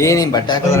ಏನೇನು ಬಟ್ಟೆ ಹಾಕೋದ್ರ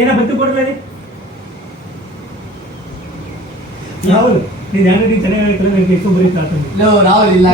ಏನ ಬತ್ತು ಕೊಡ್ರಿ ರಾಹುಲ್ ನೀನ್ ಯಾರು ನೀನ್ ಚೆನ್ನಾಗಿ ಹೇಳ್ತಾರೆ ನನಗೆ ಎಷ್ಟು ಬರೀತಾ ರಾಹುಲ್ ಇಲ್ಲ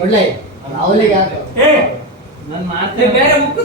ಕೊಡ್ಲೇ ರಾಹುಲಿಗೆ ನನ್ನ ಮಾತೇ ಬೇರೆ ಮುಖ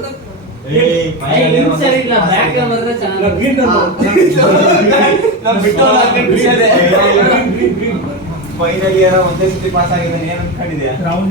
ಸರಿ ಇಲ್ಲ ಬ್ಯಾಕ್ ಬಂದ್ರೆ ಚೆನ್ನಾಗಿ ಫೈನಲ್ ಇಯರ್ ಒಂದೇ ಸತಿ ಪಾಸ್ ಆಗಿದ್ದಾನೆ ಏನು ಅನ್ಕೊಂಡಿದ್ಯಾ ರಾಹುಲ್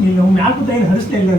ನೀನು ಮ್ಯಾಲ್ ಕೂತ ಏನು ಹರಿಸ್ತಾ ಇಲ್ಲ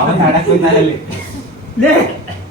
ಅವನ್ ಆಡಕ್ ಹೋಗ್ತಾರಲ್ಲಿ ಲೇ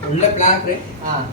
ಒಳ್ಳೆ ಪ್ಲಾನ್ ರೀ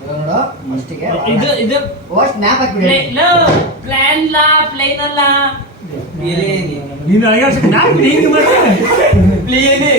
ನೋಡು ಅಷ್ಟಿಗೆ ಇದು ಇದು ಓಟ್ ಮ್ಯಾಪ್ ಹಾಕ್ಬಿಡಿ ಪ್ಲಾನ್ ಲಾ ಪ್ಲೇನ್ ಅಲ್ಲ ನೀನು ಅಳಗಾಡ್ಸಕ್ ನಾಲ್ಕು ಹಿಂಗೆ ಮಾಡ್ರೆ ಪ್ಲೇನೇ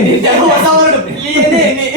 ಹೊಸ ವರ್ಡ್ ಪ್ಲೇನೇ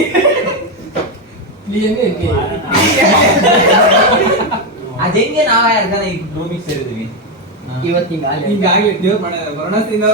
ಅದೇಂಗೆ ನಾವ್ ಯಾರ್ಗಾನ ಈಗ ಗ್ರೂಮಿಗೆ ಸೇರಿದ್ವಿ ಇವತ್ತು ಹೀಗಾಗಿ ದೇವ್ರ ಮಾಡ್ಯಾರ ವಾರಣಾಸಿಯಿಂದ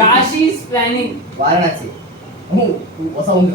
ಕಾಶಿ ಪ್ಲಾನಿಂಗ್ ವಾರಣಾಸಿ ಹೊಸ ಒಂದು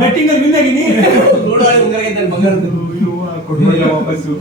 ಬೆಟ್ಟಿಂಗ್ ಅಲ್ಲಿ ವಿನ್ ಆಗಿನಿ ನೋಡುವಳಿ ಮುಂಗರಿಗೆ ಬಂಗಾರದ್ದು ಕೊಡ್ಲಿಲ್ಲ ವಾಪಸ್ಸು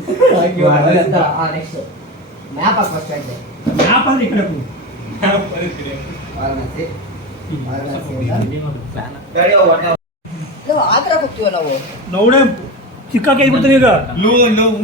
ನೆಕ್ಸ್ಟ್ ಮ್ಯಾಪ್ ಹಾಕ್ ಫಸ್ಟ್ ಆಯ್ತು ಮ್ಯಾಪ್ ಅಂದ್ರೆ ಈ ಕಡೆ ವಾರಣಾಸಿ ಗಾಡಿ ನಾವು ಆಗ್ರಾ ಹೋಗ್ತೀವ ನಾವು ನೋಡೇ ಚಿಕ್ಕ ಬಿಡ್ತೀನಿ ಈಗ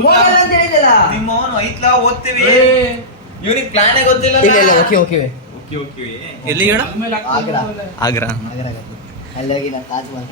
ಹೋಗಲ್ಲ ಅಂತ ಹೇಳಿದಲ್ಲ ನಿಮ್ಮವನು ಐತ್ಲಾ ಓದ್ತೀವಿ ಇವನಿಗೆ ಪ್ಲಾನೇ ಗೊತ್ತಿಲ್ಲ ಇಲ್ಲ ಓಕೆ ಓಕೆ ಓಕೆ ಓಕೆ ಎಲ್ಲಿ ಹೇಳ ಆಗ್ರಾ ಆಗ್ರಾ ಆಗ್ರಾ ಅಲ್ಲೋಗಿ ನಾನು ತಾಜ್ ಮಹಲ್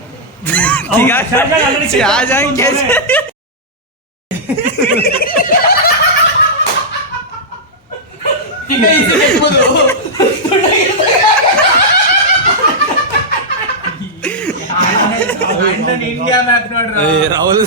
ಶಾಜಹಾನ್ कैसे ಇಂಡಿಯಾ ಮ್ಯಾಪ್ ನೋಡ್ರಿ ರಾಹುಲ್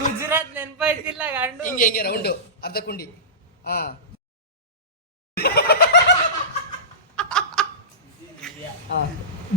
ಗುಜರಾತ್ ನೆನಪಾಯ್ತಿಲ್ಲ ಗಂಡು ಹಿಂಗೆ ಹಿಂಗೆ ರೌಂಡು ಅರ್ಧ ಕುಂಡಿ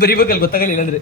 ಬರಿಬೇಕಲ್ಲ ಗೊತ್ತಾಗಲಿಲ್ಲ ಅಂದ್ರೆ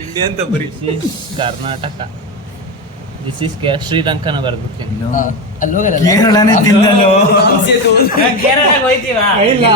ಇಂಡಿಯಾ ಅಂತ ಬರಿ ಕರ್ನಾಟಕ ದಿಸ್ ಇಸ್ ಶ್ರೀಲಂಕಾನ ಬರ್ಬಿಡ್ತೀನಿ ಅಲ್ಲಿ ಹೋಗಲ್ಲ ಕೇರಳನೇ ತಿನ್ನಲು ಕೇರಳಕ್ಕೆ ಹೋಯ್ತೀವ ಇಲ್ಲ.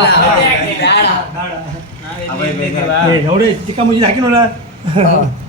ನೋಡಿ ಚಿಕ್ಕ ಮುಂಜಿ ಹಾಕಿ ನೋಡ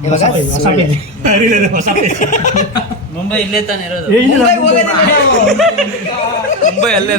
ಇವಾಗ ಹೊಸ ಪೇಜ್. ಮುಂಬೈ ಇಲ್ಲೇ ತಾನೇ ಇರೋದು ಏ, ಇಲ್ಲ, ಮುಂಬೈ ಅಲ್ಲೇ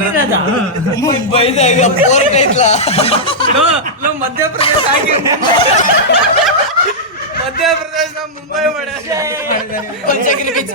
ಮುಂಬೈದಾಗ ಪೋರ್ಟ್ ಐತ್ಲಾ ಮಧ್ಯಪ್ರದೇಶ ಹಾಕಿ ಮಧ್ಯಪ್ರದೇಶ ಮುಂಬೈ ಪಂಚಗಿರಿ ಬೀಚ್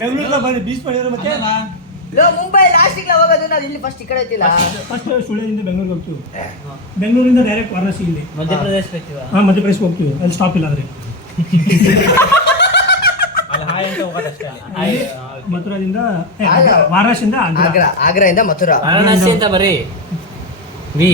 ಬೆಂಗಳೂರಿಂದ ಬಂದು ಬೀಚ್ ಮಾಡಿದ್ರೆ ಮತ್ತೆ ಮುಂಬೈ ಲಾಸ್ಟಿಗೆ ಹೋಗೋದು ನಾವು ಇಲ್ಲಿ ಫಸ್ಟ್ ಈ ಕಡೆ ಐತಿಲ್ಲ ಫಸ್ಟ್ ಸುಳ್ಯದಿಂದ ಬೆಂಗಳೂರಿಗೆ ಹೋಗ್ತೀವಿ ಬೆಂಗಳೂರಿಂದ ಡೈರೆಕ್ಟ್ ವಾರಣಾಸಿ ಇಲ್ಲಿ ಮಧ್ಯಪ್ರದೇಶ ಹೋಗ್ತೀವ ಹಾ ಮಧ್ಯಪ್ರದೇಶ ಹೋಗ್ತೀವಿ ಅಲ್ಲಿ ಸ್ಟಾಪ್ ಇಲ್ಲ ಆದ್ರೆ ಅಲ್ಲಿ ಹಾಯ್ ಅಂತ ಹೋಗೋದಷ್ಟೇ ಮಥುರಾದಿಂದ ಆಗ. ವಾರಣಾಸಿಯಿಂದ ಆಗ್ರಾ. ಆಗ್ರಾ ಆಗ್ರಾಯಿಂದ ಮಥುರಾ ವಾರಣಾಸಿ ಅಂತ ಬರೀ ವಿ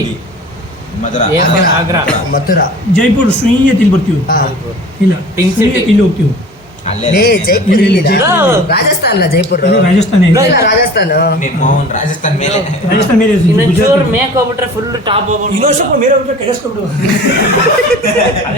ಮಧುರಾ ಎ ಫಾರ್ ಆಗ್ರಾ ಮಥುರಾ ಜೈಪುರ್ ಶ್ರೀಯತ್ ಇಲ್ಲಿ ಬರ್ತೀವಿ ಇಲ್ಲ Pink City. ಶ್ರೀಯತ್ ಇಲ್ಲಿ ಹೋಗ್ತೀವಿ ಅಲ್ಲೇ ಲೇ ಜೈಪುರ್ ಇಲ್ಲಿದೆ ಜೈಪುರ್. ರಾಜಸ್ಥಾನ ಅಲ್ಲ ಜೈಪುರ್ ಇದು ರಾಜಸ್ಥಾನ ಇದೆ. ಇಲ್ಲ ರಾಜಸ್ಥಾನ ನಿಮ್ಮವನ್ ರಾಜಸ್ಥಾನ್ ಮೇಲೆ ರಾಜಸ್ಥಾನ ಮೇಲೆ ಇದೆ, ಇನ್ನೊಂಚೂರು ಗುಜರಾತ್. ಮೇಕ್ ಹೋಗ್ಬಿಟ್ರೆ ಫುಲ್ ಟಾಪ್ ಹೋಗ್ಬಿಟ್ಟು ಇನ್ನೊಂದು ಸ್ವಲ್ಪ ಮೇಲೆ ಹೋಗ್ಬಿಟ್ರೆ ಕಳಿಸ್ಕೊಬಿಡು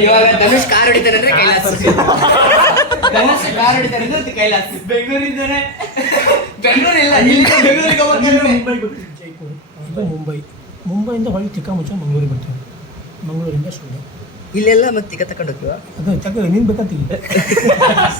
ಇವಾಗ ಧನುಷ್ ಕಾರ್ ಹೊಡಿತಾರೆ ಅಂದ್ರೆ ಕೈಲಾಸ ಧನುಷ್ ಕಾರ್ ಹೊಡಿತಾರೆ ಅಂದ್ರೆ ಕೈಲಾಸ ಬೆಂಗಳೂರಿಂದನೇ ಬೆಂಗಳೂರು ಇಲ್ಲ ಇಲ್ಲಿ ಬೆಂಗಳೂರಿಗೆ ಹೋಗ್ತಾರೆ ಮುಂಬೈ ಬರ್ತೀವಿ ಜೈಪುರ್ ಇದು ಮುಂಬೈಯಿಂದ ಹೊಳ್ಳಿ ಚಿಕ್ಕಮುಚ್ಚ ಮಂಗಳೂರಿಗೆ ಬರ್ತೀವಿ ಮಂಗಳೂರಿಂದ ಸುಳ್ಳು ಇಲ್ಲೆಲ್ಲ ಮತ್ತೆ ಈಗ ತಗೊಂಡು ಹೋಗ್ತೀವ ಅದು ಚಕ್ಕ ನೀನು ಬೇಕಂತೀವಿ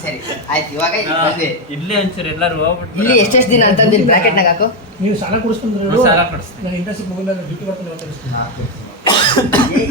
ಸರಿ ಆಯ್ತು ಇವಾಗ ಇಲ್ಲಿ ಬಂದ್ವಿ. ಇಲ್ಲೇ ಒಂಚೂರು ಎಲ್ಲರೂ ಹೋಗ್ಬಿಟ್ಟು ಇಲ್ಲಿ ಎಷ್ಟೆಷ್ಟು ದಿನ ಅಂತಂದು ಇಲ್ಲಿ ಬ್ರಾಕೆಟ್ನಾಗ ಹಾಕು ನೀವು ಸಾಲ ಕೊಡಿಸ್ಕೊಂಡ್ರೆ ನಾನು ಸಾಲ ಕೊಡಿಸ್ತೀನಿ. ನಾನು ಇಂಟರ್ನ್ಶಿಪ್ ಮುಗಿದಾಗ ಡ್ಯೂಟಿ ಬರ್ತೀನಿ ಮಾತಾಡಿಸ್ತೀನಿ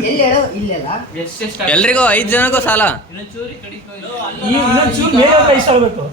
ಎಲ್ಲಿ ಹೇಳು ಇಲ್ಲೆಲ್ಲ ಎಷ್ಟೆಷ್ಟು ಎಲ್ರಿಗೂ 5 ಜನಕ್ಕೂ ಸಾಲ ಇನ್ನೊಂಚೂರು ಈ ಕಡೆಗೆ ಹೋಗಿ. ಈ ಇನ್ನೊಂದು ಚೂರು ಮೇಲೆ ಹೋದ್ರೆ ಇಷ್ಟ ಆಗಬೇಕು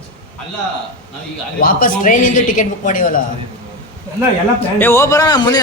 ವಾಪಸ್ ಟ್ರೈನ್ ಇಂದ ಟಿಕೆಟ್ ಬುಕ್ ಮಾಡಿವಲ್ಲ ಎಲ್ಲ ಪ್ಲಾನ್ ಹೋಗ್ಬರ ಮುಂದೆ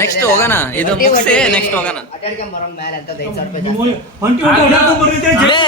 ನೆಕ್ಸ್ಟ್ ಹೋಗೋಣ ಇದು ಮುಗಿಸಿ ನೆಕ್ಸ್ಟ್ ಹೋಗೋಣ ಅಡ್ಡಾಡ್ಕೊಂಡ್ ಬರೋ ಮೇಲೆ ಅಂತ 5,000 ರೂಪಾಯಿ ಜಾಸ್ತಿ. ಒಂಟಿ ಓಡಾಡ್ಕೊಂಡು ಬರ್ತಿದ್ರೆ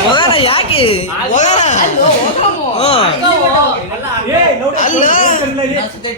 ಹೋಗೋಣ ಯಾಕೆ ಹೋಗೋಣ ಅಲ್ಲೋ, ಹೋಗಮ್ಮು. ಏ ನೋಡಿ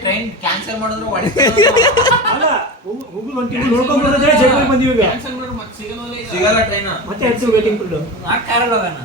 ಟ್ರೈನ್ ಕ್ಯಾನ್ಸಲ್ ಮಾಡಿದ್ರು ಅಲ್ಲ ಹೋಗುದು ಒಂಟಿ ನೋಡ್ಕೊಂಡು ಬರ್ತಿದ್ರೆ ಜೈಪುರಿಗೆ ಬಂದೀವಿ ಈಗ ಸಿಗಲ್ಲ ಟ್ರೈನ್ ಮತ್ತೆ ಹೆಚ್ಚು ವೇಟಿಂಗ್ ಪೀರಿಯಡ್ ಆ ಕಾರಲ್ಲಿ ಹೋಗೋಣ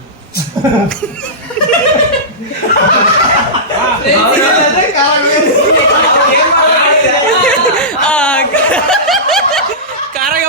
ಕಾರಾಗ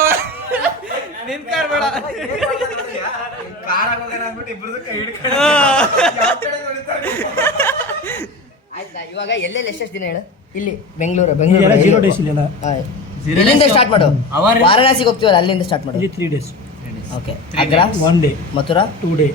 ನಿನ್ ಕಾರ್ ಬೇಡ ಕಾರಾಗ ಹೋಗೋಣ ಅಂದ್ಬಿಟ್ಟು ಇಬ್ರದ್ದು ಕೈ ಹಿಡ್ಕೊಂಡು ಆಯ್ತು ಇವಾಗ ಎಲ್ಲೆಲ್ಲಿ ಎಷ್ಟೆಷ್ಟು ದಿನ ಹೇಳು? ಇಲ್ಲಿ ಬೆಂಗಳೂರು ಇದೆಲ್ಲ 0 days ಇಲ್ಲೆಲ್ಲ. ಇಲ್ಲಿಂದ ಸ್ಟಾರ್ಟ್ ಮಾಡು. ಅವರೇ- ವಾರಣಾಸಿಗೆ ಹೋಗ್ತೀವಲ್ಲ ಅಲ್ಲಿಂದ ಸ್ಟಾರ್ಟ್ ಮಾಡು. ಇಲ್ಲಿ 3 days. Okay. Agra, 1 day. Mathura, 2 day.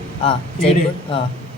Jaipur,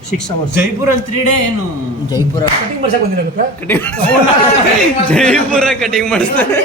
6 hours. ಜೈಪುರಲ್ಲಿ 3 day ಏನು ಜೈಪುರ. ಕಟಿಂಗ್ ಮಾಡ್ಸಕ್ ಬಂದಿರಬೇಕಾ? ಜೈಪುರ ಕಟಿಂಗ್ ಮಾಡಿಸ್ತಾರೆ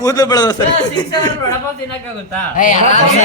ಕೂದಲು ಬೆಳೆದ ಸರ್ 6 ಅವರ್ ವಡಪಾವ್ ತಿನ್ನಕ್ಕಾಗುತ್ತಾ? ಏಯ್, ಆರಾಮ್ಸೆ.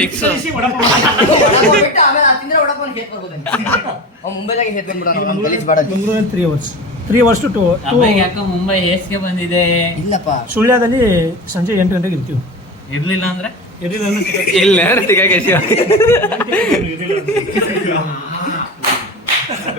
ಸಿಕ್ಸ್ ಬಿಟ್ಟು ಆಮೇಲೆ ಆ ತಿಂದ್ರೆ ವಡಪಾವ್ ಹೇತ್ ಬರ್ಬೋದಂತೆ. ಅವ್ನು ಮುಂಬೈದಾಗೆ ಹೇತ್ ಬಂದ್ಬಿಡೋನು, ಅವ್ನು ಗಲೀಜ್ ಬಾಡೋದು. ಬೆಂಗಳೂರಲ್ಲಿ 3 hours. 3 hours to 2. ಅಮ್ಮಗೆ ಯಾಕೋ ಮುಂಬೈ ಹೇಸ್ಗೆ ಬಂದಿದೆ. ಇಲ್ಲಪ್ಪ, ಸುಳ್ಯದಲ್ಲಿ ಸಂಜೆ 8 ಗಂಟೆಗೆ ಇರ್ತೀವಿ. ಇರ್ಲಿಲ್ಲ ಅಂದ್ರೆ ಇರಲಿಲ್ಲ ಅಂದ್ರೆ ಇಲ್ಲ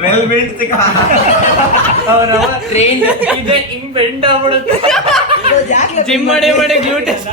ವೆಲ್ ಬಿಲ್ಟ್ ಟ್ರೈನ್ ಇದೆ ಹಿಂಗ್ ಬೆಂಡ್ ಆಗ್ಬಿಡುತ್ತೆ. ಜಿಮ್ ಮಾಡಿ ಮಾಡಿ ಗ್ಲೂಟೆಸ್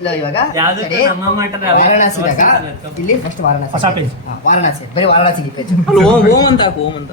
ಇಲ್ಲ ಇವಾಗ ಯಾವ್ದಕ್ಕೂ ಸರಿ, ನಮ್ಮ ಮಠದ ವಾರಣಾಸಿದಾಗ ಇಲ್ಲಿ ಫಸ್ಟ್ ವಾರಣಾಸಿ. ಹೊಸ page. ವಾರಣಾಸಿ, ಬರೀ ವಾರಣಾಸಿಗೆ ಪೇಜ್. ಓಂ ಅಂತ ಹಾಕು ಓಂ ಅಂತ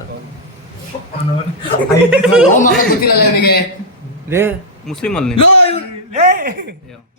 ಓಂ ಅಂತ ಗೊತ್ತಿಲ್ಲ ನನಗೆ. ರೇ ಮುಸ್ಲಿಮ್ ಅಲ್ಲಿ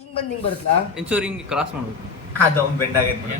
ಹಿಂಗ್ ಬಂದ್ ಹಿಂಗ್ ಬರುತ್ತಲ್ಲ. ಇಂಚೂರು ಹಿಂಗೆ ಕ್ರಾಸ್ ಮಾಡ್ಬೇಕು ಅದು ಅವ್ನು ಬೆಂಡ್ ಆಗೈತೆ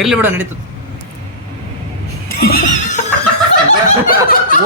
ಇರ್ಲಿ ಬಿಡ ನಡೀತದೆ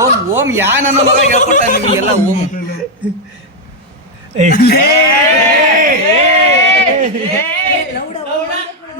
ಓಂ ಓಂ ಯಾ ನನ್ನ ಮಗ ಹೇಳ್ಕೊಟ್ಟ ನಿಮಗೆಲ್ಲ ಓಂ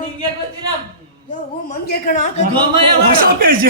ನಿಂಗೆ ಗೊತ್ತಿಲ್ಲ ಓಂ ಹಂಗೆ ಕಣ. ಗೋಮಯ ಹೊಸ page.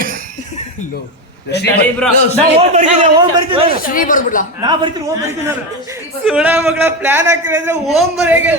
ತಡಿ ಬ್ರೋ. ಶ್ರೀ ಬರ್ಬಿಡ್ಲಾ? ನಾ ಬರಿತೀನಿ, ಓಂ ಬರಿತೀನಿ ನಾನು. ಸುಳ ಮಗಳ ಪ್ಲಾನ್ ಹಾಕಿದ್ರೆ ಓಂ ಬರೆಯಕ್ಕೆ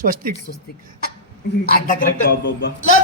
ಸ್ವಸ್ತಿಕ್. ಅರ್ಧ correct.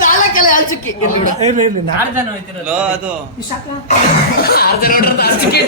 ನಾಲ್ಕಲ್ಲ ಎರಡು ಚುಕ್ಕಿ. ಇರ್ಲಿ ಬಿಡು. ಇರ್ಲಿ ನಾ 6 ಜನ ಹೋಯ್ತಿರೋದು. ಅದು ಅರ್ಧ ನೋಡ್ರೆ ಅರ್ಧ ಚುಕ್ಕಿ.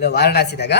ಇಲ್ಲ, ವಾರಣಾಸಿದಾಗ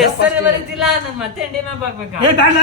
ಹೆಸರೇ ಬರೀತಿಲ್ಲ, ನನ್ ಮತ್ತೆ ಇಂಡಿ ಮ್ಯಾಪ್ ಹಾಕ್ಬೇಕಾ? ಏ ಬೇಡ.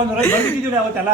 ಒಂದು ರೈಡ್ ಬಂದಿದ್ದೀವಿ ಅವತ್ತೆಲ್ಲ.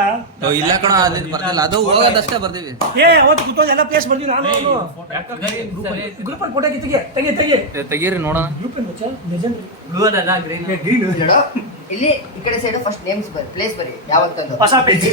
ಇಲ್ಲ ಕಣ ಅದು ಬರ್ತಿಲ್ಲ ಅದು ಹೋಗೋದಷ್ಟೇ ಬರ್ತೀವಿ ಏ ಅವತ್ತು ಕುತ್ಕೊಂಡು ಎಲ್ಲ ಪ್ಲೇಸ್ ಬರ್ತೀವಿ ನಾನು ಗ್ರೂಪ್ ಅಲ್ಲಿ ಫೋಟೋ ತೆಗಿ ತೆಗೀರಿ ನೋಡೋಣ ಗ್ರೂಪ್ ಲೆಜೆಂಡ್ ಬ್ಲೂ ಅದಲ್ಲ ಗ್ರೀನ್. ನೋಡು, ಇಲ್ಲಿ ಈ ಕಡೆ ಸೈಡ್ ಫಸ್ಟ್ ನೇಮ್ಸ್ ಬರಿ, ಪ್ಲೇಸ್ ಬರಿ ಯಾವತ್ತಂದು. ಹೊಸ ಪೇಜ್.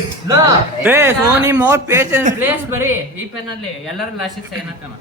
ಏ ಸೋನಿ ಮೋರ್ ಪೇಜ್ ಪ್ಲೇಸ್ ಬರೀ ಈ ಪೆನ್ ಅಲ್ಲಿ ಎಲ್ಲರ ಲಾಸ್ಟ್ ಸೈನ್ ಹಾಕೋಣ.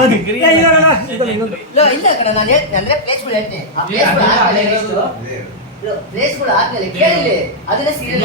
ಬನ್ನಿ ಏ ಇಲ್ಲ ಇಲ್ಲ ಕಣ, ನಾನು ಹೇಳ್ತೀನಿ ಅಂದ್ರೆ ಪ್ಲೇಸ್ಗಳು ಹೇಳ್ತೀನಿ. ಆ ಪ್ಲೇಸ್ಗಳು ಆದ್ಮೇಲೆ ಪ್ಲೇಸ್ಗಳು ಆದ್ಮೇಲೆ ಕೇಳಿಲ್ಲಿ ಅದನ್ನ ಸೀರಿಯಲ್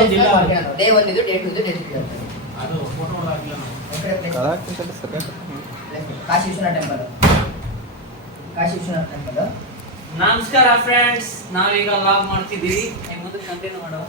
ಡೇ 1 ಇದು, ಡೇ 2 ಇದು, ಡೇ 3 ಇದು. ಅದು ಫೋಟೋ ಹಾಕಿಲ್ಲ ಕಾಶಿ ವಿಶ್ವನಾಥ ಟೆಂಪಲ್. ಕಾಶಿ ವಿಶ್ವನಾಥ ಟೆಂಪಲ್. ನಮಸ್ಕಾರ ಫ್ರೆಂಡ್ಸ್, ನಾವೀಗ ಲಾಗ್ ಮಾಡ್ತಿದ್ದೀವಿ. ಮುಂದೆ ಕಂಟಿನ್ಯೂ ಮಾಡೋ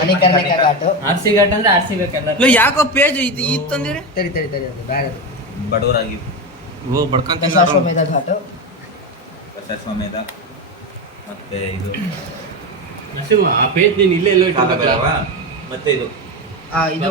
ಮಣಿಕರ್ಣಿಕಾ ಘಾಟು. ಆರ್ಸಿ ಘಾಟ್ ಅಂದ್ರೆ ಆರ್ಸಿಬೇಕಲ್ಲ. ಯಾಕೋ ಪೇಜ್ ಇತ್ತಂದಿರಿ ತಡಿ ಅದು ಬೇರೆ. ಬಡವರಾಗಿ ಓ ಬಡ್ಕಂತ ದಶಾಶ್ವಮೇಧ ಘಾಟು. ಸಮೇತ ಮತ್ತೆ ಇದು ಆ ಪೇಜ್ ನೀನು ಇಲ್ಲೇ ಎಲ್ಲೋ ಕಾಲಭೈರವ, ಮತ್ತೆ ಇದು ಇದು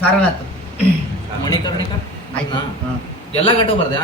ಸಾರನಾಥ್. ಮಣಿಕರ್ಣಿಕ ಆಯ್ತಾ? ಎಲ್ಲ ಘಟ ಬರ್ದೆ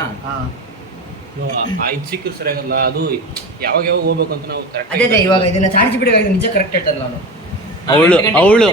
ಇದು ಸಿಕ್ಕಿರ್ ಸರಿಯಾಗಲ್ಲ. ಅದು ಯಾವಾಗ ಹೋಗ್ಬೇಕು ಅಂತ ನಾವು ಅದೇ ಇವಾಗ ಇದನ್ನ ಚಾರ್ಜ್ ಬಿಡುವಾಗ ನಿಜ ಕರೆಕ್ಟ್ ಇಟ್ಟಲ್ಲ ನಾನು.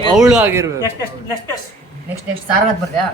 ಅವಳು ಆಗಿರ್ಬೇಕು ನೆಕ್ಸ್ಟ್ ಸಾರನಾಥ್ ಬರ್ದ್ಯಾ?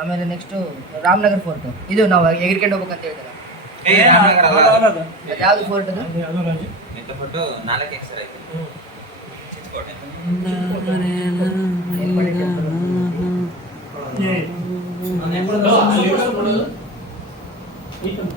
ಆಮೇಲೆ ನೆಕ್ಸ್ಟ್ ರಾಮನಗರ್ ಫೋರ್ಟ್. ಇದು ನಾವು ಎಗಿರ್ಕೊಂಡು ಹೋಗ್ಬೇಕಂತ ಹೇಳ್ತಾರ. ಯಾವ್ದು ಫೋರ್ಟ್ ಅದು?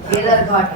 ಕೇದಾರ್ ಘಾಟ್.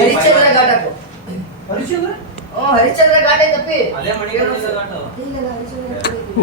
ಹರಿಶ್ಚಂದ್ರ ಘಾಟ್ ಹಾಕು. ಹರಿಶ್ಚಂದ್ರ ಘಾಟ್ ಐತಪ್ಪಿ.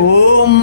ಓ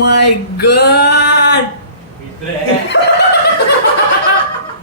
ಮೈ ಗಾಡ್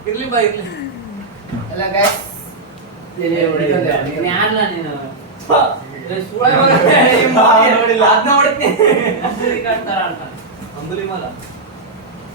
ಇರ್ಲಿ ಬಾ ಇರ್ಲಿ. ಎಲ್ಲ ಗೈಸ್ ಯಾರಲ್ಲ ನೀನು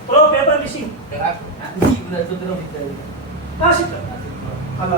ಪ್ರೋ ಪೇಪರ್ ಮಿಷಿಂಗ್ ಅಲ್ಲ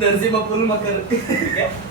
ನರಸಿಂಹ ಫುಲ್ ಮಕ್ಕಳು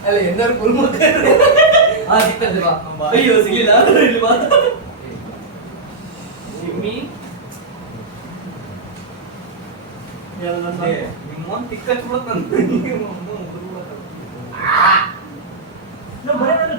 ಅಲ್ಲ ಎಲ್ಲರೂ ಫುಲ್ ಮಕ್ಕಳು. ಅಯ್ಯೋ ಸಿಗ್ಲಿಲ್ಲ.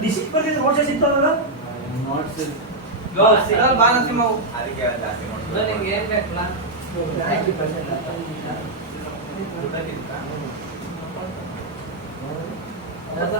ಡಿಸಿಟ್ ಬರ್ತಿದ್ರೆ ನೋಟ್ಸ್ ಸಿಗ್ತಾವಲ್ಲ. ವಾಪಸ್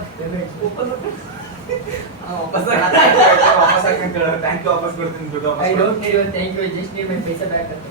ಥ್ಯಾಂಕ್ ಯು ವಾಪಸ್ ಕೊಡ್ತೀನಿ ದುಡ್ಡು I don't need your thank you just need my paisa back ಅಂತ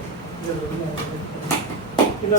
ಇದು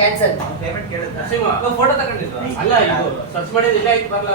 ಕ್ಯಾನ್ಸಲ್ ಪೇಮೆಂಟ್ ಕೇಳಿದ್ದ ಫೋಟೋ ತಗೊಂಡಿದ್ವಾ ಅಲ್ಲ ಇದು ಸರ್ಚ್ ಮಾಡಿದ್ರೆ ಇಲ್ಲ ಆಯ್ತು ಬರಲ್ಲ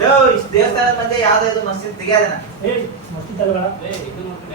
ಲೋ ಇಷ್ಟು ದೇವಸ್ಥಾನ ಮಧ್ಯೆ ಯಾವ್ದೋ ಇದು ಮಸ್ತ್ ತೆಗಿಯೋದನ ಮಸ್ತಿ ತಗೊಳ ಇದು ನೋಡ್ಕೊಂಡು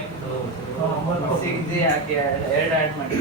ಸಿಗದೆ ಯಾಕೆ ಎರಡು ಆಡ್ ಮಾಡಿ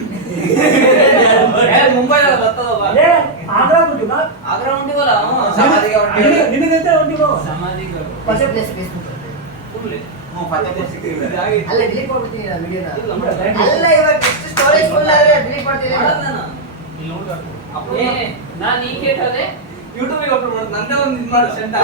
ಮುಂಬೈ ಬರ್ತದವ ಆಗ್ರಾ ಉಂಟಿವಲ್ಲ ಸಮಾಧಿಗೆ ಹೊರಟಿವಿ ನಿನಗಂತೆ ಹೊಂಟಿಗೋ ಸಮಾಧಿಗೆ ಫಸ್ಟ್ ಪ್ಲೇಸ್ ಫೇಸ್ಬುಕ್ ಫುಲ್ ಫತ್ತೆ ಸಿಗ್ತಿಲ್ಲ ಅಲ್ಲ ಡಿಲೀಟ್ ಮಾಡ್ಬಿಡ್ತೀನಿ ನಾನು ವಿಡಿಯೋನ ಇಲ್ಲ ಅಲ್ಲ ಇವಾಗ ಎಷ್ಟು ಸ್ಟೋರೇಜ್ ಫುಲ್ ಆದ್ರೆ ಡಿಲೀಟ್ ಮಾಡ್ತೀನಿ ಇಲ್ಲಿ ನೋಡ್ಬೇಕು ನಾನು ಈ ಕೇಟದೆ ಯೂಟ್ಯೂಬಿಗೆ ಅಪ್ಲೋಡ್ ಮಾಡೋದು ನಂದೇ ಒಂದು ಇದು ಮಾಡಿ ಸೆಂಟ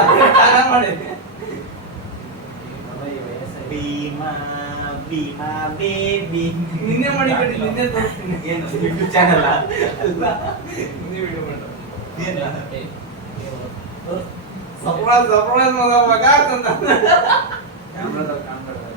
ಮಾಡಿ ಭೀಮಾ ಭೀಮಾ ಬೇಬಿ ನಿನ್ನೆ ಮಾಡಿಬಿಟ್ಟು ನಿನ್ನೆ ತೋರಿಸ್ತೀನಿ ಏನು ಯೂಟ್ಯೂಬ್ ಚಾನಲ್ ನಿನ್ನೆ ವಿಡಿಯೋ ಮಾಡು ಏನಿಲ್ಲ ಸರ್ಪ್ರೈಸ್ ಮಾಡೋ ಮಗ ಅಂತ ಕ್ಯಾಮ್ರಾದಾಗ ಕಾಣ್ಬಾರ್ದಲ್ಲ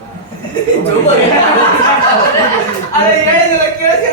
ಅರೆ ಹೇಳಿದಿಲ್ಲ ಕೇಳಿಸಿ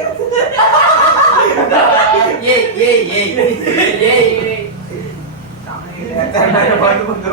ಬಂದು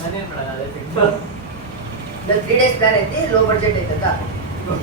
ನಾನೇನ್ ಮಾಡೋದು ಅದೇ fix. 3 days ಪ್ಲಾನ್ ಐತಿ ಲೋ ಬಡ್ಜೆಟ್ ಐತೆ ಅಂತ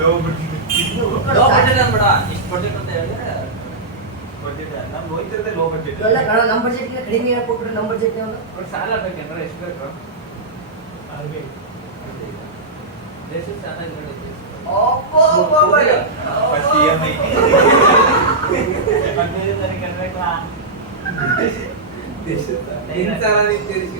ಲೋ ಬಡ್ಜೆಟ್ ಲೋ ಬಡ್ಜೆಟ್ ಅನ್ಬೇಡ ಇಷ್ಟು ಬಡ್ಜೆಟ್ ಅಂತ ಹೇಳಿದ್ರೆ ಬಡ್ಜೆಟ್ ನಮ್ಗೆ ಹೋಯ್ತಿರೋದೇ ಲೋ ಬಡ್ಜೆಟ್ ಎಲ್ಲ ಕಣ ನಮ್ಮ ಬಡ್ಜೆಟ್ ಕಡಿಮೆ ಹಾಕ್ಬಿಟ್ರೆ ನಮ್ಮ ಬಡ್ಜೆಟ್ ಅವ್ರು ಸಾಲ ಬೇಕಂದ್ರೆ ಎಷ್ಟು ಬೇಕು ದೇಶ ಚೆನ್ನಾಗಿ ನಡೆಯುತ್ತೆ ಫಸ್ಟ್ EMI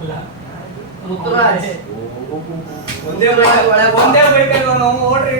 ಅಲ್ಲ ಮುತ್ತುರಾಜ್ ಒಂದೇ ಬೇಕಲ್ಲ ನಾವು ಓಡ್ರಿ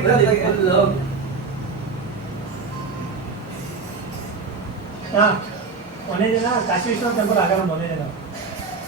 ಮೊನ್ನೆ ದಿನ ಕಾಶಿ ವಿಶ್ವನಾಥ ಟೆಂಪಲ್ ಆಗಲ್ಲ ಮೊನ್ನೆ ದಿನ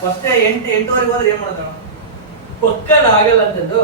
ಫಸ್ಟ್ 8:08 ಹೋದ್ರೆ ಏನ್ ಮಾಡ್ತಾವ ಪಕ್ಕನ ಆಗಲ್ಲ ಅಂತಂದು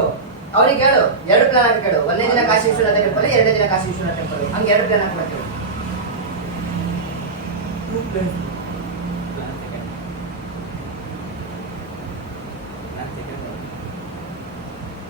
ಅವ್ರಿಗೆ ಹೇಳು ಎರಡು ಪ್ಲಾನ್ ಹಾಕಿ ಕೇಳು ಒಂದೇ ದಿನ ಕಾಶಿ ವಿಶ್ವನಾಥ ಟೆಂಪಲ್ ಎರಡನೇ ದಿನ ಕಾಶಿ ವಿಶ್ವನಾಥ ಟೆಂಪಲ್ ಹಂಗೆ ಎರಡು ಪ್ಲಾನ್ ಹಾಕ್ಬೇಕು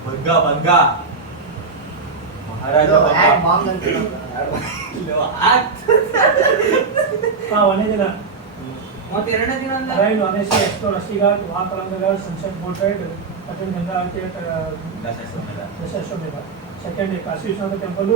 ಬಗ್ಗ ಬಗ್ಗ ಮಹಾರಾಜ ಬಾಂಬ್ ಅಂತ ಒಂದೇ ದಿನ ಮತ್ತೆ ಎರಡನೇ ದಿನ ಅಂತ Arrived on SC Explore Ashtigat, Walk along the Gulf, Sunset Boat Ride, attend Ganga Aarti at Dasashwamedha. Second day, Kashi Vishwanath Temple, 4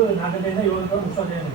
day 7 ಮುಗಿಸೋದೇನೆ.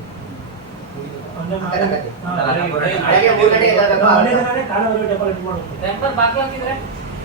ಬೆಳಗ್ಗೆ 3 ಗಂಟೆಗೆ ಎದ್ದೇಳ್ಬೇಕು. ಒಂದೇ ದಿನನೇ ಕಾಲವರೆಗೆ ಟೆಂಪಲ್ ಎಂಟ್ರಿ ಮಾಡ್ಬೇಕು. ಟೆಂಪಲ್ ಬಾಕ್ಲ ಹಾಕಿದ್ರೆ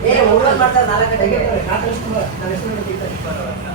ಏ ಓಪನ್ ಮಾಡ್ತಾರೆ 4 ಗಂಟೆಗೆ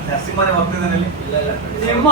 ನರಸಿಂಹನೇ ಹೋಗ್ತಿದ್ದಾನಲ್ಲಿ ನಿಮ್ಮ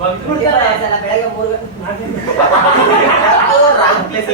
ಬಂದ್ಬಿಡ್ತಾರೆ ಎಲ್ಲ ಬೆಳಗ್ಗೆ 3 ಗಂಟೆ ರಾಂಗ್ ಪ್ಲೇಸ್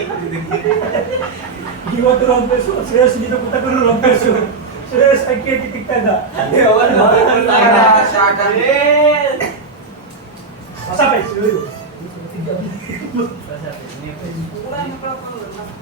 ಇವತ್ತು ರಾಂಗ್ ಪ್ಲೇಸು ಸುರೇಶ್ ಗೀತ ಪುಸ್ತಕರು ರಾಂಗ್ ಪ್ಲೇಸು ಸುರೇಶ್ ಅಕ್ಕಿ ಅಕ್ಕಿ ತಿಕ್ತಾ ಇದ್ದ ಹೊಸ ಪ್ಲೇಸ್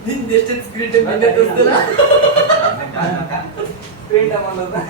ನಿಂದ ಎಷ್ಟು ಸ್ಕ್ರೀನ್ ಟೈಮ್ ಇದೆ ಗೊತ್ತಿಲ್ಲ ಸ್ಕ್ರೀನ್ ಟೈಮ್ ಅನ್ನೋದು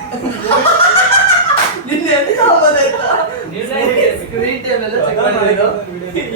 ನಿನ್ನೆ ಎಂತ ಆಗೋದಾಯ್ತಾ ಸ್ಕ್ರೀನ್ ಟೈಮ್ ಎಲ್ಲ ಚೆಕ್ ಮಾಡಿದ್ರು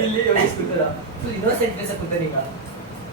ಇಲ್ಲಿ ಯೋಚಿಸ್ತಿದ್ದೀರಾ ಇನ್ನೋಸೆಂಟ್ ಪ್ಲೇಸ್ ಕೂತಾನೆ ಈಗ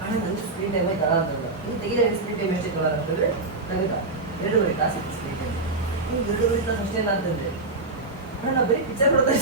ಅಣ್ಣ ನಂದು ಸ್ಕ್ರೀನ್ ಟೈಮ್ ಆಯ್ತು ಅಂತಂದ್ರೆ ನೀನು ತೆಗಿದ ಸ್ಕ್ರೀನ್ ಟೈಮ್ ಎಷ್ಟೇ ಕೊಡೋಣ ಅಂತಂದ್ರೆ ನನಗೆ 2.5 ತಾಸು ಸ್ಕ್ರೀನ್ ಟೈಮ್ ನೀವು 2.5 ತಾಸು ಅಷ್ಟೇನ ಅಂತಂದ್ರೆ ಅಣ್ಣ ನಾ ಬರೀ ಪಿಕ್ಚರ್ ನೋಡ್ತಾ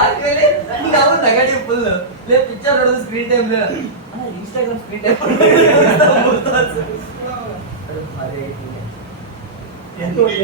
ಆದ್ಮೇಲೆ ನನಗೆ ಅವ್ರು ನಗಡಿ ಫುಲ್ ಲೇ ಪಿಕ್ಚರ್ ನೋಡೋದು ಸ್ಕ್ರೀನ್ ಟೈಮ್ ಅಣ್ಣ ಇನ್ಸ್ಟಾಗ್ರಾಮ್ ಸ್ಕ್ರೀನ್ ಟೈಮ್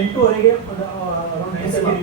ಎಂಟೂವರೆಗೆ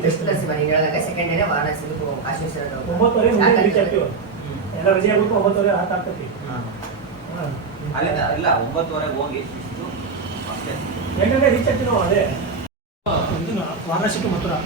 ಎಷ್ಟು ಪ್ಲಸ್ ಮನೆಗೆ ಹೇಳಿದಾಗ ಸೆಕೆಂಡ್ ಡೇನೆ ವಾರಣಾಸಿ ಕಾಶಿ 9:30 ರೀಚ್ ಆಗ್ತೀವಿ ಎಲ್ಲ ರಜೆ ಆಗ್ಬಿಟ್ಟು 9:30 ಆಗ್ತೈತಿ ಅಲ್ಲಿಂದ ಇಲ್ಲ 9:00 ಹೋಗಿ ಇಷ್ಟು ಅಷ್ಟೇ 8 ಗಂಟೆ ರೀಚ್ ಆಗ್ತೀವಿ ನಾವು ಅದೇ ಇದನ್ನ ವಾರಣಾಸಿ ಟು ಮಥುರಾ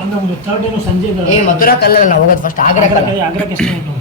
ಅಂದ್ರೆ ಒಂದು ಥರ್ಡ್ ಡೇನು ಸಂಜೆ ಮಥುರಾ ಕಲ್ಲಲ್ಲ ನಾವು ಹೋಗೋದು ಫಸ್ಟ್ ಆಗ್ರಾ ಆಗ್ರಾಕ್ಕೆ ಎಷ್ಟು ಉಂಟು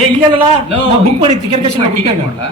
ಏ ಇಲ್ಲಲ್ಲ ಬುಕ್ ಮಾಡಿ ಟಿಕೆಟ್ ಟಿಕೆಟ್ ಮಾಡಲ್ಲ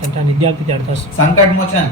ಸಂತ ನಿದ್ದೆ ಆಗ್ತಿದೆ 2 ತಾಸು ಸಂಕಟ ಮೋಚನ್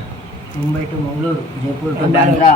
ಮುಂಬೈ ಟು ಮಂಗಳೂರು ಜೈಪುರ್ ಟು ಬಾಂದ್ರಾ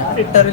ಯಾರು ಇಟ್ಟಾರೆ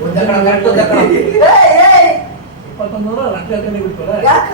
21 ರಾತ್ರಿ ಬಿಡ್ತಲ್ಲ ಯಾಕ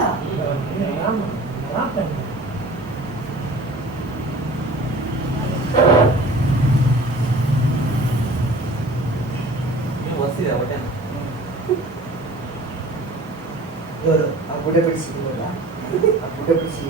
ಒತ್ತಿದೆ ಹೊಟ್ಟೆ ಇವರು ಆ ಗುಡ್ಡೆ ಬಿಡಿಸಿ ಆ ಗುಡ್ಡೆ ಬಿಡಿಸಿ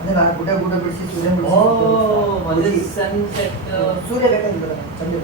ಅಂದ್ರೆ ಆ ಗುಡ್ಡೆ ಬಿಡಿಸಿ ಸೂರ್ಯ ಬಿಡಿಸಿ ಸನ್ಸೆಟ್ ಸೂರ್ಯ ಬೇಕಾಗಿಲ್ಲ ಚಂದ್ರ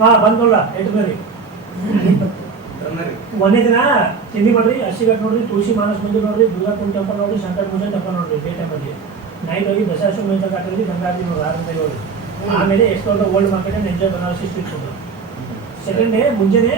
ಹಾ ಬಂದ್ಕೊಳ್ಳ ಎಟ್ರಿ ಒಂದೇ ದಿನ ತಿಂಡಿ ಮಾಡ್ರಿ ಹಸಿಗಟ್ಟು ನೋಡ್ರಿ ತುಳಸಿ ಮಾನಸ್ ಮಂದಿರ ನೋಡ್ರಿ ದುರ್ಗಾಕುಂಡ್ ಟೆಂಪಲ್ ನೋಡ್ರಿ ಶಂಕರ ಪೂಜೆ ಟೆಂಪಲ್ ನೋಡ್ರಿ ಡೇ ಟೈಮಲ್ಲಿ ನೈಟ್ ಹೋಗಿ ದಶಾಶ್ವಮೇಧ ಘಾಟಲ್ಲಿ ಗಂಗಾರತಿ ನೋಡ್ರಿ 6 ಗಂಟೆಗೆ ಹೋಗಿ ಆಮೇಲೆ ಎಷ್ಟೊಂದು old market and enjoy Banarasi street food second day ಮುಂಜಾನೆ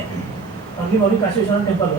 ಅಲ್ಲಿ ಹೋಗಿ ಕಾಶಿ ವಿಶ್ವನಾಥ ಟೆಂಪಲ್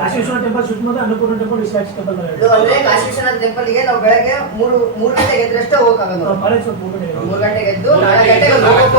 ಕಾಶಿ ವಿಶ್ವನಾಥ ಟೆಂಪಲ್ ಸುತ್ತಮುತ್ತ ಅನ್ನಪೂರ್ಣ ಟೆಂಪಲ್ ವಿಶ್ವಾಸ ಟೆಂಪಲ್ ಅಂದ್ರೆ ಕಾಶಿ ವಿಶ್ವನಾಥ ಟೆಂಪಲ್ಗೆ ನಾವು ಬೆಳಗ್ಗೆ 3 ಗಂಟೆಗೆ ಎದ್ದರಷ್ಟೇ ಹೋಗಕ್ಕಾಗಲ್ಲ. ಕಾಲೇಜ್ ಸ್ವಲ್ಪ 3 ಗಂಟೆಗೆ 3 ಗಂಟೆಗೆ ಎದ್ದು 4 ಗಂಟೆಗೆ ಹೋಗ್ಬೇಕು.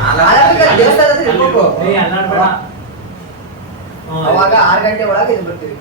4 ಗಂಟೆಗೆ ದೇವಸ್ಥಾನ ಹತ್ರ ಇರ್ಬೇಕು. ಅವಾಗ 6 ಗಂಟೆ ಒಳಗೆ ಇದು ಬರ್ತೀವಿ.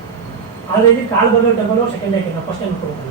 ಆದ್ರೆ ಇಲ್ಲಿ ಕಾಲ್ ಬರೋ ಟೆಂಪಲ್ ಸೆಕೆಂಡ್ ಡೇ ನಾವು ಫಸ್ಟ್ ಟೈಮ್ ನೋಡ್ಬೇಕು.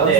ಅದೇ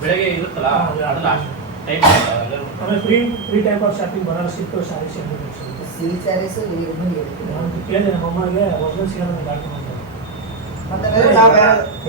ಬೆಳಗ್ಗೆ ಇರುತ್ತಲ್ಲ ಅದು ಲಾಸ್ಟ್ ಟೈಮ್ ಆಮೇಲೆ free time for shopping Banaras ಸಿಕ್ಕು ಸಾರಿ ಸಿಲ್ಕ್ ಸ್ಯಾರೀಸ್ ನಿಮಗೆ ಬಂದು ನಾನು ಕೇಳಿದೆ ನಮ್ಮ ಅಮ್ಮಗೆ ಒರಿಜಿನಲ್ ಸಿಗೋದನ್ನ ಗಾಡಿ ಮಾಡ್ತಾರೆ ಮತ್ತೆ ನಾವು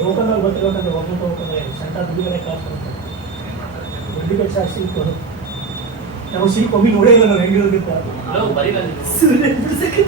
ಲೋಕಲ್ನಲ್ಲಿ ಗೊತ್ತಿರೋಕಂದ್ರೆ ಒರಿಜಿನಲ್ ಹೋಗ್ತಂದ್ರೆ ಸಣ್ಣ ದುಡ್ಡಿಗೆ ಕ್ಲಾಸ್ ಮಾಡ್ತಾರೆ ದುಡ್ಡಿಗೆ ಸಾಕು ಸಿಲ್ಕು ನಾವು ಸಿಲ್ಕ್ ಒಮ್ಮೆ ನೋಡೇ ಇಲ್ಲ ನಾವು ಹೆಂಗಿರೋದಿತ್ತ ಬರೀ ಸೂರ್ಯ ಬಿಡಿಸಕ್ಕೆ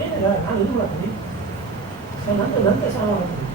ಏನಿಲ್ಲ ನಾನು ಇದು ಮಾಡ್ತೀನಿ ನಂತ ಸಾಲ ಮಾಡ್ತೀನಿ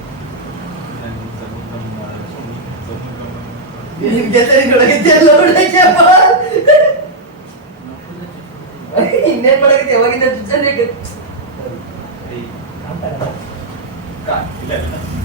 ಇನ್ನೇನ್ ಮಾಡಕ್ಕೆ ಯಾವಾಗಿಂದ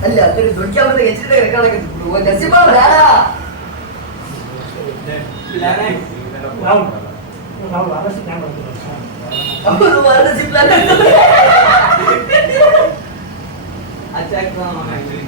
ಅಲ್ಲಿ ಆ ಕಡೆ ದೊಡ್ಡ ಕ್ಯಾಮ್ರಾದಾಗ ಹೆಚ್ಚಿದಾಗ ರೆಕಾರ್ಡ್ ಆಗಿತ್ತು ಒಂದು ನರಸಿಂಹ ನಾವು ಆದಷ್ಟು ಪ್ಲಾನ್ ಮಾಡ್ತೀವಿ ಅವರು ವಾರಣಾಸಿ ಪ್ಲಾನ್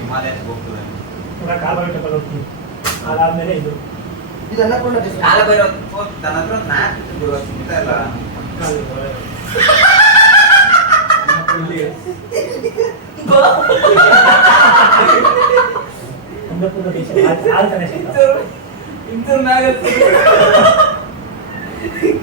ಹಿಮಾಲಯಕ್ಕೆ ಹೋಗ್ತದೆ ಕಾಲ್ಬಾಯಿ ಟೆಂಪಲ್ ಹೋಗ್ತೀವಿ ಅದಾದ್ಮೇಲೆ ಇದು ಇದು ಅನ್ನಪೂರ್ಣ ಕಾಲ ಬೈರೋ ನನ್ನ ಹತ್ರ ನಾಲ್ಕು ಬಿಡುವ ಚಿಂತೆ ಇಲ್ಲ ಅನ್ನಪೂರ್ಣ ದೇಶ ಆಲ್ತಾನೆ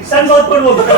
ಸಣ್ಣ ಓದ್ಕೊಂಡು ಹೋಗ್ತಾರೆ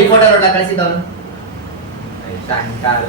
ಈ ಫೋಟೋ ನೋಡ ಕಳಿಸಿದ್ದವನು ಶಂಕರ್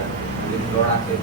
ರೋಡ್ ಆಗ್ತದೆ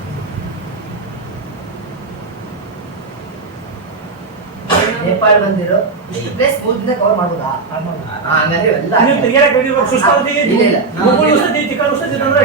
ನೇಪಾಳ ಬಂದಿರೋ ಇಷ್ಟು ಪ್ಲೇಸ್ ಮೂರ್ತಿಂದ ಕವರ್ ಮಾಡ್ಬೋದಾ ಹಂಗಂದ್ರೆ ಎಲ್ಲ ನೀವು ತಿರ್ಗಾಡಕ್ಕೆ ಬಿಟ್ಟಿರೋ ಸುಸ್ತಾಗಿ ಇಲ್ಲ, ಇಲ್ಲ. ಮೂರು ವರ್ಷ ತಿಕ್ಕಲು ವರ್ಷ ತಿನ್ನೋದ್ರೆ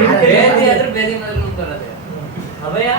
ಅಭಯ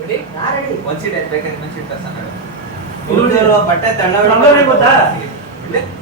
ರೆಡಿ ಯಾರಡಿ ಒಂದ್ ಸೀಟ್ ಬೇಕಾದ್ರೆ ಇನ್ನೊಂದ್ ಸೀಟ್ ತರ್ಸಂಗಾರೆ ಬಟ್ಟೆ ನಮ್ಗೆ ಗೊತ್ತಾ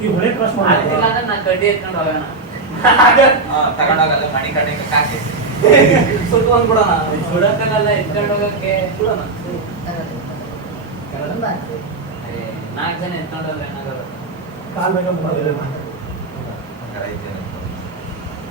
ಈ ಹೊಳೆ ಕ್ರಾಸ್ ಮಾಡಿ ಆಗ್ತಿಲ್ಲ ಅಂದ್ರೆ ನಾ ಕಡ್ಡಿ ಎತ್ಕೊಂಡು ಹೋಗೋಣ ತಗೊಂಡೋಗಲ್ಲ ಮಣಿ ಕಡೆಗೆ ಕಾಕಿ ಸುತ್ಕೊಂಡ್ ಬಿಡೋಣ ಸುಡಕಲ್ಲ ಎತ್ಕೊಂಡು ಹೋಗಕ್ಕೆ ಬಿಡೋಣ ಕನ್ನಡ ಆಗ್ತದೆ. 4 ಜನ ಎತ್ಕೊಂಡು ಹೋದ್ರೆ ಏನಾಗಲ್ಲ ಕಾಲ್ ಬೇಗ ಮುಗಿದಿಲ್ಲ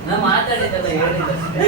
ನಾ ಮಾತಾಡಿದ್ದಲ್ಲ ಹೇಳಿದ್ದಷ್ಟೇ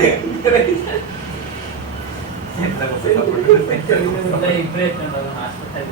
ಇಬ್ಬರೇ ಎತ್ಕೊಂಡು ಹೋಗೋಣ ಆಸ್ಪತ್ರೆ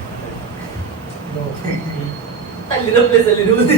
ಅಲ್ಲಿರೋ ಪ್ಲೇಸ್ ಅಲ್ಲಿ ಇರುವುದು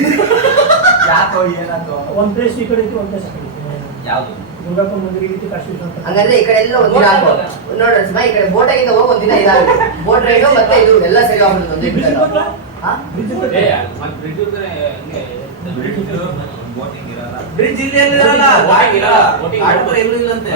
ಯಾಕೋ ಏನಾಯ್ತು ಒಂದ್ ಪ್ಲೇಸ್ ಈ ಕಡೆ ಇತ್ತು ಒಂದ್ ಪ್ಲೇಸ್ ಆ ಕಡೆ ಇತ್ತು ಯಾವ್ದು ದುರ್ಗಾಪುರ ಮಂದಿರ ಇತ್ತು ಕಾಶಿ ವಿಶ್ವನಾಥ ಹಂಗಂದ್ರೆ ಈ ಕಡೆ ಎಲ್ಲ ಒಂದಿನ ಹಾಕೋ ನೋಡ್ರಿ ಸುಮಾ ಈ ಕಡೆ ಬೋಟ್ ಆಗಿಂದ ಹೋಗಿ ಒಂದಿನ ಇದಾಗುತ್ತೆ ಬೋಟ್ ರೈಡು ಮತ್ತೆ ಇದು ಎಲ್ಲ ಸರಿ ಹೋಗ್ಬಿಡುತ್ತೆ ಒಂದೇ ಬಿಟ್ಟು ಬ್ರಿಡ್ಜ್ ಮತ್ತೆ ಬ್ರಿಡ್ಜ್ ಇದ್ರೆ ಬೋಟಿಂಗ್ ಇರಲ್ಲ ಬ್ರಿಡ್ಜ್ ಇಲ್ಲಿ ಇರಲ್ಲ ಆಟೋ ಎಲ್ಲೂ ಇಲ್ಲಂತೆ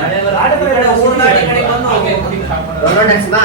ನೋಡೋಣ ನರಸಿಂಹ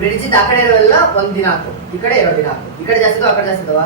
ಬ್ರಿಡ್ಜ್ ಆ ಕಡೆ ಇರೋಲ್ಲ ಒಂದ್ ದಿನ ಹಾಕು ಈ ಕಡೆ 2 ದಿನ ಹಾಕು ಈ ಕಡೆ ಜಾಸ್ತಿ ಆ ಕಡೆ ಜಾಸ್ತಿ ಇದಾವ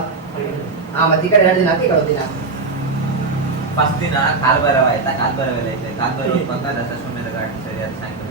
ಮತ್ತೆ ಈ ಕಡೆ 2 ದಿನ ಹಾಕಿ ಈ ಕಡೆ 1 ದಿನ ಹಾಕು ಫಸ್ಟ್ ದಿನ ಕಾಲ್ಬರವ ಆಯ್ತಾ ಕಾಲ್ಬರವೆಲ್ಲ ಐತೆ ಕಾಲ್ಬರ ಪಕ್ಕ ದಶಾಶ್ವಮೇಧ ಘಾಟ್ ಸರಿಯಾದ ಸಾಯಂಕಾಲ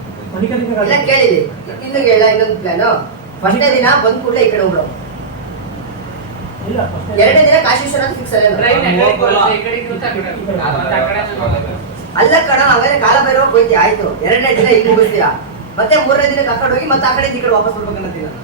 ಇಲ್ಲ ಕೇಳಿದೆ ಇನ್ನು ಹೇಳ ಇನ್ನೊಂದು ಪ್ಲಾನ್ ಫಸ್ಟ್ನೇ ದಿನ ಬಂದ್ ಕೂಡಲೇ ಈ ಕಡೆ ಹೋಗ್ಬಿಡೋ ಇಲ್ಲ 2ನೇ ದಿನ ಕಾಶಿ ವಿಶ್ವನಾಥ ಫಿಕ್ಸ್ ಅಲ್ಲ ಟ್ರೈನ್ ಈ ಕಡೆ ಇರುತ್ತೆ ಆ ಕಡೆ ಅಲ್ಲ ಕಣ ಹಂಗಾದ್ರೆ ಕಾಲ ಬೈರೋ ಹೋಯ್ತಿ ಆಯ್ತು 2ನೇ ದಿನ ಇಲ್ಲಿ ಮುಗಿಸ್ತೀರಾ ಮತ್ತೆ 3ನೇ ದಿನ ಕರ್ಕೊಂಡು ಹೋಗಿ ಮತ್ತೆ ಆ ಕಡೆ ಈ ಕಡೆ ವಾಪಸ್ ಬರ್ಬೇಕನ್ನತ್ತೀನಿ ನಾನು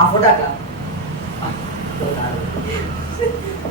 ಆ ಫೋಟೋ ಹಾಕ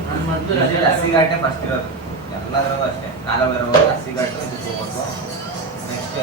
ನಾನು ಮೊದಲು ಹಸಿಘಾಟೆ ಫಸ್ಟ್ ಇರೋದು ಎಲ್ಲದ್ರಾಗೂ ಅಷ್ಟೇ ಕಾಲಭೈರವ ಹಸಿಘಾಟು ಇದಕ್ಕೆ ಹೋಗ್ಬೇಕು ನೆಕ್ಸ್ಟ್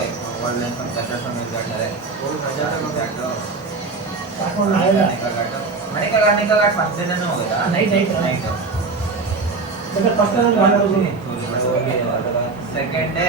ಒಳ್ಳೆ ದಸರಾಶ್ವಮೇಧ ಘಾಟ್ ಇದೆ ಸಾಕೊಂಡು ಆಗಲ್ಲ. ಮಣಿಕಾ ಘಾಟ್ ಫಸ್ಟ್ ದಿನನೂ ಹೋಗೋದಾ Night. ನೈಟ್ ಬೇಕಾದ್ರೆ ಫಸ್ಟ್ ಅಲ್ಲಿ ಮಾಡೋದು. Second day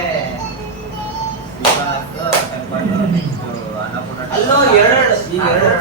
Vishwanath temple next Annapurna ಅಲ್ಲೋ ಎರಡು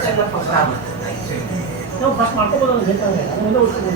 ಟೈಮ್ ಫಸ್ಟ್ ಆಗುತ್ತೆ. ನಾವು ಫಸ್ಟ್ ಮಾಡ್ಕೋಬೋದು ಅಂತ ಬೇಕಾದ್ರೆ ಅದನ್ನೆಲ್ಲ ಉಳಿಸ್ಕೊಂಡು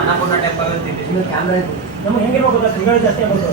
ಅನ್ನಪೂರ್ಣ ಟೆಂಪಲ್ ಇನ್ನು ಕ್ಯಾಮ್ರಾ ನಮ್ಗೆ ಹೆಂಗೆ ಗೊತ್ತಾ ತಿಂಗಳು ಜಾಸ್ತಿ ಆಗೋದು.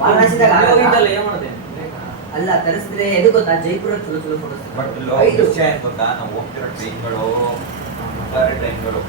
ವಾರಣಾಸಿದಾಗ ಅಲ್ಲಿ ಆಗಲ್ಲ. ಹೋಗಿದ್ದಲ್ಲ, ಏನ್ ಮಾಡಿದೆ? ಅಲ್ಲ ತರಿಸಿದ್ರೆ ಎದು ಗೊತ್ತಾ ಜೈಪುರ ಚಲೋ ಫೋಟೋಸ್ ಬಟ್ ಐದು ವಿಷಯ ಏನ್ ಗೊತ್ತಾ ನಾವು ಹೋಗ್ತಿರೋ ಟ್ರೈನ್ಗಳು ಟ್ರೈನ್ಗಳು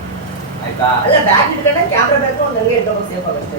ಆಯ್ತಾ ಅಲ್ಲ ಬ್ಯಾಗ್ ಇಟ್ಕೊಂಡೆ ಕ್ಯಾಮ್ರಾ ಬೇಕು ಒಂದು ಹಂಗೆ ಇಟ್ಕೊಂಡು ಸೇಫ್ ಆಗುತ್ತೆ.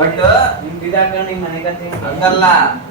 ಬಟ್ ನಿಮ್ದು ಇದಾಕೊಂಡು ನಿಮ್ ಮನೆಗೆ ಹಂಗಲ್ಲ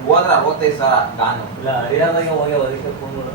ಹೋದ್ರ 65 ಸಾವಿರ ಗಾನು ಇಲ್ಲ ಇಡೋದಾಗ ಹೋಗಿ ಅದಕ್ಕೆ ಫೋನ್ ಮಾಡು.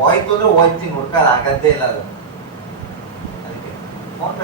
ಹೋಯ್ತು ಅಂದ್ರೆ ಹೋಯ್ತೀನಿ ಹುಡ್ಕಾದ ಆಗದ್ದೇ ಇಲ್ಲ ಅದು ಅದಕ್ಕೆ ಫೋನ್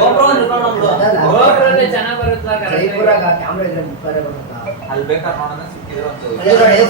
GoPro ಒಂದು ಹಿಡ್ಕೊಂಡು ಹೋಗ್ಬಿಡು. ಅದಲ್ಲ. GoPro ಅಲ್ಲಿ ಚೆನ್ನಾಗ್ ಬರುತ್ತಲ್ಲ correct ಆಗಿ. ಜೈಪುರಾಗ ಕ್ಯಾಮ್ರಾ ಇದ್ರೆ ಮುಪ್ಪಾರೆ ಬರುತ್ತಾ ಅಲ್ಲಿ ಬೇಕಾದ್ರೆ ನೋಡೋಣ ಸಿಕ್ಕಿದ್ರೆ ಒಂದು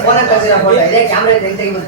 ಫೋನ್ ತೆಗ್ದಿರೋ ಫೋಟೋ ಇದೇ ಕ್ಯಾಮ್ರಾ ಹೆಂಗ್ ತೆಗಿಬೋದು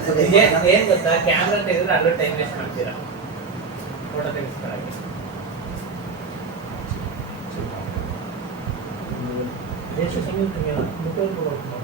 ಏನ್ ಗೊತ್ತಾ, ಕ್ಯಾಮ್ರಾ ತೆಗೆದ್ರೆ ಅಲ್ಲೂ ಟೈಮ್ ವೇಸ್ಟ್ ಮಾಡ್ತೀರಾ ಫೋಟೋ ತೆಗಿಸ್ಕೊಳಕ್ಕೆ. ದೇಶ ಸಂಗೀತ ತೆಗೆಯಲ್ಲ ಮುಖ್ಯವಾಗಿ ಕೊಡಬೇಕು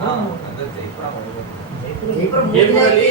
ಹಾ, ಅದು ಜೈಪುರ ಹೋಗ್ಬೇಕು. ಜೈಪುರ ಜೈಪುರಲ್ಲಿ ಮೂರನೇ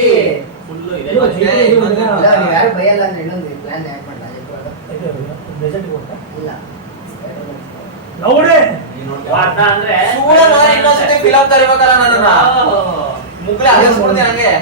ಫುಲ್ ಇದೆ. ಇಲ್ಲ, ಜೈಪುರ ಮತ್ತೆ ಇಲ್ಲ ನೀವು ಯಾರು ಭಯಲ್ಲ ಅಂದ್ರೆ ಇನ್ನೊಂದು ಪ್ಲಾನ್ ಯಾಕೆ ಮಾಡಲ್ಲ ಜೈಪುರಾಗ ಡೆಸರ್ಟ್ ಹೋಗ್ತಾ ಇಲ್ಲ ನೋಡೆ ವಾರ್ತ ಅಂದ್ರೆ ಸುಮ್ನೆ ನಾನು ಇನ್ನೊಂದ್ಸತಿ ಫಿಲಂ ಕರಿಬೇಕಲ್ಲ ನನ್ನನ್ನ ಮುಗ್ಲೆ ಅದೇ ಸುಮ್ನೆ ಹಂಗೆ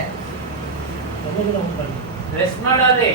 ರೆಸ್ಟ್ ಮಾಡೋರಿ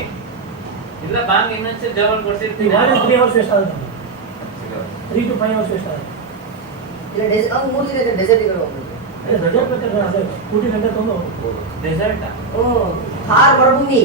ಇಲ್ಲ ಬಾಂಗ್ ಇನ್ನೊಂದ್ಸತಿ ಜವಲ್ ಕೊಡ್ಸಿರ್ತೀವಿ. 3 hours ವೇಸ್ಟ್ ಆಗುತ್ತೆ 3 to 5 hours ವೇಸ್ಟ್ ಆಗುತ್ತೆ. ಇಲ್ಲ ಅವ್ನು 3 ದಿನ ಡೆಸರ್ಟ್ ಇರೋ ಹೋಗ್ಬೇಕು ಡೆಸರ್ಟ್ ಬೇಕಾದ್ರೆ ಅದೇ ಸ್ಕೂಟಿ ಗಂಟೆ ತಗೊಂಡು ಹೋಗ್ಬೋದು. ಡೆಸರ್ಟ್ ಕಾರ್ ಮರುಭೂಮಿ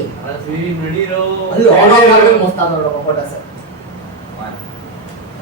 ನಡೀರೋ ಅಲ್ಲಿ ಆನ್ ಮಸ್ತ್ ಆದ ನೋಡೋ ಫೋಟೋಸ್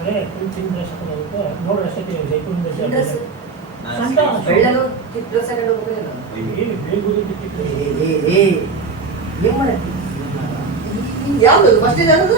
ಅದೇ ಫುಲ್ ಚಿನ್ ಡ್ರೆಸ್ ಹಾಕೊಂಡು ಹೋಗುತ್ತೆ ನೋಡ್ರಿ ಅಷ್ಟೇ ಜೈಪುರಿಂದ ಡ್ರೆಸ್ ಸಂತ ಬೆಳ್ಳಲು ಚಿಕ್ಕ ಡ್ರೆಸ್ ಹಾಕೊಂಡು ಹೋಗ್ಬೇಕು ನಾನು ಏನು ಬೇಗ ಬಿಟ್ಟಿತ್ತು ಏನ್ ಮಾಡತ್ತಿ ಯಾವ್ದು ಫಸ್ಟ್ ಇದೆ ಅನ್ನೋದು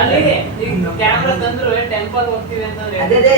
ಅಲ್ಲಿ ಈಗ ಕ್ಯಾಮ್ರಾ ತಂದ್ರು ಟೆಂಪಲ್ ಹೋಗ್ತೀವಿ ಅಂತಂದ್ರೆ ಅದೇ ಅದೇ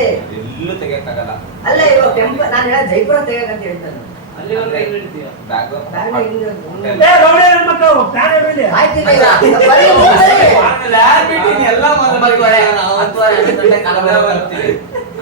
ಎಲ್ಲೂ ತೆಗಿಯಕ್ಕಾಗಲ್ಲ ಅಲ್ಲ ಇವಾಗ ಟೆಂಪಲ್ ನಾನು ಹೇಳ ಜೈಪುರ ತೆಗಕಂತ ಹೇಳ್ತಾನೆ ಅಲ್ಲಿವರೆಗೂ ಹೆಂಗ್ ಹಿಡಿತೀಯ? ಬ್ಯಾಗ್ ಬ್ಯಾಗ್ ಹಿಂಗೆ ಏ ನೋಡ್ರಿ ನನ್ನ ಮಕ್ಕಳು ಪ್ಲಾನ್ ಹೇಳಿದೆ ಆಯ್ತಿಲ್ಲ ಬರೀ ಹೋಗ್ತಾರೆ. ಆಮೇಲೆ ಯಾರ್ ಬಿಟ್ಟಿನಿ ಎಲ್ಲ ಒಂಬತ್ತುವರೆ, ಹತ್ತುವರೆ, 11 ಗಂಟೆ ಕಾಲ ಬರೋ ಬರ್ತೀವಿ.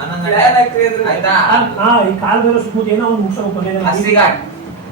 11 ಗಂಟೆ ಆಯ್ತಾ ಹಾ ಈ ಕಾಲ್ ಬೇರೆ ಸುತ್ತ ಏನೋ ಒಂದು ಮುಗಿಸೋಕೆ ಹಸಿಘಾಟ್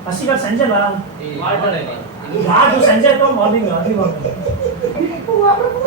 ಹಸಿಘಾಟ್ ಸಂಜೆನಾ ಮಾಡ್ಕೊಳ್ಳಿ. ಯಾರು ಸಂಜೆ ಅಥವಾ ಮಾರ್ನಿಂಗ್ ಅರ್ಲಿ ಮಾರ್ನಿಂಗ್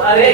ಅದೇ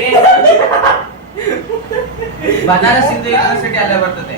ಬನಾರಸ್ ಇಂದ ಯೂನಿವರ್ಸಿಟಿ ಅಲ್ಲೇ ಬರ್ತದೆ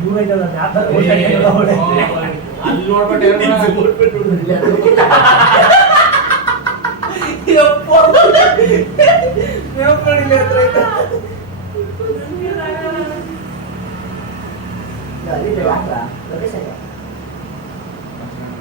ದೂರ ಇದೆಯಲ್ಲ ಅಲ್ಲಿ ನೋಡ್ಬಿಟ್ಟು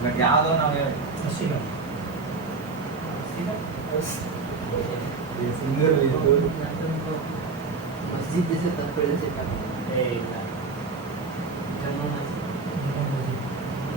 ಬಟ್ ಯಾವ್ದೋ ನಾವು ಹಸಿಘಾಟ್ ಮಸ್ಜಿದ್ ದಿವಸ ತಪ್ಪು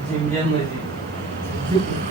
ಜಿಮ್ ಮಸ್ಜಿದ್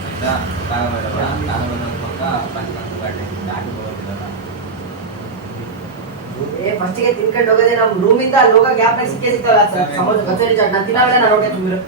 ಆಯ್ತಾ ಕಾಗಬರ ಪಕ್ಕ ಪಂಚಮಂತ ಘಾಟ್ ದಾಟಿ ಹೋಗೋದಿಲ್ಲ ಫಸ್ಟಿಗೆ ತಿನ್ಕೊಂಡು ಹೋಗೋದೇ ನಾವು ರೂಮಿಂದ ಅಲ್ಲಿ ಹೋಗೋ ಗ್ಯಾಪ್ ಸಿಕ್ಕೇ ಸಿಗ್ತಾವಲ್ಲ ಸಮುದ್ರ ಕಚೇರಿ ಜಾಗ ನಾನು ತಿನ್ನಾಗಲೇ ನಾನು ರೋಟೆ ತುಂಬಿರು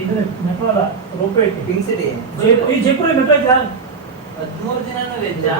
ಇದು ಮೆಟ್ರೋ ಅಲ್ಲ ರೋಪೇ ಐತಿ ಪಿಂಕ್ ಸಿಟಿ ಈ ಜೈಪುರ ಮೆಟ್ರೋ ಐತಾ 13 ದಿನನೂ ವೆಜ್ಜಾ?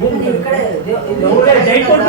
ನೀವು ಈ ಕಡೆ ಜೈಪುರ್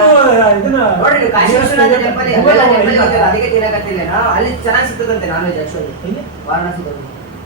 ಇದನ್ನ ನೋಡ್ರಿ ನೀವು ಕಾಶಿ ವಿಶ್ವನಾಥ ಟೆಂಪಲ್ ಎಲ್ಲ ಟೆಂಪಲ್ ಹೋಗ್ತೀರ ಅದಕ್ಕೆ ತಿನ್ನಕತ್ತಿಲ್ಲ ಅಲ್ಲಿ ಚೆನ್ನಾಗಿ ಸಿಗ್ತದಂತೆ ನಾನ್ ವೆಜ್ ಆಕ್ಚುಲಿ ಇಲ್ಲಿ ವಾರಣಾಸಿ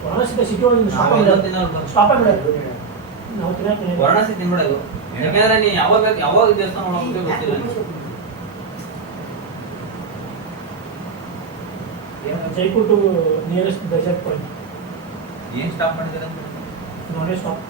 ವಾರಣಾಸಿ ಸಿಟಿ ಒಳಗೆ ಸ್ಟಾಪ್ ಆಗಿಬಿಡೋದು ನಾವು ತಿನ್ನಕ್ಕೆ ವಾರಣಾಸಿ ತಿನ್ಬಿಡೋದು. ಯಾಕಂದ್ರೆ ನೀ ಯಾವಾಗ ದೇವಸ್ಥಾನ ಹೋಗೋದು ಗೊತ್ತಿಲ್ಲ. Jaipur to nearest desert point ಏನ್ ಸ್ಟಾಪ್ ಮಾಡಿದ್ರೆ ನಾನೇ ಸ್ಟಾಪ್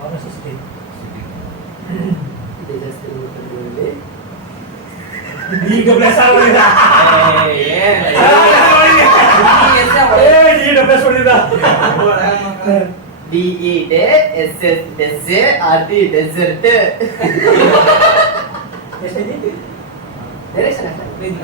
ವಾರಣಾಸಿ ಸಿಟಿ ಈಗ ಪ್ಲೇಸ್ ಆಗೋದಿಲ್ಲ ಈಗ ಪ್ಲೇಸ್ ಹೊಡಿದ DESSRT ಡೆಸರ್ಟ್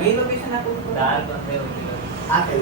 ಏನ್ ಲೊಕೇಶನ್ ಡಾರ್ಕ್ ಅಂತ ಹೋಗಿಲ್ಲ. ಹಾಕಿ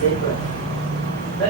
ಜೈಪುರ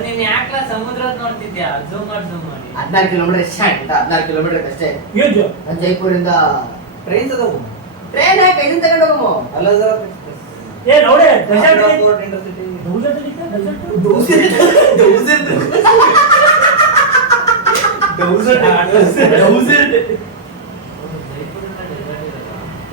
ನೀನ್ ಯಾಕ್ಲ ಸಮುದ್ರ ನೋಡ್ತಿದ್ಯಾ? ಝೂಮ್ ಮಾಡಿ 14 ಕಿಲೋಮೀಟರ್ ಎಷ್ಟೇ ಆಯ್ತಾ 14 ಕಿಲೋಮೀಟರ್ ಅಷ್ಟೇ ಯೂಜ್ ನಾನು ಜೈಪುರಿಂದ ಟ್ರೈನ್ಸ್ ಅದಾವು. ಟ್ರೈನ್ ಯಾಕೆ ಇದನ್ನ ತಗೊಂಡು ಹೋಗಮ್ಮ ಅಲಜಾರ್ ಏ ನೋಡಿ ಡೆಸರ್ಟ್ ಪೋರ್ಟ್ ಇಂಟರ್ಸಿಟಿ ಡೆಸರ್ಟ್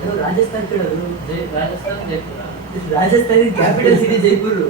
ಇದು ರಾಜಸ್ಥಾನ್ ಕಡೆದು Rajasthan Jaipur Rajasthani capital city Jaipur.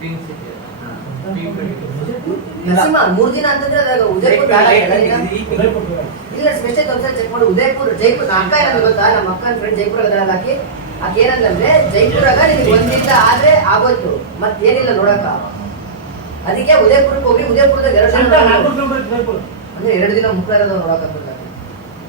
Pink city Narasimha 3 ದಿನ ಅಂತಂದ್ರೆ ಅದಾಗ ಉದಯಪುರ ಬೇಡ ಎಲ್ಲ ದಿನ? ಉದಯಪುರ ಬೇಡ. ಇಲ್ಲ ಸ್ಪೆಷಲ್ ಒಂದ್ಸಲ ಚೆಕ್ ಮಾಡಿ ಉದಯಪುರ ಜೈಪುರ. ನನ್ನ ಅಕ್ಕ ಏನಂದ್ರೆ ಗೊತ್ತಾ, ನಮ್ಮ ಅಕ್ಕನ ಫ್ರೆಂಡ್ ಜೈಪುರ ಅದಲ್ಲ ಆಕಿ ಏನಂದ್ರೆ ಜೈಪುರಾಗ ನಿನಗೆ ಒಂದಿನ ಆದ್ರೆ ಆಗೋಯ್ತು ಮತ್ತೇನಿಲ್ಲ ನೋಡಕ. ಅದಕ್ಕೆ ಉದಯಪುರಕ್ಕೆ ಹೋಗಿ ಉದಯಪುರದಾಗ 2 ಸಂತ ದಿನ 4 ಕಿಲೋಮೀಟರ್ ಉದಯಪುರ. ಅಂದ್ರೆ 2 ದಿನ ಮುಖ ಇರೋದು ನೋಡಕ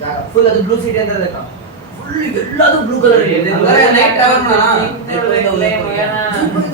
ಜಾಗ ಫುಲ್. ಅದು ಬ್ಲೂ ಸಿಟಿ ಅಂತ ಅದಕ್ಕ ಫುಲ್ ಎಲ್ಲದು ಬ್ಲೂ ಕಲರ್ ಇದೆ. ನೈಟ್ ಟ್ರಾವೆಲ್ ಮಾಡೋಣ.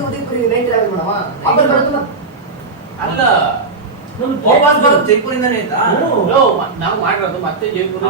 ಉದಯಪುರ ನೈಟ್ ಟ್ರಾವೆಲ್ ಮಾಡವ ವಾಪಸ್ ಬರೋದು. ಅಲ್ಲ ವಾಪಸ್ ಬರೋದು ಜೈಪುರಿಂದಾನೇ ಆಯ್ತಾ? ಹ್ಞೂ. ನಾವು ಮಾಡಿರೋದು ಮತ್ತೆ ಜೈಪುರ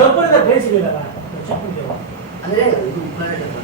ಜೋಧ್ಪುರದ ಟ್ರೈನ್ ಸಿಗಲ್ಲ ಅಂದ್ರೆ ಇದು ಉಪ್ಪಾರ ಟೆಂಪಲ್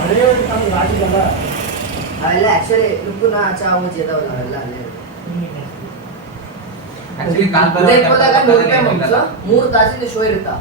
ಹಳೆ ಕಾಲದ ರಾಜ್ಯದಲ್ಲ. ಅವೆಲ್ಲ ಆಕ್ಚುಲಿ ಲುಕ್ಕುನ ಚಾಮುಜಿ ಅದಾವಲ್ಲ ಅವೆಲ್ಲ ಅಲ್ಲೇ. ಆಕ್ಚುಲಿ ಕಾಲ್ಬರ ಉದಯಪುರದಾಗ 100 ರೂಪಾಯಿ ಮುಗಿಸು 3 ತಾಸಿನ ಶೋ ಇರುತ್ತಾ.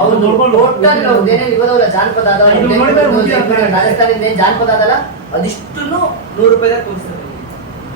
ಅವ್ರು ನೋಡ್ಕೊಂಡು ಟೋಟಲ್ ಏನೇನು ಇರೋದಲ್ಲ ಜಾನಪದ ಅದಾವ ಇದು ನೋಡಿದ್ರೆ ಮುಗಿಯುತ್ತೆ. ರಾಜಸ್ಥಾನದಿಂದ ಏನ್ ಜಾನಪದ ಅದಲ್ಲ ಅದಿಷ್ಟು 100 ರೂಪಾಯಿದಾಗ ತೋರಿಸ್ತಾರೆ.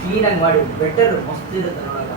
ಕ್ಲೀನ್ ಆಗಿ ಮಾಡಿ ಬೆಟರ್ ಮಸ್ತ್ ಇರುತ್ತೆ ನೋಡಕ.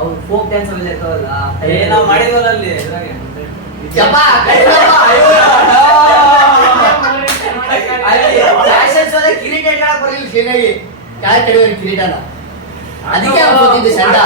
ಅವ್ರು ಫೋಕ್ ಡ್ಯಾನ್ಸ್ ಅವೆಲ್ಲ ಇರ್ತಾವಲ್ಲ ನಾವು ಮಾಡಿದ್ವಲ್ಲ ಅಲ್ಲಿ ಇದ್ರಾಗೆ. ಫ್ಯಾಷನ್ ಶೋದಾಗ ಕಿರೀಟ ಇಟ್ಕೊಳಕ್ ಬರಲಿಲ್ಲ ಕ್ಲೀನ್ ಆಗಿ ಕಾಯಿ ಕಡಿಯೋರು ಕಿರೀಟನ. ಅದಕ್ಕೆ ಅವ್ರು ಗೊತ್ತಿದ್ದು ಚಂದ.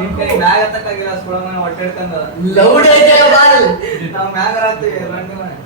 ನಿಮ್ ಕೈ ಮ್ಯಾಗ ಹತ್ತಕ್ಕಾಗಿಲ್ಲ ಸುಳಮನೆ ಹೊಟ್ಟೆ ಹಿಡ್ಕೊಂಡು ಲೌಡ್ ಐತೆ ಬಾಲ್. ನಾವು ಮ್ಯಾಗ ರಾತ್ರಿ ರಂಡಿ ಮನೆ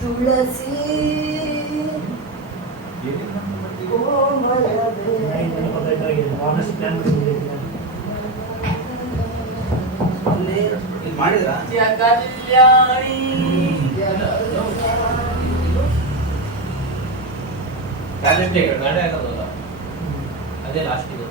ತುಳಸಿ ಇಲ್ಲಿ ಮಾಡಿದ್ರಾ? ಗಾಡಿ ಹಾಕೋದಲ್ಲ ಅದೇ ಲಾಸ್ಟ್ ಇದು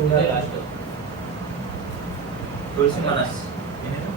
ಇದೇ ಲಾಸ್ಟ್. ತುಳಸಿ ಮನಸ್ ಏನೇನು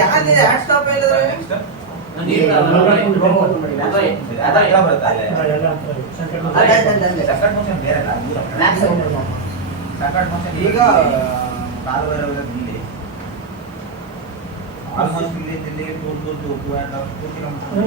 ಯಾಕೆ ಹ್ಯಾಟ್ ಸ್ಟಾಪ್ ಹೇಳಿದ್ರೆ ನೆಕ್ಸ್ಟ್ ಅದೇ ಬರುತ್ತೆ ಅಲ್ಲೇ ಸಕಟ್ ಮೋಷನ್ ಬೇರೆ ಸಕಟ್ ಮೋಷನ್ ಈಗ ಕಾಲು ಬರೋದ್ರೆ ಇಲ್ಲಿ ಆಲ್ಮೋಸ್ಟ್ ಇಲ್ಲಿ ದೂರ 2.5 ಕಿಲೋಮೀಟರ್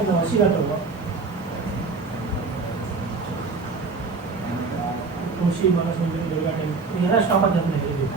ತುಳಸಿ ಮಾನಸ ಮಂದಿರ ದುರ್ಗಾ ಟೆಂಪಲ್ ಎಲ್ಲ ಸ್ಟಾಪ್ ಅಂತ ಹೇಳಿದ್ವಿ.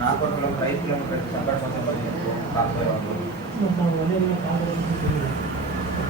4 ಕಿಲೋಮೀಟರ್ 5 ಕಿಲೋಮೀಟರ್ ಸಕಟ್ ಮೋಷನ್ ಬಂದಿತ್ತು ಕಾಲು ಬರೋದು. ನಾವು ಮನೆಯಲ್ಲ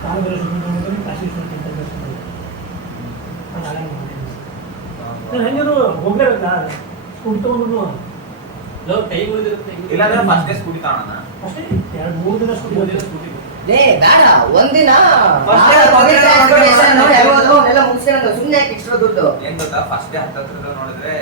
ಕಾಲು ಬರೋ ಸುಮ್ಮನೆ ಕಾಶೀಶ್ವರ ಟೆಂಪಲ್ ಹೆಂಗರು ಹೋಗ್ಲೇಬೇಕಾ ಸ್ಕೂಟಿ ತಗೊಂಡ್ರು ಲೋ ಟೈಮ್ ಉಳಿದಿರುತ್ತೆ. ಇಲ್ಲಾಂದ್ರೆ ಫಸ್ಟ್ ಡೇ ಸ್ಕೂಟಿ ತಗೋಣ. ಅಷ್ಟೇ 2-3 ದಿನ ಸ್ಕೂಟಿ ಲೇ ಬೇಡ ಒಂದಿನ First day ಎಲ್ಲ ಮುಗಿಸ್ಕೊಂಡು ಸುಮ್ಮನೆ ಎಕ್ಸ್ಟ್ರಾ ದುಡ್ಡು. ಏನ್ ಗೊತ್ತಾ ಫಸ್ಟ್ ಡೇ ಹತ್ರ ನೋಡಿದ್ರೆ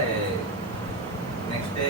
ನೆಕ್ಸ್ಟ್ ಡೇ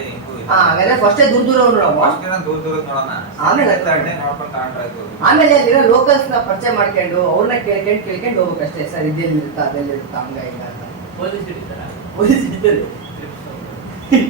ಹಾಗಾದ್ರೆ ಫಸ್ಟ್ ದೂರ ದೂರ ನೋಡವ. ಫಸ್ಟ್ ಡೇ ದೂರ ದೂರ ನೋಡೋಣ. ಆಮೇಲೆ ಥರ್ಡ್ ಡೇ ನೋಡ್ಕೊಂಡು ತಗೊಂಡ್ರಾಯ್ತು. ಆಮೇಲೆ ಅಲ್ಲಿರೋ ಲೋಕಲ್ಸ್ ನ ಪರಿಚಯ ಮಾಡ್ಕೊಂಡು ಅವ್ರನ್ನ ಕೇಳ್ಕೊಂಡು ಹೋಗ್ಬೇಕಷ್ಟೇ. ಸರ್ ಇದೆಲ್ಲಿ ಇರುತ್ತಾ ಅದೆಲ್ಲಿ ಇರುತ್ತಾ ಹಂಗ ಹಿಂಗ ಅಂತ. ಪೊಲೀಸ್ ಹಿಡಿತಾರ ಪೊಲೀಸ್ ಹಿಡಿತಾರೆ.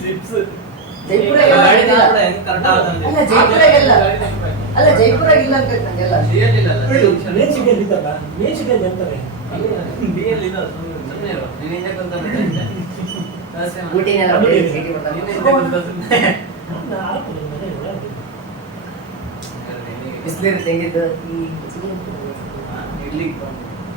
ಟ್ರಿಪ್ಸ್ ಜೈಪುರ ಗಾಡಿ ಕೂಡ ಹೆಂಗ್ ಕರೆಕ್ಟ್ ಆಗುತ್ತೆ ಅಲ್ಲ ಜೈಪುರಾಗೆಲ್ಲ ಅಲ್ಲ ಜೈಪುರಾಗ ಇಲ್ಲ ಅಂತ ನಂಗೆಲ್ಲ ರಿಯಲ್ ಇಲ್ಲ ಮೇನ್ ಸಿಟಿಯಲ್ಲಿ ಇದ್ದಲ್ಲ ಮೇನ್ ಸಿಟಿಯಲ್ಲಿ ಅಂತಾರೆ ರಿಯಲ್ ಇಲ್ಲ ಸುಮ್ಮನೆ ಇರು ನೀನು ಹಿಂದೆ ಕುಂತ್ಕೊಂಡ್ರೆ ಊಟಿನೆಲ್ಲ ಸಿಟಿ ಬರ್ತಾನೆ. ನೀನು ಹಿಂದೆ ಕುಂತ್ಕೊ ಸುಮ್ಮನೆ ಬಿಸಿಲಿರುತ್ತೆ ಹೆಂಗಿದ್ದು ಇಡ್ಲಿ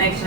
ನೆಕ್ಸ್ಟ್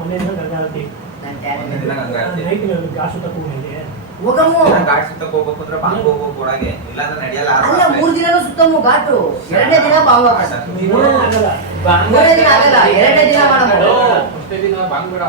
ಒಂದೇ ದಿನ ಗಂಗಾವತಿ ನೈಟ್ ಗಾಸು ತಗೊಂಡಿದ್ದೆ ಹೋಗಮ್ಮು. ಘಾಟ್ ಸುತ್ತಕ್ಕೆ ಹೋಗ್ಬೇಕು ಅಂದ್ರೆ ಬಾಂಗ್ ಹೋಗ್ಬೇಕು ಒಳಗೆ, ಇಲ್ಲಾಂದ್ರೆ ನಡೆಯಲ್ಲ. ಅಲ್ಲ 3 ದಿನನೂ ಸುತ್ತಮು ಘಾಟು. 2ನೇ ದಿನ ಬಾಂಗ್ ವಾಪಸ್. ಆಗಲ್ಲ 3ನೇ ದಿನ ಆಗಲ್ಲ 2ನೇ ದಿನ ಮಾಡಬಹುದು. ಫಸ್ಟ್ ದಿನ ಬಾಂಗ್ಬೇಡ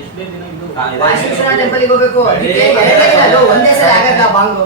ಎಷ್ಟನೇ ದಿನ ಇದು ವಾಸುದೇವ ಟೆಂಪಲ್ಗೆ ಹೋಗ್ಬೇಕು. ಅದಕ್ಕೆ 2ನೇ ದಿನ ಅಲ್ಲ ಒಂದೇ ಸಲ ಆಗಲ್ಲ ಬಾಂಗ್.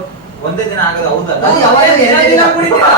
ಒಂದೇ ದಿನ ಆಗದ. ಹೌದಲ್ಲ ಅದು ಯಾವಾಗ 2ನೇ ದಿನ ಕುಡಿತೀರಾ?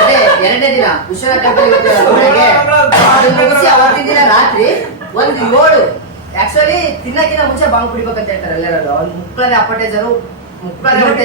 ಅದೇ 2ನೇ ದಿನ ಉಷಾ ಟೆಂಪಲ್ಗೆ ಹೋಗ್ತೀರಾ ಅದನ್ನ ಮುಗಿಸಿ ಅವತ್ತಿನ ದಿನ ರಾತ್ರಿ 7 ಆಕ್ಚುಲಿ ತಿನ್ನಕ್ಕಿಂತ ಮುಂಚೆ ಬಾಂಗ್ ಕುಡಿಬೇಕಂತ ಹೇಳ್ತಾರೆ ಎಲ್ಲರೂ. ಒಂದು ಮುಕ್ಕಳರೆ ಅಪ್ಪಟೇಜರು ಮುಕ್ಕಳರೆ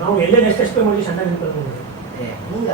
ನಾವು ಎಲ್ಲೇ ನೆಕ್ಸ್ಟ್ ಮಾಡಿ ಚೆನ್ನಾಗಿ ಕರ್ಕೊಂಡು ಹಿಂಗ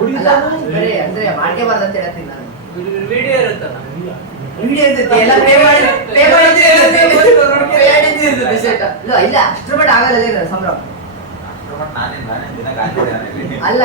ಹುಡುಗಿಲ್ಲ ಬರೇ ಅಂದ್ರೆ ಮಾಡ್ಕೋಬಾರ್ದು ಅಂತ ಹೇಳ್ತೀನಿ ನಾನು. ವಿಡಿಯೋ ಇರುತ್ತಲ್ಲ ವಿಡಿಯೋ ಇರ್ತೈತಿ ಎಲ್ಲ ಪೇ ಮಾಡಿ ಇಲ್ಲ ಇಲ್ಲ ಅಷ್ಟ್ರ ಬಟ್ ಆಗಲ್ಲ ಸಂಭ್ರಮ. ನಾನೇ ದಿನ ಗಾಡಿ ಅಲ್ಲ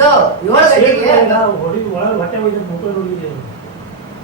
ಲೋ 7 ಗಂಟೆಗೆ ಹೊಡಿ ಒಳಗೆ ಹೊಟ್ಟೆ ಹೋಯ್ತು ಮುಕ್ಕಳು ನೋಡಿದ್ದೆ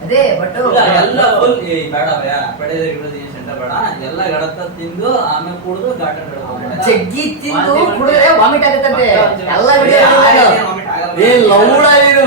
ಅದೇ ಬಟ್ ಎಲ್ಲ ಫುಲ್ ಬೇಡ ಪಡೆದ ಇಡೋದು ಏನು ಸೆಂಟ ಬೇಡ ಎಲ್ಲ ಗಡತ ತಿಂದು ಆಮೇಲೆ ಕುಡಿದು ಘಾಟ ಜಗ್ಗಿ ತಿಂದು ಕುಡಿದ್ರೆ ವಾಮಿಟ್ ಆಗುತ್ತಂತೆ ಎಲ್ಲ ವಿಡಿಯೋ ಏ ಲೌಡ ಇದು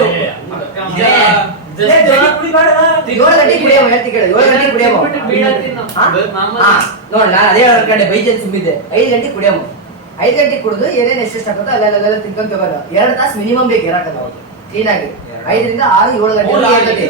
ಏಳು ಗಂಟೆ ಕುಡಿಯಮ್ಮ ಹೇಳ್ತಿ ಕೇಳು 7 ಗಂಟೆ ಕುಡಿಯಮ್ಮ ನೋಡ್ ನಾನು ಅದೇ ಹೇಳ್ಕೊಂಡೆ ಬೈಜನ್ ಸುಮ್ಮಿದ್ದೆ 5 ಗಂಟೆ ಕುಡಿಯಮ್ಮ 5 ಗಂಟೆ ಕುಡಿದು ಏನೇನು ಎಷ್ಟೆಷ್ಟು ಹಾಕುತ್ತೋ ಅಲ್ಲೆಲ್ಲ ತಿನ್ಕೊಂಡ್ ತಗೋಲ್ಲ 2 ತಾಸು ಮಿನಿಮಮ್ ಬೇಕು ಇರಾಕಲ್ಲ ಅವ್ರು ಕ್ಲೀನ್ ಆಗಿ 5 ರಿಂದ 6 7 ಗಂಟೆ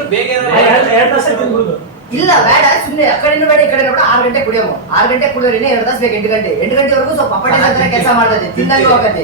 ಇಲ್ಲ ಬೇಡ ಸುಮ್ಮನೆ ಆ ಕಡೆನೂ ಬೇಡ ಈ ಕಡೆ ಬೇಡ 6 ಗಂಟೆ ಕುಡಿಯಮ್ಮ 6 ಗಂಟೆ ಕುಡಿದ್ರೆ 2 ತಾಸು ಬೇಕು 8 ಗಂಟೆವರೆಗೂ ಸ್ವಲ್ಪ ಅಪ್ಪಟೆ ಹತ್ರ ಕೆಲಸ ಮಾಡ್ತದೆ ತಿನ್ನಂಗೂ ಹೋಗತ್ತೆ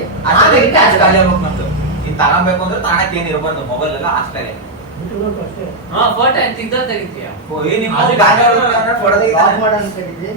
ತಗೊಂಬೇಕು ಅಂದ್ರೆ ತಾಣಕ್ಕೆ ಏನ್ ಇರಬಾರ್ದು ಮೊಬೈಲ್ ಎಲ್ಲ ಅಷ್ಟೇ ಆಫ್ ಮಾಡು ಅಂತ ಹೇಳಿದ್ದೆ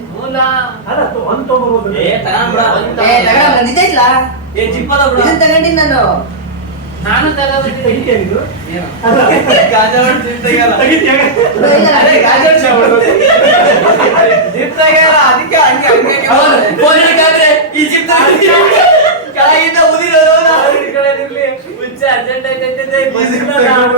ನಿಜ ಇಲ್ಲ ಇದನ್ನ ತಗೊಂಡಿನಿ ನಾನು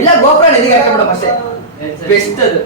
ಇಲ್ಲ ಗೋಪುರ ನದಿಗೆ ಹಾಕ್ಬಿಡೋ ಅಷ್ಟೇ ಬೆಸ್ಟ್ ಅದು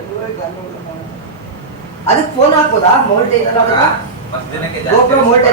ಅದಕ್ಕೆ ಫೋನ್ ಹಾಕ್ಬೋದಾ ಮೋಲ್ಟೇ ಗೋಪುರ ಮೋಲ್ಟೇ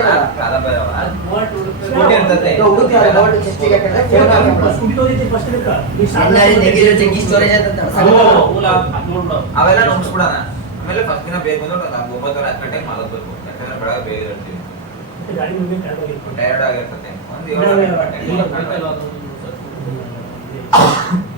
ಅವೆಲ್ಲ ನೋಡ್ಸ್ಬಿಡೋಣ ಆಮೇಲೆ ಫಸ್ಟ್ ದಿನ ಬೇಕು ಅಂದ್ರೆ 9:10 ಗಂಟೆಗೆ ಮಲಗಬೇಕು ಯಾಕಂದ್ರೆ ಬೆಳಗ್ಗೆ ಬೇಗ ಇರ್ತೀವಿ ಟೈರ್ಡ್ ಆಗಿರ್ತದೆ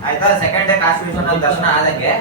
ಆಯ್ತಾ ಸೆಕೆಂಡ್ ಡೇ ಕಾಶಿ ವಿಶ್ವನಾಥ ದರ್ಶನ ಆದಂಗೆ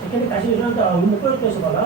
ಸೆಕೆಂಡ್ ಕಾಶಿ ವಿಶ್ವನಾಥ ಮುಖ್ಯ ಪ್ಲೇಸ್ ಅಲ್ಲ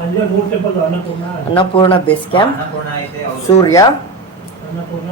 ಅಲ್ಲಿ 3 temple Annapurna base camp Annapurna ಐತೆ ಸೂರ್ಯ ಅನ್ನಪೂರ್ಣ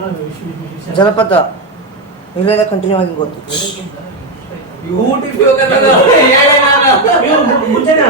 ಜಲಪಾತ ಇಲ್ಲೆಲ್ಲ ಕಂಟಿನ್ಯೂ ಆಗಿ ಗೊತ್ತು ಮುಂಚೆನೆ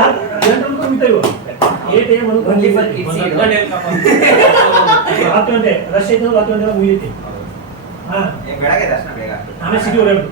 8 AM ರಶ್ ಐತೆ 10 ಗಂಟೆ ಮುಗಿಯುತ್ತೆ ಬೆಳಗ್ಗೆ ದರ್ಶನ ಬೇಗ ಆಗ್ತದೆ ಆಮೇಲೆ ಸಿಟಿ ಹೊರಡು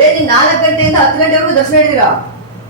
ಏ ನೀನ್ 4 ಗಂಟೆಯಿಂದ 10 ಗಂಟೆವರೆಗೂ ದರ್ಶನ ಹಿಡಿದಿರಾ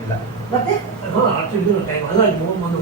ಇಲ್ಲ ಮತ್ತೆ ಟೈಮ್ ಅಲ್ಲ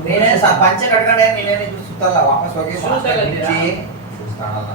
ನೀನೇ ಪಂಚೆ ಕಟ್ಕೊಂಡೆ ನೀನೇನಿದ್ರು ಸುತ್ತಲ್ಲ ವಾಪಸ್ ಹೋಗಿ ಶೂಸ್ ತಗೊಳಲ್ಲ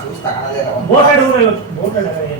ಶೂಸ್ ತಗೊಳ್ಳೋದೇ ಇಲ್ಲ ಬೋಟೆಡ್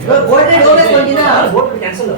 ಇವಾಗ ಬೋಟೆಡ್ ಹೋಗ್ಬೇಕು ಒಂದಿನ ಬೋಟೆಡ್ ಕ್ಯಾನ್ಸಲ್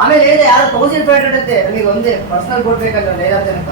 ಆಮೇಲೆ ಹೇಳಿದೆ ಯಾರು 1500 ಅಂತೆ ನನಗೆ ಒಂದೇ ಪರ್ಸನಲ್ ಬೋಟ್ ಬೇಕಲ್ಲ ಲೈಲಾ ತನಕ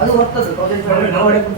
ಅದು ಹೊರ್ತದ್ದು 1500 ನಾವು ಹೊಡೆಯಕ್ಕೆ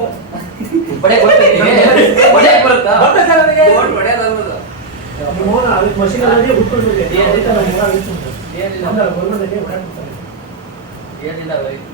ಮಷೀನ್ ಅಲ್ಲಿ ಹುಟ್ಕೊಂಡಿದೆ ಗೌರ್ಮೆಂಟ್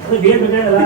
ಅದು ಬೇರೆ ಬೇಕಾಗಲ್ಲ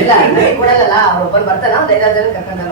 ಇಲ್ಲ ನನಗೆ ಕೊಡಲ್ಲ ಅವ್ರು ಒಬ್ಬರು ಬರ್ತಾನ ಲೈಲಾ ತನಕ ಕರ್ಕೊಂತಾನ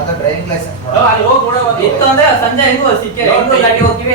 ಅದು ಡ್ರೈವಿಂಗ್ ಲೈಸೆನ್ಸ್ ಸಂಜೆ ಹೆಂಗು ಸಿಕ್ಕಿ ಹೋಗ್ತೀವಿ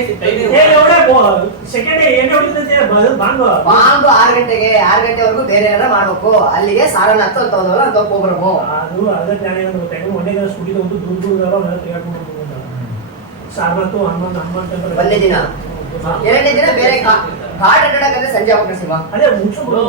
ಸೆಕೆಂಡ್ ಏನೇ ಹೊಡಿತಂತೆ ಬಾಂಗ್ ಬಾಂಬು 6 ಗಂಟೆವರೆಗೂ ಬೇರೆ ಏನಾರ ಮಾಡ್ಬೇಕು ಅಲ್ಲಿಗೆ ಸಾರನಾಥ್ ಅಂತ ಹೋದಲ್ಲ ಅಂತ ಹೋಗ್ಬರము ಅದು ಅದೇ ಪ್ಲಾನ್ ಏನಂತ ಗೊತ್ತಾಗ ಒಂದೇ ದಿನ ಸ್ಕೂಟಿಗೆ ಒಂದು ದೂರ ಅವನ್ನೆಲ್ಲ ತಿರುಗಾಡ್ಕೊಂಡು ಸಾರನಾಥ್ ಹನುಮಂತ ಒಂದೇ ದಿನ 2ನೇ ದಿನ ಬೇರೆ ಘಾಟ್ ಅಡ್ಡಾಡಕಂದ್ರೆ ಸಂಜೆ ಹೋಗ್ಬೇಕು ಶಿವ ಅದೇ ಮುಗಿಸ್ಬಿಡು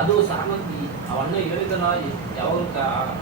ಅದು ಸಾಮಂತಿ ಅವನ್ನ ಹೇಳಿದಲ್ಲ ಯಾವ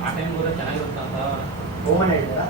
ಆ ಟೈಮ್ ಹೋದ್ರೆ ಚೆನ್ನಾಗಿರುತ್ತೆ ಅಂತ ಓಮನ್ ಹೇಳಿದಾರ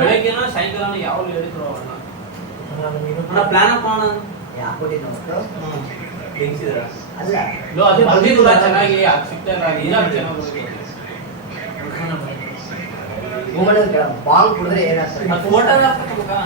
ಬೆಳಗ್ಗೆನೋ ಸಾಯಂಕಾಲ ಯಾವ ಹೇಳಿದ್ರು ಅವನ್ನ ಪ್ಲಾನ್ ಅಪ್ಪ ಯಾಕೊಟ್ಟಿದ್ದು ಅಲ್ಲ ಅದು ಬಂದಿಲ್ಲ ಚೆನ್ನಾಗಿ ಅದು ಸಿಗ್ತಾ ಇಲ್ಲ ಚೆನ್ನಾಗಿ ಓಮನ್ ಬಾಂಗ್ ಕುಡಿದ್ರೆ ಏನಾಗ್ತದೆ ಅದು ಫೋಟೋ ಹಾಕ್ಬೇಕಲ್ಲ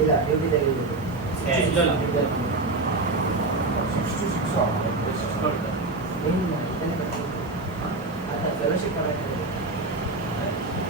ಇಲ್ಲ ಡ್ಯೂಟಿ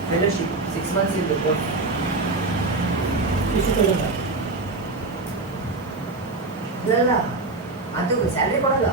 ಫೆಲೋಶಿಪ್ 6 months ಇರ್ಬೇಕು ಇಲ್ಲ ಅದು ಸ್ಯಾಲರಿ ಕೊಡಲ್ಲ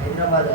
ಹೈದರಾಬಾದ್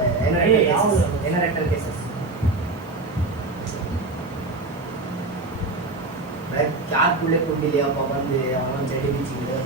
ಎನ್ಆರ್ಎಕ್ಟಲ್ ಕೇಸಸ್ ಕ್ಯಾಬ್ ಕುಳ್ಳೆ ಕೊಟ್ಟಿಲ್ಲ ಅಪ್ಪ ಬಂದು ಅವನ ಚಳಿ ಬೀಚಿಗೆ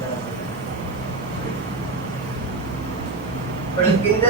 ಬೆಳಗ್ಗಿಂದ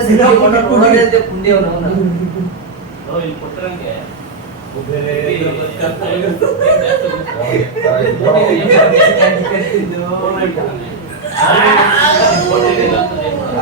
ಪುಣ್ಯವನು ಇಲ್ಲಿ ಕೊಟ್ಟರಂಗೆ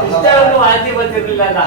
ಇಷ್ಟೊಂದು ವಾಂತಿ ಬರ್ತಿರ್ಲಿಲ್ಲ ಅಲ್ಲ.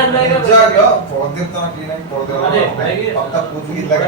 ಅಂದಾಗ ನಿಜವಾಗ್ಲೂ ತೊಳ್ದಿರ್ತಾನ ಕ್ಲೀನಾಗಿ ಅದೇ, ತೊಳ್ದಿರೋ ಪಕ್ಕ ಕೂದಲಿದ್ದಾಗ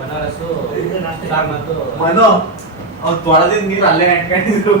ಬನಾರಸ್ಸು ಸಾರ್ ಮತ್ತು ಮನು ಅವ್ನು ತೊಳೆದಿದ್ ನೀರು ಅಲ್ಲೇ ಇಟ್ಕೊಂಡಿದ್ರು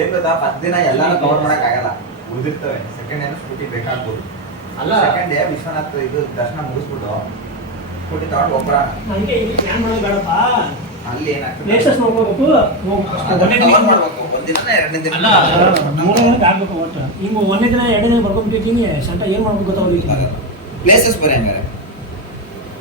ಏನ್ ಗೊತ್ತಾ ಫಸ್ಟ್ ದಿನ ಎಲ್ಲಾನು ಕವರ್ ಮಾಡಕ್ ಆಗಲ್ಲ, ಉಳಿದಿರ್ತವೆ. ಸೆಕೆಂಡ್ ಏನೋ ಸ್ಕೂಟಿ ಬೇಕಾಗ್ಬೋದು. ಅಲ್ಲ. ಸೆಕೆಂಡ್ ಡೇ ವಿಶ್ವನಾಥ್ ಇದು ದರ್ಶನ ಮುಗಿಸ್ಬಿಟ್ಟು ಸ್ಕೂಟಿ ತಗೊಂಡು ಒಬ್ಬರ ನನಗೆ ಇಲ್ಲಿ ಪ್ಲಾನ್ ಮಾಡೋದು ಬೇಡಪ್ಪ. ಅಲ್ಲಿ ಏನಾಗ್ತದೆ ಪ್ಲೇಸಸ್ ನೋಡ್ಕೋಬೇಕು. ಒಂದೇ ದಿನ ಮಾಡ್ಬೇಕು. ಒಂದಿನ ಎರಡನೇ ದಿನ ಅಲ್ಲ. ಮೂರನೇ ದಿನಕ್ಕೆ ಆಗ್ಬೇಕು ಒಟ್ಟು. ಹಿಂಗೆ ಒಂದೇ ದಿನ ಎರಡನೇ ದಿನ ಬರ್ಕೊಂಡ್ಬಿಟ್ಟಿದ್ದೀನಿ. ಸಂಟ ಏನ್ ಮಾಡ್ಬೇಕು ಗೊತ್ತಾಗಲಿಲ್ಲ. ಪ್ಲೇಸಸ್ ಬರೀ ಹಂಗಾರೆ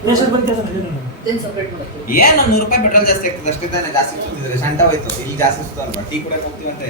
ಪ್ಲೇಸಸ್ ಬಂದಿದೆ ನಾನು. ಏನು ಸಪ್ರೇಟ್ ಮಾಡ್ತೀವಿ? ಏನ್ ಒಂದ್ ₹100 ಪೆಟ್ರೋಲ್ ಜಾಸ್ತಿ ಆಗ್ತದೆ ಅಷ್ಟೇ ತಾನೇ. ಜಾಸ್ತಿ ಸುತ್ತಿದ್ರೆ ಸಂಟ ಹೋಯ್ತು. ಇಲ್ಲಿ ಜಾಸ್ತಿ ಸುತ್ತಲ್ವಾ, ಟೀ ಕುಡಿಯಕ್ಕೆ ಹೋಗ್ತೀವಿ ಅಂತ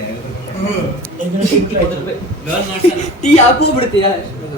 ಟೀ ಹಾಕು ಬಿಡ್ತೀಯಾ?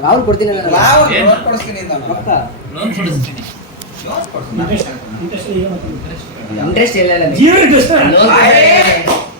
ಅವ್ರು ಕೊಡ್ತೀನಿ ನಾನು. ಲೋನ್ ಕೊಡಿಸ್ತೀನಿ ಅಂತ ಅವ್ನು. ಪಕ್ಕ. ಲೋನ್ ಕೊಡಿಸ್ತೀನಿ. ಲೋನ್ ಕೊಡ್ತೀನಿ. ಇಂಟ್ರೆಸ್ಟ್ ಏನು ಮಾತಾಡ್ತೀನಿ. ಇಂಟ್ರೆಸ್ಟ್ ಇಲ್ಲ ಇಲ್ಲ. ಜೀರೋ ಇಂಟ್ರೆಸ್ಟ್ ಲೋನ್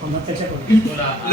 ಒಂದು 10 ಲಕ್ಷ ಕೊಡಿ.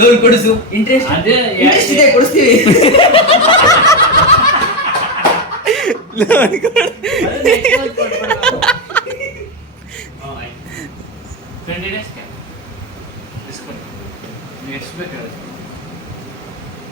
ಲೋನ್ ಕೊಡಿಸು. ಇಂಟ್ರೆಸ್ಟ್ ಅದೇ ಇಂಟ್ರೆಸ್ಟ್ ಇದೆ, ಕೊಡಿಸ್ತೀವಿ.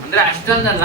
ಅಂದ್ರೆ ಅಷ್ಟೊಂದಲ್ಲ.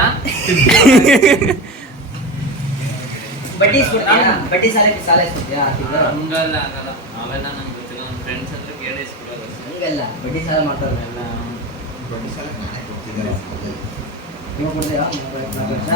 ಬಡ್ಡಿ ಇಸ್ಕೊಡ್ತೀಯಾ? ಬಡ್ಡಿ ಸಾಲ ಇಸ್ಕೊಡ್ತೀಯಾ? ಹಂಗಲ್ಲ ಆಗಲ್ಲ, ಅವೆಲ್ಲ ನಂಗೆ ಗೊತ್ತಿಲ್ಲ. ನನ್ನ ಫ್ರೆಂಡ್ಸ್ ಹತ್ರ ಕೇಳಿ ಇಸ್ಕೊಡೋದು ಅಷ್ಟೇ. ಹಂಗಲ್ಲ, ಬಡ್ಡಿ ಸಾಲ ಮಾಡ್ತಾರೆ. ಎಲ್ಲ ಬಡ್ಡಿ ಸಾಲ ನಾನೇ ಕೊಡ್ತಿದ್ದೆ. ನೀವು ಕೊಡ್ತೀರಾ? 4 ವರ್ಷ?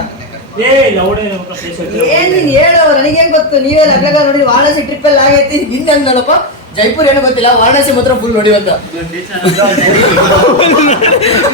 ಏ ಲೌಡೆ ನಮ್ಮ ಪ್ಲೇಸ್ ಏನ್ ನೀನ್ ಹೇಳು, ನನಗೇನ್ ಗೊತ್ತು? ನೀವೇ ಲಗ್ನ ನೋಡಿ ವಾರಣಾಸಿ ಟ್ರಿಪ್ ಅಲ್ಲಿ ಆಗೈತಿ. ಹಿಂದೆ ನೋಡಪ್ಪ, ಜೈಪುರ್ ಏನೋ ಗೊತ್ತಿಲ್ಲ, ವಾರಣಾಸಿ ಮಾತ್ರ ಫುಲ್ ನೋಡಿ ಬಂದ.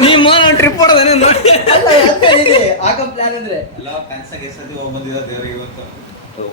ನಿಮ್ಮ ಟ್ರಿಪ್ ಹೊಡೆದೇನೆ ನೋಡಿ. ಅಲ್ಲ, ಅಂತ ಇದೆ ಆಗೋ ಪ್ಲಾನ್ ಅಂದ್ರೆ. ಎಲ್ಲ ಕನ್ಸಾಗ ಎಷ್ಟೊತ್ತಿ ಹೋಗಿ ಬಂದಿರೋ ದೇವ್ರಿಗೆ ಇವತ್ತು.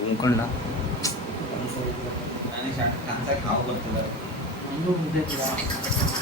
ಉಳ್ಕೊಂಡ ನನಗೆ ಕನ್ಸಾಗ ಹಾವು ಬರ್ತಿಲ್ಲ.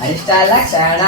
ಅರಿಷ್ಟಲ್ಲ ಕ್ಷಣ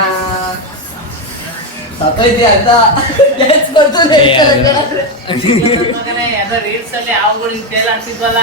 ಸತ್ತೋಯ್ತಿ ಅಂತ ಡ್ಯಾನ್ಸ್ ಬರ್ತಾನೆ. ಮಗನೇ ಯಾವ್ದೋ ರೀಲ್ಸ್ ಅಲ್ಲಿ ಯಾವ್ಗಳು ತೇಲ್ ಆಗ್ತಿದ್ವಲ್ಲ.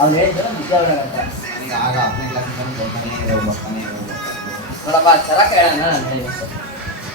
ಅವ್ನು ಹೇಳಿದ್ರು ನಿಜ ಅಂತ. ನನಗೆ ಆಗ 10ನೇ ಕ್ಲಾಸಿಂದ ಬರ್ತಾನೆ ಇರೋ ಬರ್ತಾನೆ ಇರೋ. ನೋಡಪ್ಪ, ಚೆನ್ನಾಗಿ ಹೇಳೋಣ ನಾನು ಹೇಳಿದ್ದು.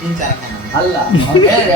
ನೀನ್ ಚೆನ್ನಾಗಿ ಅಲ್ಲ, ಅವ್ನು ಹೇಳಿದ್ರೆ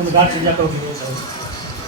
ಒಂದು ಗಾಡಿ ಚೇಂಜ್ ಹೋಗ್ತೀನಿ.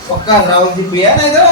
ಪಕ್ಕ ರಾಹುಲ್ ಜಿಪ್ಪು ಏನಾಯ್ತು?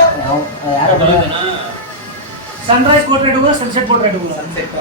ಸನ್ರೈಸ್ ಬೋಟ್ ರೈಡ್ ಹೋಗೋದು, ಸನ್ಸೆಟ್ ಬೋಟ್ ರೈಡ್ ಹೋಗೋದು. ಸನ್ಸೆಟ್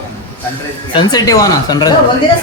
ಸನ್ರೈಸ್ ಸನ್ಸೆಟ್ ಇವನ ಸನ್ರೈಸ್ ಒಂದಿನ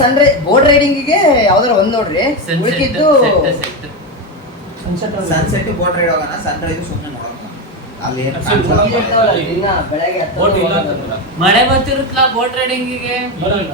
ಬೋಟ್ ರೈಡಿಂಗಿಗೆ ಯಾವ್ದಾರ ಒಂದ್ ನೋಡ್ರಿ, ಉಳಿಕಿದ್ದು ಸನ್ಸೆಟ್ ಸನ್ಸೆಟ್ ಬೋಟ್ ರೈಡ್ ಹೋಗೋಣ. ಸನ್ರೈಸ್ ಸುಮ್ಮನೆ ನೋಡೋಣ. ಅಲ್ಲಿ ಏನು ಇರ್ತಾವಲ್ಲ, ದಿನ ಬೆಳಗ್ಗೆ ಬೋಟ್ ಇಲ್ಲ ಅಂತಂದ್ರ. ಮಳೆ ಬರ್ತಿರುತ್ತಲ್ಲ ಬೋಟ್ ರೈಡಿಂಗಿಗೆ. ಬರಲ್ಲ.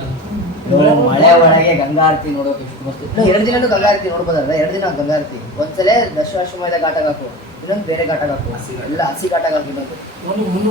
ಮಳೆ ಒಳಗೆ ಗಂಗಾ ಆರತಿ ನೋಡೋಕೆ ಎಷ್ಟು ಮಸ್ತ್. 2 ದಿನನೂ ಗಂಗಾ ಆರತಿ ನೋಡ್ಬೋದಲ್ಲ? 2 ದಿನ ಗಂಗಾ ಆರತಿ. ಒಂದ್ಸಲ ದಶಾಶ್ವಮೇಧ ಘಾಟಕ್ಕೆ ಹಾಕು, ಇನ್ನೊಂದು ಬೇರೆ ಘಾಟಕ್ಕೆ ಹಾಕು, ಎಲ್ಲ ಹಸಿ ಘಾಟಕ್ಕೆ ಹಾಕಿ. ಇನ್ನೊಂದು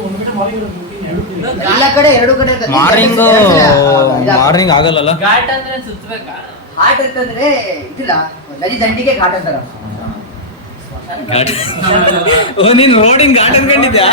ಒಂದು ಗಂಟೆ ಮಾರ್ನಿಂಗ್ ಇರೋದು. ಎಲ್ಲ ಕಡೆ 2 ಕಡೆ ಮಾರ್ನಿಂಗ್ ಆಗಲ್ಲ. ಘಾಟ್ ಅಂದ್ರೆ ಸುತ್ತಬೇಕಾ? ಘಾಟ್ ಅಂತಂದ್ರೆ ಇದಿಲ್ಲ, ನದಿ ದಂಡಿಗೆ ಘಾಟ್ ಅಂತಾರ. ನೀನ್ ರೋಡಿನ ಘಾಟ್ ಅನ್ಕೊಂಡಿದ್ಯಾ?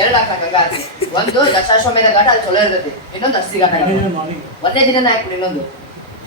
ಎರಡು ಹಾಕ ಗಂಗಾ ಆರತಿ. ಒಂದು ದಶಾಶ್ವಮೇಧ ಘಾಟ, ಅಲ್ಲಿ ಚಲೋ ಇರ್ತೈತಿ. ಇನ್ನೊಂದು ಹಸಿ ಘಾಟ. ಮಾರ್ನಿಂಗ್ ಒಂದೇ ದಿನ ಹಾಕ್ಬಿಡಿ. ಇನ್ನೊಂದು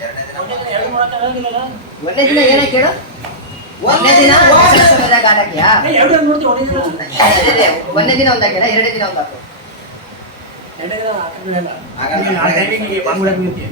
ಎರಡನೇ ದಿನ ಎರಡು ಮಾಡಕ್ಕೆ ಆಗಂಗಿಲ್ಲಲ್ಲ? ಒಂದೇ ದಿನ ಏನೇ ಕೇಳು, ಒಂದೇ ದಿನ ದಶಾಶ್ವಮೇಧ ಘಾಟ ಹಾಕಿಯಾ? ಎರಡು ನೋಡ್ತೀವಿ ಒಂದೇ ದಿನ. ಒಂದೇ ದಿನ ಒಂದು ಹಾಕಿಲ್ಲ, 2 ದಿನ ಒಂದು ಹಾಕು. ಎರಡೇ ದಿನ ಹಾಕಂಗಿಲ್ಲ. ಆ ಟೈಮಿಗೆ ಬಾಂಗ್ಲಾ ಬೀಳ್ತೀವಿ.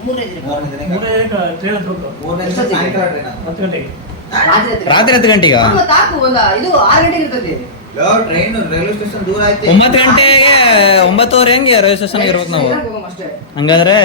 3ನೇ ದಿನ ಮೂರನೇ ದಿನ ಮೂರನೇ ದಿನ ಟ್ರೈನ್ ಹತ್ರ ಹೋಗ್ಬೇಕು. ಮೂರನೇ ದಿನ ಸಾಯಂಕಾಲ ಟ್ರೈನ್ ಅದು. 10 ಗಂಟೆಗೆ. ರಾತ್ರಿ 10 ಗಂಟೆಗ ಮತ್ತೆ ಹಾಕು, ಇದು 6 ಗಂಟೆಗೆ ಇರ್ತದೆ. ಟ್ರೈನ್ ರೈಲ್ವೆ ಸ್ಟೇಷನ್ ದೂರ ಆಯ್ತು. 9 ಗಂಟೆಗೆ 9:30 ಹೆಂಗೆ ರೈಲ್ವೆ ಸ್ಟೇಷನ್ ಇರ್ಬೇಕು ನಾವು. ಅಷ್ಟೇ. ಹಂಗಾದ್ರೆ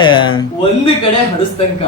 ಒಂದು ಕಡೆ ಹಡಸ್ತನಕ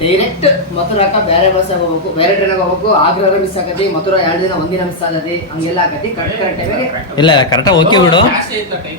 ಡೈರೆಕ್ಟ್ ಮಥುರಾಕ ಬೇರೆ ಬಸ್ ಹೋಗ್ಬೇಕು, ಬೇರೆ ಟ್ರೈನ್ ಹೋಗ್ಬೇಕು. ಆಗ್ರಾ ಮಿಸ್ ಆಗತಿ, ಮಥುರಾ 2 ದಿನ 1 ದಿನ ಮಿಸ್ ಆಗತಿ, ಹಂಗೆಲ್ಲ ಆಗತಿ. ಕರೆಕ್ಟ್ ಟೈಮಿಗೆ ಇಲ್ಲ ಕರೆಕ್ಟಾಗಿ ಓಕೆ ಬಿಡು.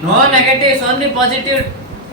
No negatives, only positive.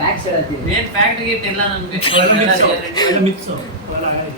Facts ಹೇಳ್ತೀವಿ. ಏನ್ ಫ್ಯಾಕ್ಟ್ ಗಿಟ್ ಇಲ್ಲ ನಮ್ಗೆ. ಎಲ್ಲ ಮಿಕ್ಸ್. ಅವೆಲ್ಲ ಆಗಲ್ಲ.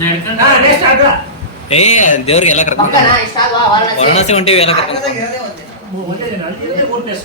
ನಡ್ಕೊಂಡು ನೆಕ್ಸ್ಟ್ ಆಗ್ರಾ. ಏ ದೇವ್ರಿಗೆಲ್ಲ ಕರ್ಕೊಂಡು ಪಕ್ಕನಾ ಇಷ್ಟ ಅಲ್ವಾ ವಾರಣಾಸಿ? ವಾರಣಾಸಿ ಹೊಂಟಿವಿ ಎಲ್ಲ ಕರ್ಕೊಂಡು. ಆಗದಾಗ ಇರೋದೇ ಒಂದಿನ. ಒಂದೇ ದಿನ ಅಲ್ಲಿ ಮೂರು place.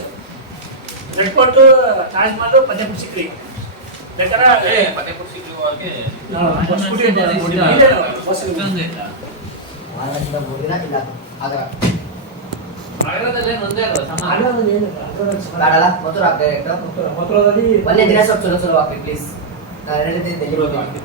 Red fort, Taj Mahal, Fatehpur Sikri. ಬೇಕಾದ್ರೆ ಫತೇಪುರ್ ಸಿಕ್ರಿ ಹೋಗಕ್ಕೆ ಬಸ್ ಸ್ಕೂಟಿ ಇದೆ. ಬಸ್ ಇದೆ. ವಾರಣಾಸಿಯಿಂದ 3 ದಿನ ಇಲ್ಲ ಆಗ್ರಾ. ಆಗ್ರಾದಲ್ಲೇ ಒಂದೇ ಅಲ್ವಾ ಸಮಾನ? ಆಗ್ರಾದಲ್ಲಿ ಏನಿಲ್ಲ. ಆಗ್ರಾದಲ್ಲಿ ಸಮಾನ. ಬೇಡಲ್ಲ, ಮಥುರಾ ಡೈರೆಕ್ಟ್. ಮಥುರಾದಲ್ಲಿ ಒಂದೇ ದಿನ ಸ್ವಲ್ಪ ಚಲೋ ಚಲೋ ಹಾಕಿ ಪ್ಲೀಸ್. ನಾನು 2 ದಿನ ಡೆಲ್ಲಿ ಹೋಗ್ತೀನಿ.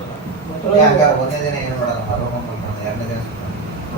ಹಂಗಾರೆ ಒಂದೇ ದಿನ ಏನು ಮಾಡಲ್ಲ ಹಬ್ಬ ಮಾಡ್ಕೊಂಡು ಎರಡನೇ ದಿನ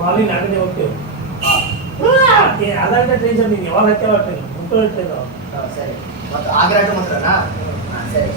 ಮಾರ್ನಿಂಗ್ 4 ಹೋಗ್ತೇವೆ ಆಧಾರ್ ಕಾರ್ಡ್ ಟ್ರೈನ್ ನೀನು ಯಾವಾಗ ಹತ್ತೇವ ಟ್ರೈನ್ ಮುಟ್ಟು ಇರ್ತೇವೆ ಸರಿ ಮತ್ತು ಆಗ್ರಾ ಟು ಮಾತ್ರನಾ ಸರಿ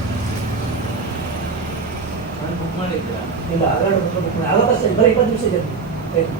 ನಾನು ಬುಕ್ ಮಾಡಿದ್ದೀರಾ ಇಲ್ಲ ಆಧಾರ್ ಕಾರ್ಡ್ ಬುಕ್ ಮಾಡಿ ಆಗತ್ತಷ್ಟೇ ಬರೀ 20 ನಿಮಿಷ ಇದೆ ಟ್ರೈನ್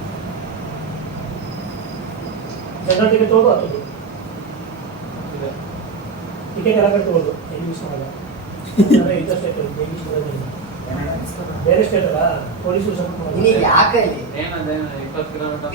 ಜನರಲ್ ಟಿಕೆಟ್ ತಗೋದು ಅದು ಟಿಕೆಟ್ ಎಲ್ಲ ಕಡೆ ತಗೋದು ಏನು ಯೂಸ್ ಮಾಡಲ್ಲ ಇದು ಸ್ಟೇಟ್ ಯೂಸ್ ಮಾಡೋದಿಲ್ಲ ಬೇರೆ ಸ್ಟೇಟ್ ಅಲ್ಲ ಪೊಲೀಸರು ಸಪೋರ್ಟ್ ಮಾಡೋದು ನಿನಗೆ ಯಾಕೆ ಇಲ್ಲಿ ಏನಂದ್ರೆ 20 ಕಿಲೋಮೀಟರ್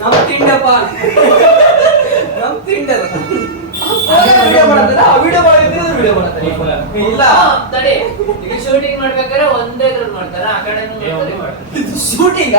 ನಮ್ಮ ತಿಂಡಪ್ಪ ನಮ್ಮ ತಿಂಡದ ವಿಡಿಯೋ ಮಾಡ್ತಾರೆ ಇಲ್ಲ ತಡಿ ಈಗ ಶೂಟಿಂಗ್ ಮಾಡ್ಬೇಕಾದ್ರೆ ಒಂದೇ ಇದ್ರಲ್ಲಿ ಮಾಡ್ತಾರೆ ಆ ಕಡೆ ಶೂಟಿಂಗ್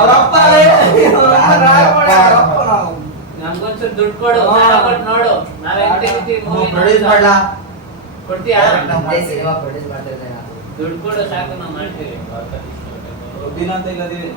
ಅವರಪ್ಪ ನಮ್ಗೊಂಚೂರು ದುಡ್ಡು ಕೊಡು ಕೊಟ್ಟು ನೋಡು ನಾಳೆ ಪ್ರೊಡ್ಯೂಸ್ ಮಾಡ್ಲಾ ಕೊಡ್ತೀಯಾ ಸಿನಿಮಾ ಪ್ರೊಡ್ಯೂಸ್ ಮಾಡ್ತಾ ಇದ್ದೇನೆ ದುಡ್ಡು ಕೊಡು ಸಾಕು ನಾವು ಮಾಡ್ತೀವಿ ದಿನ ಅಂತ ಇಲ್ಲದಿವಿ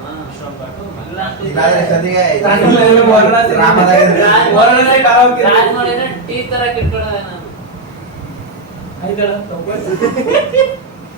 ಟೀ ತರ ಕಿಟ್ಕೊಳ್ಳೋದ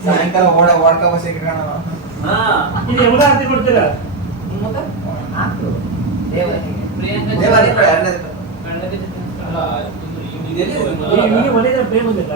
ಸಾಯಂಕಾಲ ಓಡ್ಕ ಬಸ್ ಇಟ್ಕೋಣ ಇದು ಎಲ್ಲ ಆರ್ತಿ ಕೊಡ್ತೀರಾ ಈಗ ಮನೆಯಿಂದ ಪ್ರೇಮ್ ಬಂದಿಲ್ಲ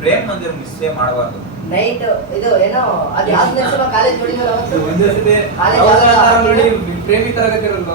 ಪ್ರೇಮ್ ಮಂದಿರ ಮಿಸ್ಸೇ ಮಾಡಬಾರ್ದು ನೈಟ್ ಇದು ಏನೋ ಅದು ಯಾವ್ದು ಕಾಲೇಜ್ ನೋಡಿದ್ವಲ್ಲ ನೋಡಿ ಪ್ರೇಮಿ ತರಗತಿರಲ್ವ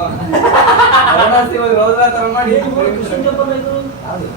ತರ ಮಾಡಿ ಕ್ರಿಶ್ಚಿಯನ್ ಟೆಂಪಲ್ ಇದು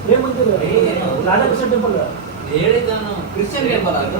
ಪ್ರೇಮ್ ಬಂದಿಲ್ಲ ರಾಧಾಕೃಷ್ಣ ಟೆಂಪಲ್ ಹೇಳಿದ್ದಾನು ಕ್ರಿಶ್ಚಿಯನ್ ಟೆಂಪಲ್ ಅದು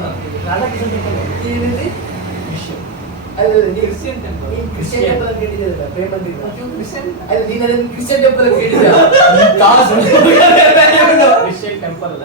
ರಾಧಾಕೃಷ್ಣ ಟೆಂಪಲ್ ಅದು ಕ್ರಿಶ್ಚಿಯನ್ ಟೆಂಪಲ್ ಕ್ರಿಶ್ಚಿಯನ್ ಟೆಂಪಲ್ ಕೇಳಿದ್ರಲ್ಲ ಪ್ರೇಮ್ ಬಂದಿಲ್ಲ ಕ್ರಿಶ್ಚಿಯನ್ ಅದು ನೀನು ಅದನ್ನ ಕ್ರಿಶ್ಚಿಯನ್ ಟೆಂಪಲ್ ಕೇಳಿದ್ದ ಕ್ರಿಶ್ಚಿಯನ್ ಟೆಂಪಲ್ ಅಲ್ಲ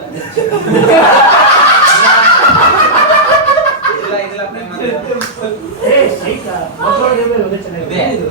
ಇಲ್ಲ ಪ್ರೇಮ್ ಮಂದಿರ ಏ ಸೈಕ ಮಕ್ಕಳ ದೇವರು ಒಂದೇ ಚೆನ್ನಾಗಿದೆ ಇದು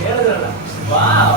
ಹೇಳಿದ್ರಲ್ಲ ವಾವ್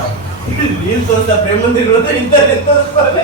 ರೀಲ್ ತೋರಿಸ್ತಾ ಪ್ರೇಮ್ ಬಂದಿರೋದು ಇಂತಾರೆ ತೋರಿಸ್ತಾರೆ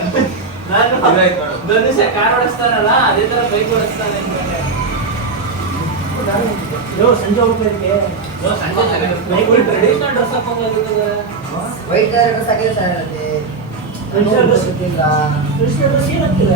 ನಾನು ಇದಾಯ್ತು ನೋಡು. ಧನುಷ ಕಾರ್ ಓಡಿಸ್ತಾನಲ್ಲ ಅದೇ ತರ ಬೈಕ್ ಓಡಿಸ್ತಾನೆ ಅಂದ್ಕೊಂಡೆ. ಯೋ ಸಂಜೆ ಹೋಗ್ಬೇಕು ಟ್ರೆಡಿಷನಲ್ ಡ್ರೆಸ್ ಹಾಕೊಂಡ್ಬಂದಿದ್ದಾರೆ. ವೈಟ್ ಕಲರ್ ಡ್ರೆಸ್ ಹಾಕಿದ್ರೆ ಚೆನ್ನಾಗಿರುತ್ತೆ Traditional dress ಇಲ್ಲ ಕೃಷ್ಣ ಡ್ರೆಸ್ ಏನಾಗ್ತಿಲ್ಲ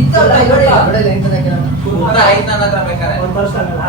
ಇತ್ತಲ್ಲ ನೋಡಿ ನೋಡಿ ಲೆಂತ್ ಹಾಕಿಲ್ಲ ಊಟ ಆಯ್ತು ನನ್ನ ಹತ್ರ ಬೇಕಾರೆ ಒಂದು ವರ್ಷ ಆಗಲ್ಲ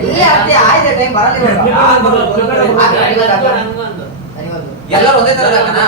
ಎಲ್ಲಿ ಆಗ್ತಿ ಆಯ್ತು ಟೈಮ್ ಬರಲ್ಲ ಇವಾಗ ನನ್ಗೊಂದು ನನಗೊಂದು ಎಲ್ಲರೂ ಒಂದೇ ತರ ಹಾಕೋಣ?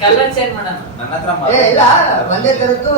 ಕಲರ್ ಚೇಂಜ್ ಮಾಡೋಣ. ನನ್ನ ಹತ್ರ ಏ ಇಲ್ಲ ಒಂದೇ ತರದ್ದು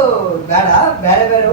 ಬೇಡ ಬೇರೆ ಬೇರೆ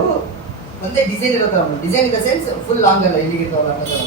ಒಂದೇ ಡಿಸೈನ್ ಇರೋ ತರ design in the sense full long ಅಲ್ಲ ಇಲ್ಲಿಗೆ ಇರ್ತಾವಲ್ಲ ಅಂತ ತರ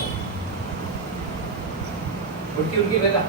ಹುಡುಗಿ ಬೇಕಾ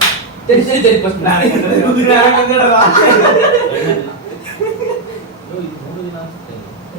ಇಲ್ಲ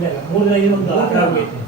ಇಲ್ಲ 3 ದಿನ ಇನ್ನೊಂದು ಆಟ ಆಗೈತೆ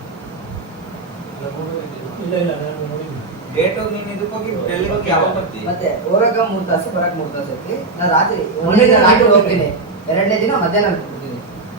ಇಲ್ಲ ಇಲ್ಲ ನಾನು ನೋಡಿದ್ದೀನಿ ಡೇಟ್ ನೀನು ಇದಕ್ಕೆ ಹೋಗಿ ಡೆಲ್ಲಿಗೆ ಹೋಗಿ ಯಾವಾಗ ಬರ್ತೀವಿ? ಮತ್ತೆ ಹೋಗಕ್ಕ 3 ತಾಸು ಬರಕ್ 3 ತಾಸು ಐತಿ ನಾನು ರಾತ್ರಿ ಒಂದೇ ದಿನ ರಾತ್ರಿ ಹೋಗ್ತೀನಿ ಎರಡನೇ ದಿನ ಮಧ್ಯಾಹ್ನ ಬಿಡ್ತೀನಿ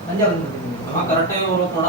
ಸಂಜೆ ಬಂದ್ಬಿಡ್ತೀನಿ ಕರೆಕ್ಟಾಗಿ ಹೋಗ್ಬೇಕು ನೋಡ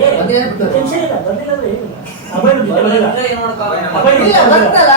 ಏ ಒಂದೇ ದಿನ ಬಿಟ್ಟು ಟೆನ್ಷನ್ ಇಲ್ಲ ಬಂದಿಲ್ಲ ಅಂದ್ರೆ ಏನಿಲ್ಲ ಅಭಯ ಬಂದಿಲ್ಲ ಏನ್ ಮಾಡ್ಕೊಳ್ಳೋದು? ಅಭಯ ಇಲ್ಲ ಬರ್ತಲ್ಲ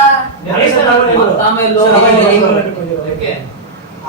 ಯಾಕೆ?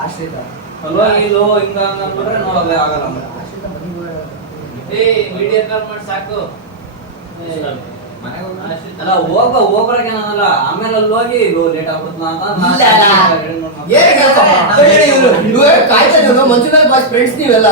ಆಶ್ರಿತ ಅಲ್ವಾ ಇಲ್ಲೋ ಹಿಂಗ ಹಂಗ ಅಂದ್ಬಿಟ್ರೆ ನಾವು ಅಲ್ಲೇ ಆಗಲ್ಲ ನಮ್ಗೆ. ಆಶ್ರಿತ ಮನೆಗೆ ಏ ವಿಡಿಯೋ ಕಾಲ್ ಮಾಡಿ ಸಾಕು ಮನೆಗೆ ಹೋಗಿ ಅಲ್ಲ ಹೋಗ್ಬರಕ್ಕೆ ಏನಲ್ಲ ಆಮೇಲೆ ಅಲ್ಲಿ ಹೋಗಿ ಲೇಟ್ ಆಗ್ಬಿಡುತ್ತ ಮಂಚು ಮೇಲೆ ಬಾಸ್ ಫ್ರೆಂಡ್ಸ್ ನೀವೆಲ್ಲ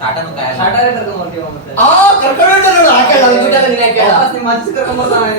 ಸಾಟನು ಕಾಯಲ್ಲ. ಶಾಟಾರೆ ಕರ್ಕೊಂಡ್ ಬರ್ತೀವಿ ಮತ್ತೆ ಕರ್ಕೊಂಡು ಹಾಕಲ್ಲ ದುಡ್ಡೆಲ್ಲ ನೀನ್ ಹಾಕಲ್ಲ ವಾಪಸ್ ನಿಮ್ಮ ಅಜ್ಜಿ ಕರ್ಕೊಂಡ್ ಬರ್ತಾನೆ.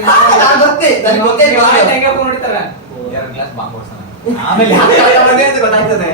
ನಾನು ಗೊತ್ತೇ ನನಗೆ ಗೊತ್ತೇ ನೀವು ಆಯ್ತು ಹೆಂಗೆ ಫೋನ್ ಹೊಡಿತಾರೆ? 2 ಗ್ಲಾಸ್ ಬಾಂಬ್ ಹೊಡ್ಸೋಣ. ಆಮೇಲೆ ಯಾಕೆ ಕರ್ಕೊಂಡ್ ಬಂದೆ ಅಂತ ಗೊತ್ತಾಗ್ತದೆ.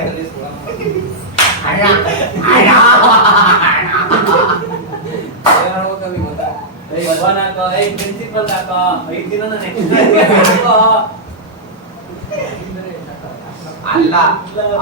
ಏನ್ ಮಾಡ್ಬೇಕವಿ ಗೊತ್ತಾ? ಏಯ್ ಫೋನ್ ಹಾಕೋ, ಏಯ್ ಪ್ರಿನ್ಸಿಪಲ್ ಹಾಕೋ, 5 ದಿನ ನೆಕ್ಸ್ಟ್ ಅಲ್ಲ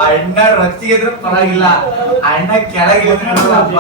ಅಣ್ಣ ರೊಚ್ಚಿಗೆದ್ರು ಪರವಾಗಿಲ್ಲ, ಅಣ್ಣ ಕೆಳಗಿಳಿದ್ರಪ್ಪ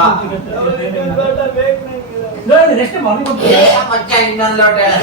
ನೋಡಿ ನೆಕ್ಸ್ಟ್ ಮಾರ್ನಿಂಗ್ ಮಚ್ಚ ಇನ್ನೊಂದು ಲೋಟ ಹೇಳ.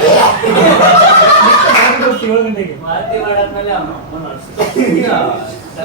7 ಗಂಟೆಗೆ ಮಾತಿ ಮಾಡಾದ್ಮೇಲೆ ಅವನು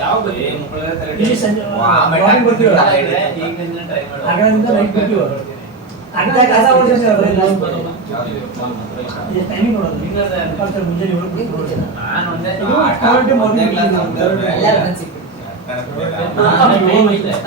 ಯಾವ ಬಗ್ಗೆ ಇಲ್ಲಿ ಸಂಜೆ ಆಮೇಲೆ ಮಾರ್ನಿಂಗ್ ಬರ್ತೀವಿ ಈಗಿಂದ ಟ್ರೈ ಮಾಡು. ಆಗದಿಂದ ನೈಟ್ ಬರ್ತೀವಿ ಅರ್ಧ ಕಸ ಹೊಡ್ಸಿದ್ರೆ ಟೈಮಿಂಗ್ ನೋಡೋದು ಮುಂಜಾನೆ ನಾನು ಒಂದೇ ಇದು ಆಟ quality ಒಂದೇ morning class meeting ಒಂದೇ third class. ಎಲ್ಲರೂ ಫ್ರೆಂಡ್ಸ್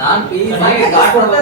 ನಾನ್ ಪೀಸ್ ಆಗಿ ಘಾಟ್ ಹೊಡ್ದೆ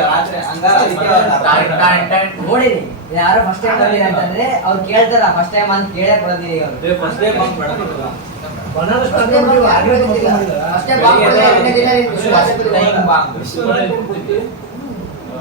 ರಾತ್ರಿ ಹಂಗಾರ ಅದಕ್ಕೆ ನೋಡಿನಿ ಯಾರು ಫಸ್ಟ್ ಟೈಮ್ ಬಂದಿರ ಅಂತಂದ್ರೆ ಅವ್ರು ಕೇಳ್ತಾರ ಫಸ್ಟ್ ಟೈಮ್ ಅಂತ ಕೇಳೇ ಕೊಡೋದಿನಿ ಅವ್ರು ಫಸ್ಟ್ ಡೇ ಬಂಕ್ ಮಾಡೋದಿಲ್ಲ. ಬನಾರಸ್ ಸ್ಟಾರ್ಟ್ ಮಾಡಿ ಆಗ್ಲೇ ಮತ್ತೆ ಮಾಡಿದ ಫಸ್ಟ್ ಟೈಮ್ ಬಾಂಬ್ ಕೊಡೋದು ಎರಡನೇ ದಿನ ನೀನು ಟೈಮ್ ಬಾಂಬ್.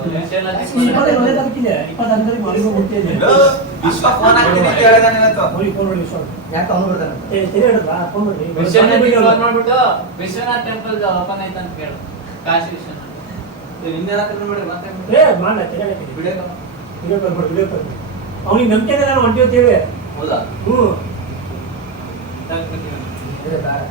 ಇಪ್ಪತ್ತೈದು ಮನೆ ತಲುಪಿಲ್ಲ 26 ಮನೆಗೆ ಹೋಗ್ತಿದ್ದೆ ವಿಶ್ವ ಫೋನ್ ಹಾಕ್ತೀನಿ ಅಂತ ಹೇಳಿದ ನಿನ್ನತ್ತು. ನೋಡಿ ಫೋನ್ ಮಾಡಿ ವಿಶ್ವ ಯಾಕೆ ಅವನು ಬರ್ತಾನೆ ತೆರೆ ಹಿಡಿದ್ರಾ ಫೋನ್ ಮಾಡಿ ಮಾಡ್ಬಿಟ್ಟು ವಿಶ್ವನಾಥ್ ಟೆಂಪಲ್ ಓಪನ್ ಆಯ್ತು ಅಂತ ಕೇಳು. ಕಾಶಿ ವಿಶ್ವನಾಥ್ ಇನ್ನೇನ ಮಾಡಿ ಮತ್ತೆ ಏ ಮಾಡ ತೆರೆ ಹಾಕಿದ್ವಿ ವಿಡಿಯೋ ವಿಡಿಯೋ ಕಾಲ್ ಅವನಿಗೆ ನಂಬಿಕೆ ಇದೆ ನಾನು ಹೊಂಟಿ ಹೋಗ್ತೇವೆ ಹೌದಾ?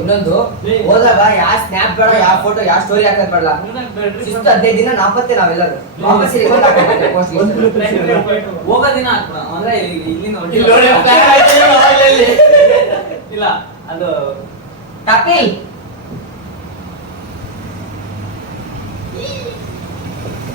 ಇನ್ನೊಂದು ಹೋದಾಗ ಯಾವ ಸ್ನ್ಯಾಪ್ ಬೇಡ ಯಾವ ಫೋಟೋ ಯಾವ ಸ್ಟೋರಿ ಹಾಕೋದ್ ಬೇಡ ಶಿಸ್ತು 15 ದಿನ ನಾಪತ್ತೆ ನಾವೆಲ್ಲರೂ ವಾಪಸ್ ಇಲ್ಲಿ ಬಂದು ಹಾಕ್ಬೇಕು post list. ಹೋಗೋ ದಿನ ಹಾಕ್ಬಿಡ ಅಂದ್ರೆ ಇಲ್ಲಿಂದ ಇಲ್ಲಿ ನೋಡಿ, plan ಆಯ್ತು ಹೇಳು ಅವಾಗ್ಲೇ. ಇಲ್ಲ ಅದು ಕಪಿಲ್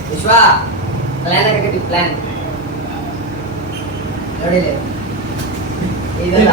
ವಿಶ್ವ ಪ್ಲಾನ್ ಹಾಕಿ ಪ್ಲಾನ್ ನೋಡಿಲಿ ಇದೆಲ್ಲ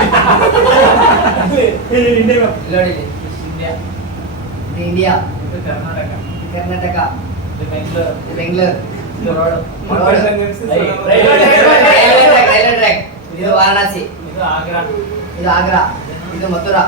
ನೋಡಿಲಿ ಇಂಡಿಯಾ, ಇದು ಇಂಡಿಯಾ, ಇದು ಕರ್ನಾಟಕ, ಕರ್ನಾಟಕ, ಇದು ಬೆಂಗಳೂರು, ಇದು ಬೆಂಗಳೂರು, ಇದು ರೋಡ್, ರೈಲ್ವೆ ಟ್ರ್ಯಾಕ್, ಇದು ವಾರಣಾಸಿ, ಇದು ಆಗ್ರಾ, ಇದು ಆಗ್ರಾ, ಇದು ಮಥುರಾ,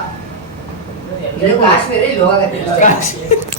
ಇದು ಕಾಶ್ಮೀರ, ಇಲ್ಲಿ ಹೋಗತ್ತೆ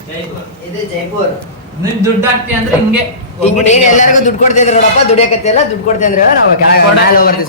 ಜೈಪುರ್. ಇದು ಜೈಪುರ್. ನೀನ್ ದುಡ್ಡು ಹಾಕ್ತಿ ಅಂದ್ರೆ ಹಿಂಗೆ ಈಗ ನೀನ್ ಎಲ್ಲರಿಗೂ ದುಡ್ಡು ಕೊಡ್ತಿದ್ರು ನೋಡಪ್ಪ, ದುಡಿಯಕತ್ತಿಲ್ಲ ದುಡ್ಡು ಕೊಡ್ತಿ ಅಂದ್ರೆ ನಾವು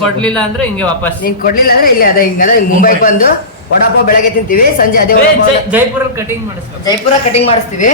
ಕೊಡ್ಲಿಲ್ಲ ಅಂದ್ರೆ ಹಿಂಗೆ ವಾಪಸ್. ನೀನ್ ಕೊಡ್ಲಿಲ್ಲ ಅಂದ್ರೆ ಇಲ್ಲಿ ಅದ ಹಿಂಗದ ಮುಂಬೈಗೆ ಬಂದು ವಡಾಪಾವ್ ಬೆಳಗ್ಗೆ ತಿಂತೀವಿ, ಸಂಜೆ ಅದೇ ಜೈಪುರಲ್ಲಿ ಕಟಿಂಗ್ ಮಾಡಿಸ್ಬೇಕು. ಜೈಪುರ ಕಟಿಂಗ್ ಮಾಡಿಸ್ತೀವಿ.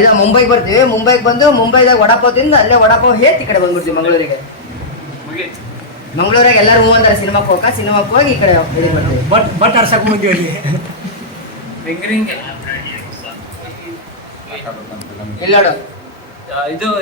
ಇದ ಮುಂಬೈಗೆ ಬರ್ತೀವಿ, ಮುಂಬೈಗೆ ಬಂದು ಮುಂಬೈದಾಗ ವಡಾಪಾವ್ ತಿಂದು ಅಲ್ಲೇ ವಡಾಪಾವ್ ಹೇತ್ ಈ ಕಡೆ ಬಂದ್ಬಿಡ್ತೀವಿ ಮಂಗಳೂರಿಗೆ. ಮಂಗಳೂರಾಗ ಎಲ್ಲರೂ ಹೂ ಅಂತಾರೆ ಸಿನಿಮಾಕ್ಕೆ ಹೋಗಿ ಈ ಕಡೆ ಇದು ಮಾಡ್ತೀವಿ. ಬಟ್ ಆಡ್ಸಕ್ ಬಂದಿವಿ ಅಲ್ಲಿ ಬೆಂಗ್ರಿಂಗೆ ಇಲ್ಲಿ ನೋಡು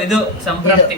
ಇದು ಸಂಪ್ರಾಪ್ತಿ.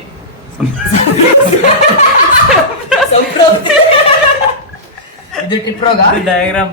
ಇದು ಟಿಟ್ರೋಗ ಡಯಾಗ್ರಾಮ್.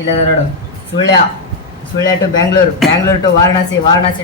ಇಲ್ಲ ನೋಡು, Sullia to Bangalore to Varanasi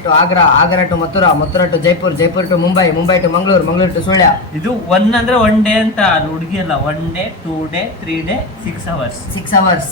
to Agra to Mathura to Jaipur to Mumbai to Mangaluru to Sullia. ಇದು 1 ಅಂದ್ರೆ 1 ಡೇ ಅಂತ ಅದು ಹುಡುಗಿ ಅಲ್ಲ. 1 day 2 day 3 day 6 hours. 6 hours.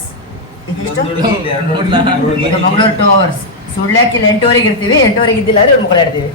ಇದಿಷ್ಟು ನೋಡ್ಲಾ? ಇದು ಮಂಗಳೂರು 2 hours. ಸುಳ್ಯಕ್ಕೆ 8:30 ಇರ್ತೀವಿ, 8:30 ಇದ್ದಿಲ್ಲ ಅಂದ್ರೆ ಇವ್ರು ಮುಖಾಡ್ತೀವಿ.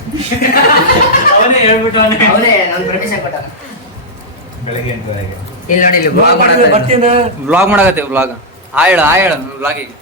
ಅವನೇ ಹೇಳ್ಬಿಟ್ಟು ಅವನೇ ನಾನು ಪರ್ಮಿಷನ್ ಕೊಟ್ಟ. ಬೆಳಗ್ಗೆ 8:30 ಇಲ್ಲಿ ನೋಡಿ, ಇಲ್ಲಿ vlog ಮಾಡ್ತಾ ಇದ್ದೀನಿ. ಬರ್ತೀನಿ ವ್ಲಾಗ್ ಮಾಡಕತ್ತೀವಿ ವ್ಲಾಗ್. ಆಯಳ ವ್ಲಾಗಿಗೆ.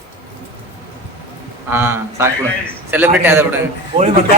ಹಾ ಸಾಕು ಬಿಡು, ಸೆಲೆಬ್ರಿಟಿ ಆದ ಬಿಡು. ಹೋಳಿ ಬರ್ತಾ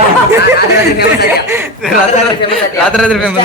ರಾತ್ರಿ ಫೇಮಸ್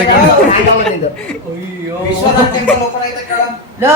ವಿಶ್ವನಾಥ್ ಟೆಂಪಲ್ ಓಪನ್ ಆಯ್ತಾ ಕೇಳ?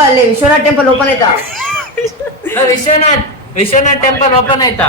ಅಲ್ಲಿ ವಿಶ್ವನಾಥ್ ಟೆಂಪಲ್ ಓಪನ್ ಆಯ್ತಾ? ವಿಶ್ವನಾಥ್ ಟೆಂಪಲ್ ಓಪನ್ ಆಯ್ತಾ?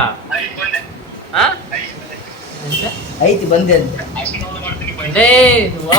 ಐತಿ ಬಂದೆ ಅಂತ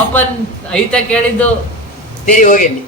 ಓಪನ್ ಐತಾ ಕೇಳಿದ್ದು. ತೇರಿ ಹೋಗಿ ಅಲ್ಲಿ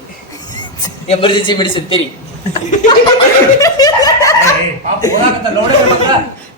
ಎಮರ್ಜೆನ್ಸಿ ಬಿಡಿಸುತ್ತೀರಿ.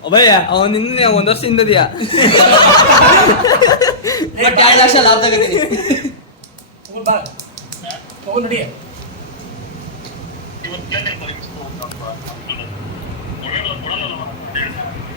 ಅಭಯ ಅವನ್ ನಿನ್ನೆ 1 ವರ್ಷದಿಂದ ಇದೆಯಾ? 2 ಲಕ್ಷ ಲಾಭ ತಗೋತೀನಿ. ನೋಡಿ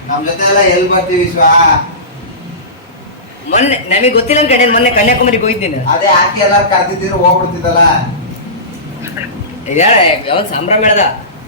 ನಮ್ ಜೊತೆ ಎಲ್ಲ ಎಲ್ಲಿ ಬರ್ತೀವಿ ವಿಶ್ವ? ಮೊನ್ನೆ ನಮಗೆ ಗೊತ್ತಿಲ್ಲ ಕಡೆ ಮೊನ್ನೆ ಕನ್ಯಾಕುಮಾರಿಗೆ ಹೋಗಿದ್ದೀನಿ. ಅದೇ ಹಾಕಿ ಎಲ್ಲಾರು ಕರ್ತಿದ್ರು ಹೋಗ್ಬಿಡ್ತಿದ್ದಲ್ಲ. ಯಾರ ಯಾವನ್ ಸಂಭ್ರಮ ಹೇಳ್ದ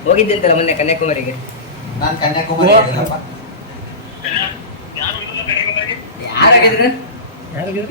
ಹೋಗಿದ್ದಂತಲ್ಲ ಮೊನ್ನೆ ಕನ್ಯಾಕುಮಾರಿಗೆ. ನಾನ್ ಕನ್ಯಾಕುಮಾರಿ ಹೋಗಿಲ್ಲಪ್ಪ. ಯಾರಾಗಿದ್ರು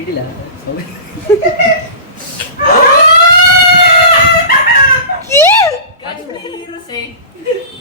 ಇಡಿಲ್ಲ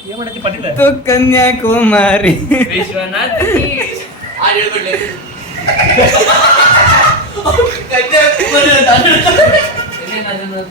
ಏನ್ ಮಾಡತ್ತಿ ಪಟ್ಟಿಲ್ಲ ತು ಕನ್ಯಾಕುಮಾರಿ ವಿಶ್ವನಾಥ್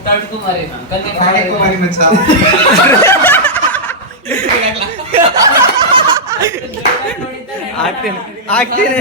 ತಡ್ಕುಮಾರಿ ಕನ್ಯಾಕುಮಾರಿ ಮಚ್ಚ. ಆಗ್ತೀನಿ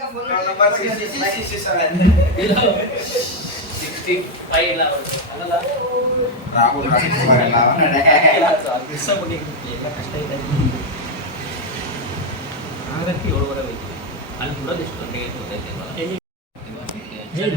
ನಂಬರ್ 67. ರಾಹುಲ್ ರಾಜ್ಕುಮಾರ್ ಎಲ್ಲ ಅವನೇ.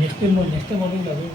ನೆಕ್ಸ್ಟ್ ಮಾರ್ನಿಂಗ್ ಅದು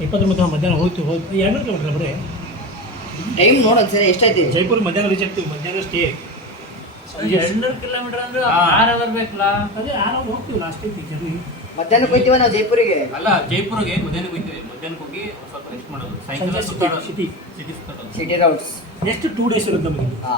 29 ಮಧ್ಯಾಹ್ನ ಹೋಯ್ತು 2 ಕಿಲೋಮೀಟರ್ ಬರೀ. ಟೈಮ್ ನೋಡೋದು ಎಷ್ಟೈತಿ? ಜೈಪುರ್ ಮಧ್ಯಾಹ್ನ ರೀಚ್ ಆಗ್ತೀವಿ, ಮಧ್ಯಾಹ್ನ ಸ್ಟೇ. 200 ಕಿಲೋಮೀಟರ್ ಅಂದ್ರೆ 6 ಅವರ್ ಬೇಕಲ್ಲ. ಅದೇ ಆರಾಮ್ ಹೋಗ್ತೀವಿ ಲಾಸ್ಟ್ ಟೈಮ್ ಮಧ್ಯಾಹ್ನಕ್ಕೆ ಹೋಗ್ತೀವ ನಾವು ಜೈಪುರಿಗೆ. ಅಲ್ಲ ಜೈಪುರಿಗೆ ಮಧ್ಯಾಹ್ನಕ್ಕೆ ಹೋಗ್ತೀವಿ. ಮಧ್ಯಾಹ್ನಕ್ಕೆ ಹೋಗಿ ಸ್ವಲ್ಪ ರೆಸ್ಟ್ ಮಾಡೋದು. ಸಾಯಂಕಾಲ ಸುತ್ತಾಡೋದು. ಸಿಟಿ ಸುತ್ತಾಡೋದು. ಸಿಟಿ ರೌಂಡ್ಸ್ ನೆಕ್ಸ್ಟ್ 2 ಡೇಸ್ ಇರುತ್ತೆ ನಮಗೆ. ಹಾ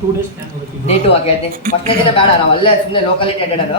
2 ಡೇಸ್ ಪ್ಲಾನ್ ಮಾಡುತ್ತೀವಿ. ಡೇ 2 ಹಾಕಿ. ಫಸ್ಟ್ನೇ ದಿನ ಬೇಡ, ನಾವು ಅಲ್ಲೇ ಸುಮ್ಮನೆ ಲೋಕಲಿಟಿ ಅಡ್ಡಾಡೋದು.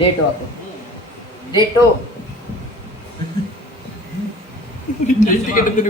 ಡೇ 2 ಹಾಕು. ಡೇ 2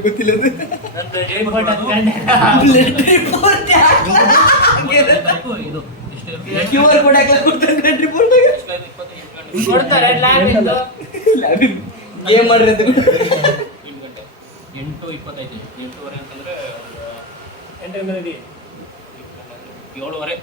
ಗೊತ್ತಿಲ್ಲ ಇದು QR ಕೋಡ್ ಕೊಡ್ತಾರೆ ಗೇಮ್ ಮಾಡ್ರಿ ಅಂತ 8:25 8:30 ಅಂತಂದ್ರೆ 8:30 7:30.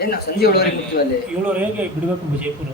ಏನು ನಾವು ಸಂಜೆ 7:30 ಬಿಡ್ತೀವಿ ಅಲ್ಲಿ. 7:30ಗೆ ಬಿಡಬೇಕು ಜೈಪುರ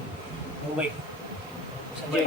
ಮುಂಬೈ.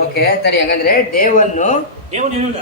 ಓಕೆ ಸರಿ, ಹಂಗಂದ್ರೆ ಡೇ 1 ಏನಿಲ್ಲ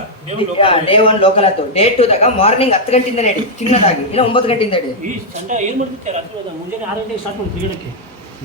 ಡೇ 1 ಲೋಕಲ್ ಆಯ್ತು. ಡೇ 2 ದಾಗ ಮಾರ್ನಿಂಗ್ 10 ಗಂಟೆಯಿಂದ ನಡಿ ಚಿನ್ನದಾಗಿ, ಇಲ್ಲ 9 ಗಂಟೆಯಿಂದ ನಡಿ. ಈ ಸಂಡೆ ಏನು ಮಾಡ್ತಿರ್ತಾರೆ ರಾತ್ರಿ ಹೋದ ಮುಂಜಾನೆ 6 ಗಂಟೆಗೆ ಸ್ಟಾರ್ಟ್ ಮಾಡ್ತೀವಿ ಹೇಳಕ್ಕೆ.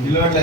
ಇಲ್ಲೋಡ್ಲೇ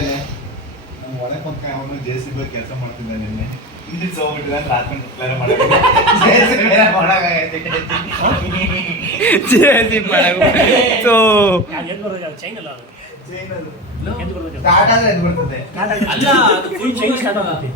ನಾನು ಒಳಗೆ ಕುಂತ್ಕ ಅವನು JCB ಕೆಲಸ ಮಾಡ್ತಿದ್ದ ನಿನ್ನೆ. ಇಲ್ಲಿ ಹೋಗ್ಬಿಟ್ಟಿದ ರಾತ್ರಿ ಕ್ಲಿಯರ್ ಮಾಡೋದು. JCB ಮಾಡಾಗೈತೆ. ಸೊ ಏನು ಬರೋದು ಚೈನ್ ಅಲ್ಲ ಅದು. ಜೈನದು ಎಂದು ಬರೋದು ಸ್ಟಾರ್ಟ್ ಆದ್ರೆ ಇದು ಬರ್ತದೆ. ಅಲ್ಲ ಅದು ಫುಲ್ ಚೈನ್ ಸ್ಟಾರ್ಟ್ ಆಗುತ್ತೆ.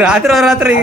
ರಾತ್ರಿ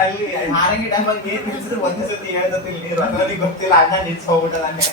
ಅಲ್ಲಿ ಹಾರಂಗಿ ಟೈಮಲ್ಲಿ ನೀರು ನಿಲ್ಸಿದ್ರೆ ಒಂದೇ ಸತಿ ಹೇಳ್ದತ್ತಿಲ್ಲ ನೀರು, ಅದರಲ್ಲಿ ಗೊತ್ತಿಲ್ಲ ಅಣ್ಣ ನಿಲ್ಸಿ ಹೋಗ್ಬಿಟ್ಟದ ಹಂಗೆ.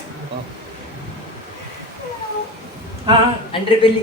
ಹಾಂ ಅಂಡ್ರಿ ಬಿಲ್ಲಿ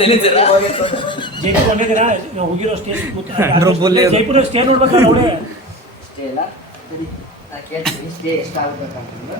ಸೈಲೆನ್ಸರ್ ಜೈಪುರ ಒಂದೇ ದಿನ ನಾವು ಹೋಗಿರೋ ಸ್ಟೇಜ್ ಡ್ರೊಬ್ಬಲ್ಲಿ ಅದು. ಜೈಪುರ ಸ್ಟೇ ನೋಡ್ಬೇಕಲ್ಲ ಅವಳೆ. ಸ್ಟೇ ಇಲ್ಲ ಸರಿ, ನಾನು ಕೇಳ್ತೀನಿ ಸ್ಟೇ ಎಷ್ಟು ಆಗ್ಬೇಕಂತ.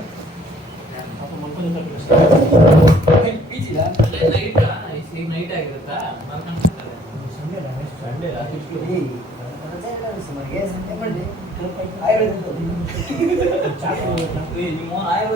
ನೈಟ್ ಆಗಿರುತ್ತಾ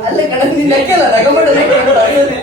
ಅಲ್ಲ ಕಣ ನಿನ್ನ ಲೆಕ್ಕಲ್ಲ ರಗಮಡ ಲೆಕ್ಕ ನೋಡು, ಅಲ್ಲಲ್ಲಿ.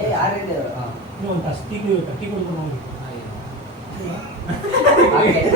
ಏ, 6 ಗಂಟೆ ಅಲ್ಲ. ಒಂದು ಟೀ ಕುಡ್ಕೊಂಡು ಹೋಗಿ.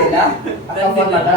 ಇಲ್ಲ, ಅಕ್ಕ ಫೋನ್ ಮಾತಾಡ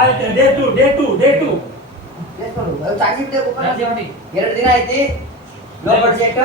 ಆಯ್ತು ಡೇ ಟು ಎಷ್ಟು ನೋಡು, ಅದು ಚಾಕ್ಸಿ ಬಿಟ್ಟೆ open ಮಾಡ್ತೀವಿ. 2 ದಿನ ಐತಿ, ಲೋ ಬಡ್ಜೆಟ್.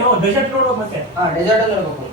ನಾವು ಡೆಸರ್ಟ್ ನೋಡ್ಬೇಕು ಮತ್ತೆ. ಡೆಸರ್ಟ್ ನೋಡ್ಬೇಕು.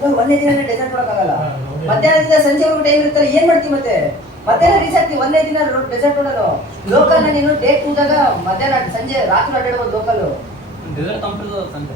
ನಾವು ಒಂದೇ ದಿನ ಡೆಸರ್ಟ್ ನೋಡಕ್ಕಾಗಲ್ಲ. ಹಾ, ಹೌದು. ಮಧ್ಯಾಹ್ನದಿಂದ ಸಂಜೆವರೆಗೂ ಟೈಮ್ ಇರುತ್ತಲ್ಲ, ಏನ್ ಮಾಡ್ತೀವಿ ಮತ್ತೆ? ಮಧ್ಯಾಹ್ನ ರೀಚ್ ಆಗ್ತೀವಿ, ಒಂದೇ ದಿನ ಡೆಸರ್ಟ್ ನೋಡೋದು. ಲೋಕಲ್ ನೀನು ಡೇ 2 ದಾಗ ಮಧ್ಯಾಹ್ನ ಸಂಜೆ ರಾತ್ರಿ ಅಡ್ಡಾಡ್ಬೋದು ಲೋಕಲ್. ಡೆಸರ್ಟ್ ತಂಪಿರೋದು ಸಂತೆ.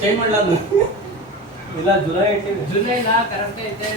ಚೇಂಜ್ ಮಾಡಲ ಅದು ಇಲ್ಲ ಜುಲೈ ಇಲ್ಲ ಕರೆಕ್ಟ್ ಐತೆ.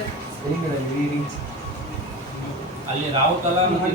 ಅಲ್ಲಿ ರಾವುತಲ ನೋಡಿ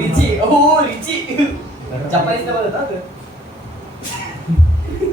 ರಿಚಿ, ಓ ರಿಚಿ ಜಪಾನೀಸ್ ಬರುತ್ತಾ ಅದು?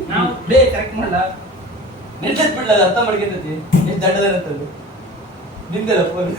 ನಾವು ಡೇ ಕರೆಕ್ಟ್ ಮಾಡಲ್ಲ, ನೆನ್ಸತ್ ಬಿಡ್ಲ, ಅದು ಅರ್ಥ ಮಾಡ್ಕೊಂತೈತಿ ಎಷ್ಟು ದಡ್ಡದನಂತದ್ದು. ನಿಂದಲ್ಲ ಫೋನ್.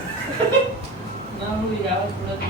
ನಾವು ಯಾವಾಗ ಬಿಡೋದು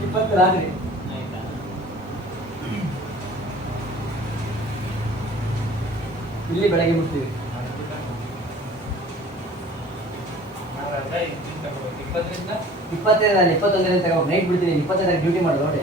20 ರಾತ್ರಿ. ಆಯ್ತಾ ಇಲ್ಲಿ ಬೆಳಗ್ಗೆ ಬಿಡ್ತೀವಿ. 20ರಿಂದ 25 ನಾನು 21 ತಗೋ ನೈಟ್ ಬಿಡ್ತೀನಿ. 25 ಡ್ಯೂಟಿ ಮಾಡಿ ನೋಡಿ.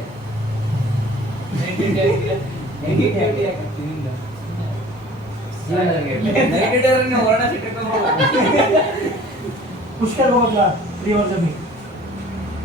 पुष्कर ಹೋಗೋದ್ಲ 3 ಅವರ್ಸ್ ಅಲ್ಲಿ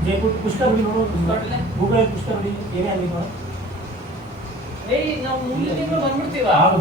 ಜೈಪುರ ಪುಷ್ಕರ್ ಬಿ ನೋಡೋದು. ಗೂಗಲ್ ಪುಷ್ಕರ್ ಬಿ ಏನೇ ಅಲ್ಲಿ ನೋಡು. ಏಯ್ ನಾವು ಮುಂದಿನ ತಿಂಗಳು ಬಂದ್ಬಿಡ್ತೀವ. ಆಗ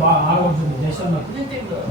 ಜೈಸಲ್ಮರ್ ಮುಂದಿನ ತಿಂಗಳು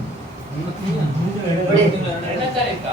ನೋಡಿ. 2ನೇ ತಾರೀಕ.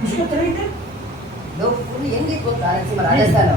ಪುಷ್ಕರ್ ತೆರೆಯಿದೆ. ನಾವು ಫುಲ್ ಹೆಂಗೆ ಗೊತ್ತಾ ರಾಜಸ್ಥಾನ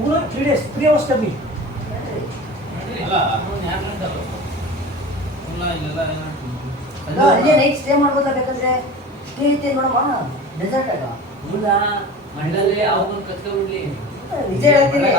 पूरा 3 days 3 hours करनी. ಅಲ್ಲ ಅವ್ನು ಯಾರು ಅಂತಾರೋ ಇಲ್ಲ ಇಲ್ಲೆಲ್ಲ ಅಲ್ಲೇ ನೈಟ್ ಸ್ಟೇ ಮಾಡ್ಬೋದಾ? ಬೇಕಂದ್ರೆ ಸ್ಟೇ ಐತೆ ನೋಡಮ್ಮ ಡೆಸರ್ಟ್ ಆಗ. ಹೌದಾ ಮಂಡಲೇ ಅವ್ನು ಕತ್ಕೊಂಡ್ಬಿಡ್ಲಿ. ನಿಜ ಹೇಳ್ತೀನಿ.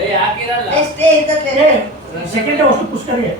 ಏಯ್ ಹಾಕಿರಲ್ಲ ಸ್ಟೇ ಇರ್ತದೆ. ಸೆಕೆಂಡ್ ಅವರ್ಸ್ ಪುಷ್ಕರ್ ಗೆ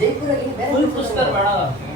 ಜೈಪುರಲ್ಲಿ ಬೇರೆ ಫುಲ್ ಪುಸ್ತರ್ ಬೇಡ.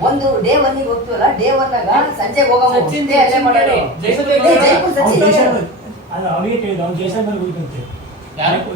ಒಂದು ಡೇ 1 ಗೆ ಹೋಗ್ತೀವಲ್ಲ, ಡೇ 1 ನಾಗ ಸಂಜೆ ಹೋಗಮ್ಮ. ಸಚಿನ್ stay ಅಲ್ಲೇ ಮಾಡೋದು. ಜೈಪುರ್ ಜೈಪುರ್ ಸಚಿನ್ ಜೈಸಲ್ಮರ್ ಅಲ್ಲ ಅವನಿಗೆ ಕೇಳಿದ ಅವ್ನು ಜೈಸಲ್ಮರ್ ಹೋಗಿದಂತೆ.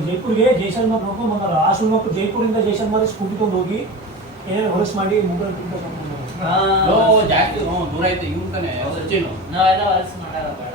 ಜೈಪುರ್ಗೆ ಜೈಸಲ್ಮರ್ ನೋಡ್ಕೊಂಡು ಬಂದಾರ. ಆ ಸುಮ್ಮನೆ ಜೈಪುರಿಂದ ಜೈಸಲ್ಮರ್ ಸ್ಕೂಟಿ ತಗೊಂಡು ಹೋಗಿ ಏನೇನು ಹೊಲಸು ಮಾಡಿ ಮೂಗಲ್ ಲೋ ಜಾಸ್ತಿ ದೂರ ಐತೆ ಇವ್ನು ತಾನೆ ಸಚಿನ್. ನಾವೆಲ್ಲ ವರ್ಸ್ ಮಾಡಲ್ಲ ಬೇಡ.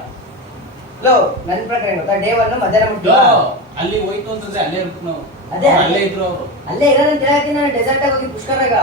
ಲೋ ನನ್ನ ಪ್ರಕಾರ ಏನು ಗೊತ್ತಾ, ಡೇ 1 ಮಧ್ಯಾಹ್ನ ಲೋ ಮುಟ್ತೀವಿ. ಅಲ್ಲಿ ಹೋಯ್ತು ಅಂತಂದ್ರೆ ಅಲ್ಲೇ ಇರ್ಬೇಕು ನಾವು. ಅದೇ ಅಲ್ಲೇ ಇದ್ರು ಅವರು. ಅಲ್ಲೇ ಇರೋದಂತ ಹೇಳ್ತೀನಿ ನಾನು. ಡೆಸರ್ಟ್ ಆಗಿ ಹೋಗಿ ಪುಷ್ಕರಾಗ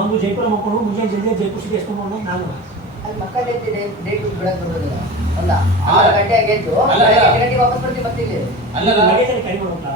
ಒಂದು ಜೈಪುರ ಮಕ್ಕಳು ಮುಂಜಾನೆ ಜಲ್ದಿ ಜೈಪುರ ಸಿಟಿ ಎಷ್ಟು ಮಾಡೋದು ನಾನು ಅಲ್ಲಿ ಮಕ್ಕಳ ಡೇಟ್ ಬಿಡಕ್ ಬರೋದಿಲ್ಲ ಅಲ್ಲ 6 ಗಂಟೆ ಆಗಿದ್ದು ಅಲ್ಲ, ಅಲ್ಲ. 2 ಗಂಟೆಗೆ ವಾಪಸ್ ಬರ್ತೀವಿ ಬರ್ತೀವಿ ಅಲ್ಲ ಲಗೇಜಲ್ಲಿ ಕಡಿಮೆ ಹೋಗ್ತಾ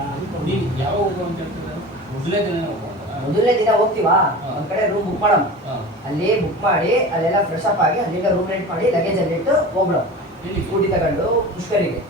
ನೀನ್ ಯಾವಾಗ ಹೋಗು ಅಂತ ಹೇಳ್ತಿದ್ದಾರೆ ಮೊದಲೇ ದಿನ ಹೋಗುವ ಮೊದಲನೇ ದಿನ ಹೋಗ್ತೀವಾ ಹಾ. ಒಂದ್ ಕಡೆ ರೂಮ್ ಬುಕ್ ಮಾಡೋಣ ಹಾ. ಅಲ್ಲಿ ಬುಕ್ ಮಾಡಿ ಅಲ್ಲೆಲ್ಲ ಫ್ರೆಶ್ ಅಪ್ ಆಗಿ ಅಲ್ಲಿಂದ ರೂಮ್ ರೆಂಟ್ ಮಾಡಿ ಲಗೇಜ್ ಅಲ್ಲಿ ಇಟ್ಟು ಹೋಗ್ಬಿಡೋಣ ಎಲ್ಲಿ? ಸ್ಕೂಟಿ ತಗೊಂಡು ಪುಷ್ಕರಿಗೆ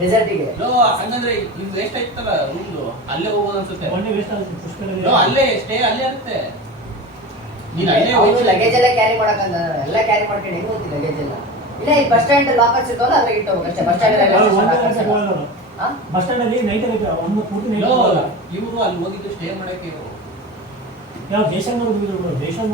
ಡೆಸರ್ಟಿಗೆ ಲೋ ಹಂಗಂದ್ರೆ ಈಗ ವೇಸ್ಟ್ ಆಯ್ತಲ್ಲ ರೂಮ್ದು ಅಲ್ಲೇ ಹೋಗೋದು ಅನ್ಸುತ್ತೆ ಮೊನ್ನೆ ವೇಸ್ಟ್ ಆಗುತ್ತೆ ಪುಷ್ಕರಲ್ಲಿ ಲೋ ಅಲ್ಲೇ ಸ್ಟೇ ಅಲ್ಲೇ ಆಗುತ್ತೆ ನೀನ್ ಅಲ್ಲೇ ಅವನು ಹೋಗಿ ಲಗೇಜ್ ಎಲ್ಲ ಕ್ಯಾರಿ ಮಾಡಕಂದ ಎಲ್ಲ ಕ್ಯಾರಿ ಮಾಡ್ಕೊಂಡು ಹೆಂಗ್ ಹೋಗ್ತಿ ಲಗೇಜ್ ಎಲ್ಲ ಇಲ್ಲ ಈ ಬಸ್ ಸ್ಟ್ಯಾಂಡ್ ಲಾಕರ್ಸ್ ಇರ್ತಾವಲ್ಲ ಅದ್ರಾಗ ಇಟ್ಟು ಹೋಗ್ಬೇಕು ಅಷ್ಟೇ ಬಸ್ ಸ್ಟ್ಯಾಂಡ್ ಬಸ್ ಸ್ಟ್ಯಾಂಡ್ ಅಲ್ಲಿ ನೈಟ್ ಒಂದು ಪೂರ್ತಿ ನೈಟ್ ಲೋ ಇವರು ಅಲ್ಲಿ ಹೋಗಿದ್ದು ಸ್ಟೇ ಮಾಡಕ್ಕೆ ಇವ್ರು. ಯಾವ ದೇಶನ ಹೋಗಿದ್ರು ದೇಶನ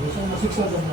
ದೇಶನ 6 ಅವರ್ಸ್ ಅಂತ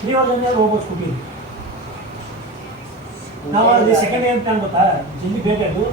3 ಅವರ್ಸ್ ಅಂದ್ರೆ ಹೋಗ್ಬೋದು ಸ್ಕೂಟಿ ನಾವು ಅಲ್ಲಿ ಸೆಕೆಂಡ್ ಏನ್ ಪ್ಲಾನ್ ಗೊತ್ತಾ ಜಲ್ದಿ ಬೇಕಾದ್ರು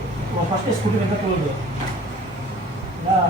ಫಸ್ಟ್ ಸ್ಕೂಟಿ ಅಂತ ತಗೊಳ್ಳೋದು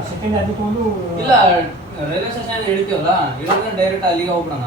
ಸೆಕೆಂಡ್ ಅದು ತಗೊಂಡು ಇಲ್ಲ ರೈಲ್ವೆ ಸ್ಟೇಷನ್ ಇಳಿತೀವಲ್ಲ ಇಳಿದ್ರೆ ಡೈರೆಕ್ಟ್ ಅಲ್ಲಿಗೆ ಹೋಗ್ಬಿಡೋಣ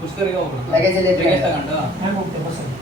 ಪುಷ್ಕರಿಗೆ ಹೋಗ್ಬಿಡೋಣ Luggage ಎಲ್ಲ ಇದ್ರೆ. ಲಗೇಜ್ ತಗೊಂಡು ಹ್ಯಾಂಗ ಹೋಗ್ತೇವೆ ಬಸ್ಸಲ್ಲಿ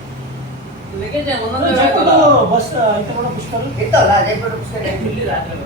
ಲಗೇಜ್ ಒಂದೊಂದೇ ಬೇಕಲ್ಲ ಬಸ್ ಐತೆ ನೋಡೋ ಪುಷ್ಕರ ಇರ್ತಾವಲ್ಲ ಜೈಪುರ ಪುಷ್ಕರ ಇಲ್ಲಿ ರಾತ್ರಿ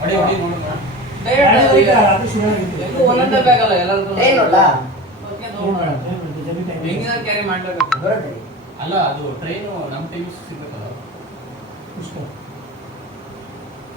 ಹೊಡಿ ಹೊಡಿ ನೋಡೋಣ ಡೈರೆಕ್ಟ್ ರಾತ್ರಿ ಶುರುವಾಗಿತ್ತು ಎಲ್ಲೂ ಒಂದೊಂದೇ ಬೇಕಲ್ಲ ಎಲ್ಲರೂ ಟ್ರೈನ್ ನೋಡ್ಲಾ ಹೆಂಗಿನ ಕ್ಯಾರಿ ಮಾಡ್ಲೇಬೇಕು ಬರುತ್ತೆ ಅಲ್ಲ ಅದು ಟ್ರೈನು ನಮ್ಮ ಟೈಮ್ ಸಿಗ್ಬೇಕಲ್ಲ ಪುಷ್ಕರ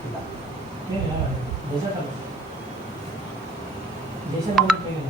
ಇಲ್ಲ ಡೆಸರ್ಟ್ ಅಲ್ಲ ಡೆಸರ್ಟ್ ಅಂದ್ರೆ ಟ್ರೈನ್ ಇಲ್ಲ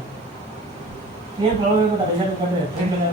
ಏನು ಪ್ರಾಬ್ಲಮ್ ಗೊತ್ತಾ ಡೆಸರ್ಟ್ ಕಂಡ್ರೆ ಟ್ರೈನ್ ಮೇಲೆ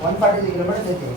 143 ಕಿಲೋಮೀಟರ್ ಐತಿ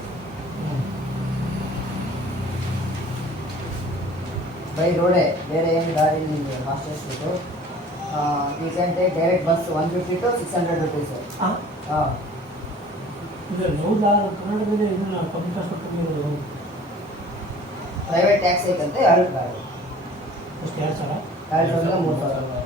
ಬೈ ರೋಡೇ ಬೇರೆ ಏನು ಗಾಡಿ ನಿಮಗೆ master street you can take direct bus 150 to 600 rupees ಹಾಂ ಹಾಂ ಇದು ಹೌದಾ ಕರ್ನಾಟಕದಲ್ಲಿ ಇದನ್ನ ಪಬ್ಲಿಕ್ ಟ್ರಾನ್ಸ್ಪೋರ್ಟ್ ಕಮ್ಮಿ ಇರೋದು ಪ್ರೈವೇಟ್ ಟ್ಯಾಕ್ಸ್ ಐತಂತೆ 2 ಗಾಡಿ ಅಷ್ಟು 2,000 2,000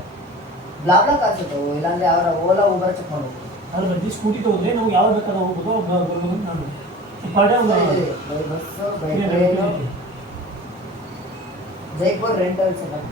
ಬ್ಲಾಬ್ಲಾ ಕಾಸು ಇರ್ತವೆ ಇಲ್ಲಾಂದ್ರೆ ಅವರ ಓಲಾ ಊಬರ್ ಚೆಕ್ ಮಾಡಬೇಕು ಅದ್ರ ಬಗ್ಗೆ ಸ್ಕೂಟಿ ತಗೊಂಡ್ರೆ ನಾವು ಯಾವಾಗ ಬೇಕಾದ ಹೋಗ್ಬೋದು ಬರ್ಬೋದು ಅಂತ ನಾನು ಪರ್ ಡೇ ಒಂದು by bus by train Jaipur rental setup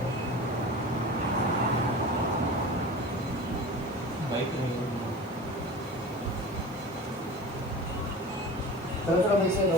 bike ಥೋड़ा पैसे दो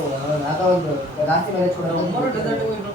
आता ಒಂದು ರಾತ್ರಿ ಮೇಲೆ ಮೂರು छोड़ ಡೆಸರ್ಟ್ ಹೋಗ್ಬೇಕು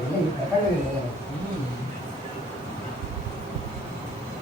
ಇಲ್ಲ ಕಟ್ಟಡ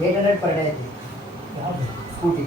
800 per day ಐತಿ ಯಾವುದು ಸ್ಕೂಟಿ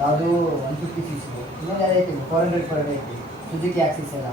ಯಾವುದು 150 cc ಇನ್ನೊಂದು ಯಾವ್ದು ಐತಿ 400 per day ಐತಿ ಸುಜುಕಿ ಆಕ್ಸಿಸ್ ಎಲ್ಲ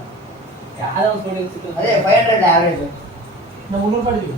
ಯಾವ್ದೋ ಒಂದು ಸ್ಟೋರಿ ಸಿಕ್ತು ಅದೇ 500 ಆವರೇಜ್ ನಾವು 300 ರೂಪಾಯಿ ಇದ್ದೀವಿ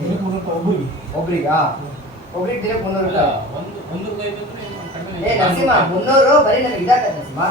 300 ರೂಪಾಯಿ ಒಬ್ಬರಿಗೆ ಒಬ್ರಿಗೆ ದಿನಕ್ಕೆ 300 ಅಲ್ಲ ರೂಪಾಯಿ ಒಂದು ರೂಪಾಯಿ ಇದ್ರೆ ಕಡಿಮೆ ಏ ನರಸಿಂಹ 300 ಬರೀ ನನಗೆ ಇದಾಗ್ತದೆ ನರಸಿಂಹ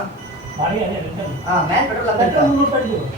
ಬಾಡಿಗೆ ಅದೇ ರೆಂಟಲ್ ಮ್ಯಾನ್ ಪೆಟ್ರೋಲ್ ರೆಂಟಲ್ ಅಂತ 300 ರೂಪಾಯಿ ಇದ್ದೀವಿ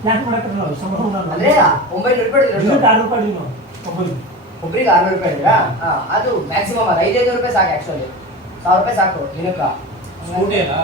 ಪ್ಲಾನ್ ಮಾಡಕ್ಕೆ ನಾವು ಸಂಬಳ ಅಂದ್ರೆ 900 ರೂಪಾಯಿ ಇದ್ರು 6 ರೂಪಾಯಿ ಇದ್ದೀವಿ ನಾವು ಒಬ್ಬರಿಗೆ ಒಬ್ರಿಗೆ 600 ರೂಪಾಯಿ ಇದ್ದೀರಾ ಅದು ಮ್ಯಾಕ್ಸಿಮಮ್ ಅದು 500 ರೂಪಾಯಿ ಸಾಕು ಆಕ್ಚುಲಿ 1000 ರೂಪಾಯಿ ಸಾಕು ದಿನಕ್ಕೆ ಸ್ಕೂಟಿ ಅಲ್ಲ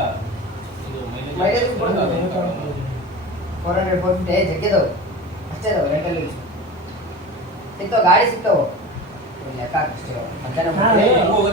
ಇದು ಮೈಲೇಜ್ ಮೈಲೇಜ್ 400 450 ಜಗ್ಗಿದವು ಅಷ್ಟೇ ಅದಾವೆ ರೆಂಟಲ್ ಸಿಗ್ತಾವ ಗಾಡಿ ಸಿಗ್ತಾವು ಲೆಕ್ಕ ಅಷ್ಟೇ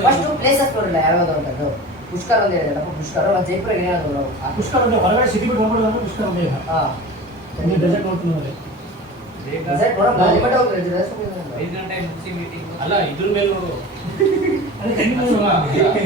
ಫಸ್ಟ್ ಪ್ಲೇಸಸ್ ನೋಡಿಲ್ಲ ಯಾವ್ಯಾವ್ದು ಅಂತದ್ದು ಪುಷ್ಕರ ಒಂದು ಹೇಳಿದಪ್ಪ ಪುಷ್ಕರ ಮತ್ತು ಜೈಪುರ ಏನಾದ್ರು ನಾವು ಪುಷ್ಕರ ಅಂದ್ರೆ ಹೊರಗಡೆ ಸಿಟಿ ಬಿಟ್ಟು ಹೋಗ್ಬಿಡೋದು ಅಂದ್ರೆ ಪುಷ್ಕರ ಒಂದೇ ಇಲ್ಲ ಹಾಂ ನೀವು ಡೆಸರ್ಟ್ ನೋಡ್ತೀನಿ ನೋಡಿ ರಿಸಲ್ಟ್ ನೋಡೋಣ ಲಿಮಿಟ್ ಹೋಗ್ರಿ 5 ಗಂಟೆ ಮುಗಿಸಿ ಮೀಟಿಂಗ್ ಅಲ್ಲ ಇದ್ರ ಮೇಲೆ ನೋಡು ಅದೇ ಕಡಿಮೆ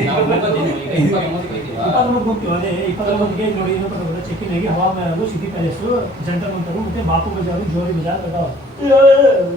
ನಾವು ಹೋಗೋದಿಲ್ಲ ಈಗ 29 ಹೋಗ್ತೀವಾ 29 ಹೋಗ್ತೀವಿ ಅದೇ 29ಗೆ ನೋಡಿ ಇನ್ನೊಂದು ಚೆಕ್ಕಿನ್ ಆಗಿ ಹವಾಮಹಲು ಸಿಟಿ ಪ್ಯಾಲೇಸು ಜಂಟರ್ ಮಂತರು ಮತ್ತೆ ಬಾಪು ಬಜಾರು ಜೋರಿ ಬಜಾರ್ ಅದಾವ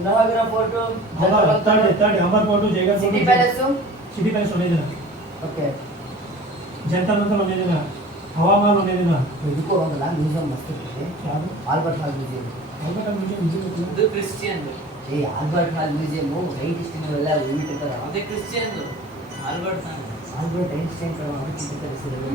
ನವಗ್ರಹ fort third Amber fort Jaigarh city palace city palace ಒಂದೇ ದಿನ ಓಕೆ ಜಂಟರ್ ಮಂತರ್ ಒಂದೇ ದಿನ ಹವಾಮಹಲ್ ಒಂದೇ ದಿನ ಇದಕ್ಕೂ ಹೋಗಲ್ಲ ಮ್ಯೂಸಿಯಂ ಮಸ್ತ್ ಇರ್ತದೆ ಯಾವುದು ಆಲ್ಬರ್ಟ್ ಹಾಲ್ ಮ್ಯೂಸಿಯಂ ಇದು ಕ್ರಿಶ್ಚಿಯನ್ ಈ ಆಲ್ಬರ್ಟ್ ಹಾಲ್ ಮ್ಯೂಸಿಯಂ ಸೈಂಟಿಸ್ಟ್ ಎಲ್ಲ ಇಟ್ಟಿರ್ತಾರೆ ಅದೇ Christian Albert Albert Einstein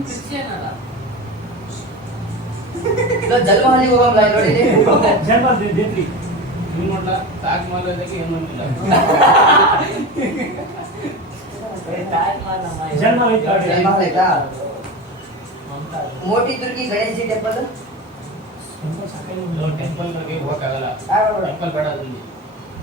Christian ಅಲ್ಲ ಈಗ ಜನ್ಮಹಳ್ಳಿಗೆ ಹೋಗಲ್ಲ ನೋಡಿ ಜನ್ಮ ದೇತ್ರಿ ನೀವು ನೋಡ್ಲಾ ತಾಜ್ ಮಹಲ್ ಅದಕ್ಕೆ ಏನು ಅಂತಿಲ್ಲ ಜನ್ಮ ಐತೆ ಜನ್ಮಹಲ್ ಆಯ್ತಾ ಮೋಟಿ ದುರ್ಗಿ ಗಣೇಶ್ ಜಿ ಟೆಂಪಲ್ ಟೆಂಪಲ್ ಗೆ ಹೋಗಕ್ಕಾಗಲ್ಲ ಯಾವ ಟೆಂಪಲ್ ಬೇಡ ಅಲ್ಲಿ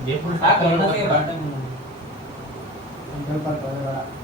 ಜೈಪುರ ಸಾಕು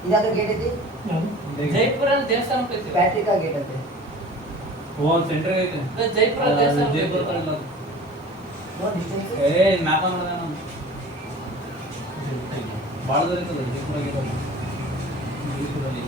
ಇದಾದ್ರೂ ಗೇಟ್ ಐತಿ ಜೈಪುರ ದೇವಸ್ಥಾನ ಐತಿ ಪ್ಯಾಟ್ರಿಕಾ ಗೇಟ್ ಐತಿ ಓ ಸೆಂಟರ್ ಐತಿ ಜೈಪುರ ದೇವಸ್ಥಾನ ಜೈಪುರ ನೋ ಡಿಸ್ಟೆನ್ಸ್ ಏ ಮ್ಯಾಪ್ ನೋಡ್ದ ನಾನು ಭಾಳ ದೂರ ಇರ್ತದೆ ಜೈಪುರ ಗೇಟ್ ಜೈಪುರಲ್ಲಿ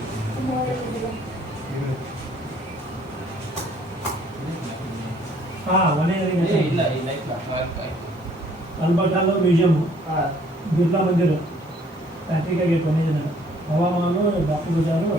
ಹಾ ಮನೆ ಇಲ್ಲ ಇಲ್ಲ ಅಲ್ಬರ್ಟ್ ಹಾಲ್ ಮ್ಯೂಸಿಯಂ, ಹಾ. ಬಿರ್ಲಾ ಮಂದಿರ, ಪ್ಯಾಟ್ರಿಕಾ ಗೇಟ್ ಒಂದೇ ಜನ, ಹವಾಮಾನು, ಬಾಪು ಬಜಾರು,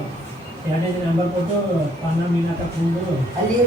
ಎರಡನೇ ದಿನ ಅಂಬರ್ಕೋಟು, ಪಾನ ಮೀನಾಟ ಕುಂಡು, ಅಲ್ಲಿ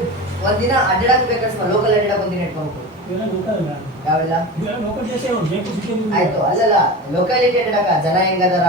ಒಂದಿನ ಅಡ್ಡಾಡಕ್ ಬೇಕಾದ್ರೆ ಲೋಕಲ್ ಅಡ್ಡಾಡಕ್ ಒಂದಿನ ಇಟ್ಕೊಬೇಕು. ಇವೆಲ್ಲ ಲೋಕಲ್ ಯಾವೆಲ್ಲ ಇವೆಲ್ಲ ಲೋಕಲ್ ದೇಶ ಬೇಕು ಸಿಟಿಯಲ್ಲಿ. ಆಯ್ತು, ಅಲ್ಲಲ್ಲ ಲೊಕಾಲಿಟಿ ಅಡ್ಡಾಡಕ ಜನ ಹೆಂಗದಾರ,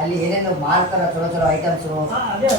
ಅಲ್ಲಿ ಏನೇನು ಮಾಡ್ತಾರ ಚಲೋ ಚಲೋ ಐಟಮ್ಸ್.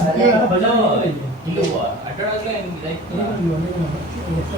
ಅದೇ ಬಜಾರ್ ಇದು ಅಡ್ಡಾಡಕ್ಕೆ like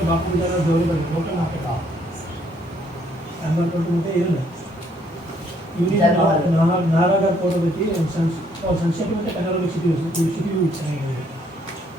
Bapu Bazaar Johari Bazaar local market ಅಂಬರ್ಕೋಟು ಮತ್ತೆ ಇರಲ್ಲ. ನಾರಾಗರ್ ಕೋಟ ಐತಿ, ಸಂಶೇಟಿ ಮತ್ತೆ ಕನ್ನಡ ಸಿಟಿ ಚೆನ್ನಾಗಿದೆ.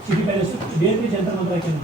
ಸಿಟಿ ಪ್ಯಾಲೇಸ್ ಬೇತ್ರಿ ಜಂತರ್ ಮಂತ್ರ ಹಾಕ್ಯಾನ.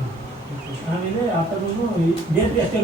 ಆಮೇಲೆ ಆತನು ಬೇತ್ರಿ ಅಷ್ಟೇ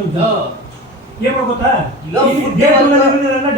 ಏನ್ ಮಾಡ್ಕೊತಾ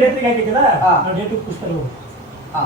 ಡೇಟ್ರಿಗೆ ಹಾಕಿದ್ದೀರ ಡೇಟಿಗೆ ಪುಸ್ತಕ ಹಾ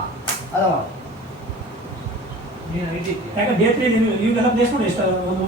ಅದ ಯಾಕೆ ಡೇಟ್ರಿ ಇವೆಲ್ಲ ಪ್ಲೇಸ್ ಮಾಡಿ ಎಷ್ಟು ಒಂದು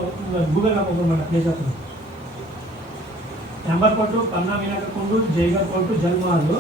ಗೂಗಲ್ ಮ್ಯಾಪ್ ಓಪನ್ ಮಾಡಿ ಪ್ಲೇಸ್ ಆಗ್ತದೆ. ನಂಬರ್ ಕೊಟ್ಟು ಪನ್ನಾ ಮೀನಾಗ ಕೊಂಡು ಜೈಗರ್ ಕೊಟ್ಟು ಜನ್ಮ ಅದು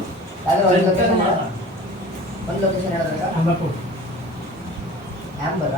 ಒಂದು ಲೊಕೇಶನ್ ಹೇಳಿದ್ರೆ ನಂಬರ್ ಕೊಟ್ಟು ಆಂಬರ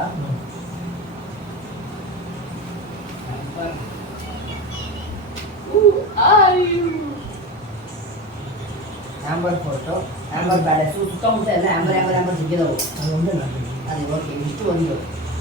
ಆಂಬರ್ ಫೋಟೋ, ಆಂಬರ್ ಪ್ಯಾಲೇಸು, ಸುತ್ತಮುತ್ತ ಎಲ್ಲ ಆಂಬರ್ ಆಂಬರ್ ಆಂಬರ್ ಸಿಕ್ಕಿದವು. ಅದು ಒಂದೇ ಅಲ್ಲ ಅದು ಓಕೆ, ಇಷ್ಟು ಒಂದು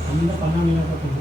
ಅಲ್ಲಿಂದ ಪನ್ನಾ ಮೀನಾಗ ಕೊಂಡು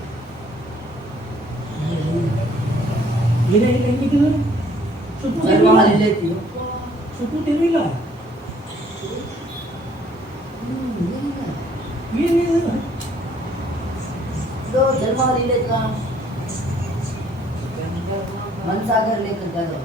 ಏನೇ ಇಲ್ಲ ಹೆಂಗಿದ್ದು ಜಲ್ಮಹಲ್ ಇಲ್ಲೇ ಐತಿ. ಸುತ್ತು ತಿರುವಿಲ್ಲ ಏನಿಲ್ಲ ಇದು ಜಲ್ಮಹಲ್ ಇಲ್ಲೇ ಐತ. ಮನ್ಸಾಗರ್ ಲೇಕ್ ಅಂತ ಅದು.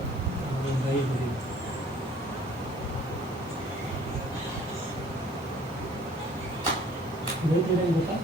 ಗೊತ್ತಾ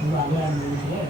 ನೀವು ಅಲ್ಲೇ ಆಗಿದೆ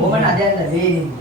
ಹೋಗೋಣ ಅದೇ ಅಂತ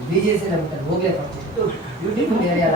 BGS ಎಲ್ಲ ಬಿಟ್ಟರೆ ಹೋಗ್ಲೇ ಫಸ್ಟ್ ಬ್ಯೂಟಿಫುಲ್ ಏರಿಯಾ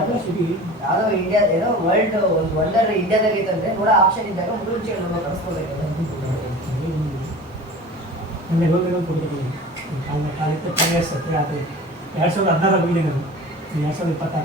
ಯಾವುದೋ ಇಂಡಿಯಾ ಏನೋ ವರ್ಲ್ಡ್ ಒಂದು ವಂಡರ್ ಇಂಡಿಯಾದಾಗ ಐತಂದ್ರೆ ನೋಡೋ ಆಪ್ಷನ್ ಇದ್ದಾಗ ಮುಂಚೆ ನೋಡೋ ಕಳಿಸ್ಕೋಬೇಕು. ನಮಗೆ ಹೋಗಿ ಕೊಡ್ತೀನಿ ಕಾಲಿತ್ತು ಸತ್ಯ ಅದು 2016 ಬಂದಿದೆ ನಾನು 2026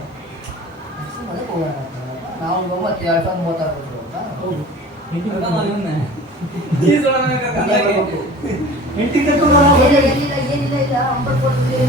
ಅದಕ್ಕೆ ಹೋಗೋಣ ನಾವು ಮತ್ತೆ 2036 ಅಂತ ಹೌದು ಏನಿಲ್ಲ ಇಲ್ಲ ಅಂಬರ್ ಕೊಡ್ತೀವಿ.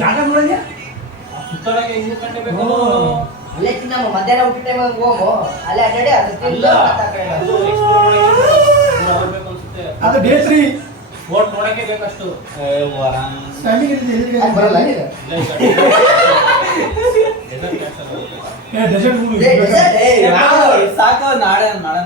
ಜಾಗ ನೋಡಿದ್ಯಾ ಸುತ್ತೊಳಗೆ ಇನ್ನೂ ಗಂಟೆ ಬೇಕು. ಅಲ್ಲೇ ತಿನ್ನಮ್ಮ ಮಧ್ಯಾಹ್ನ ಊಟ ಟೈಮ್ ಹೋಗು, ಅಲ್ಲೇ ಅಡ್ಡಾಡಿ ಅದು ತಿಂದು ಮತ್ತೆ ಆ ಕಡೆ ಅದು explore ಮಾಡಕ್ಕೆ ಹೋಗ್ಬೇಕು ಅನ್ಸುತ್ತೆ. ಅದು ಡೇ 3 ಸ್ಪೋರ್ಟ್ ನೋಡಕ್ಕೆ ಬೇಕಷ್ಟು. ಸ್ಟ್ಯಾಂಡಿಂಗ್ ಇದೆ ಅಲ್ಲಿ ಬರಲ್ಲ ಇದು. ಡೆಸರ್ಟ್ ಮೂವಿ ಸಾಕು ನಾಳೆ ನಾಳೆ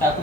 ಸಾಕು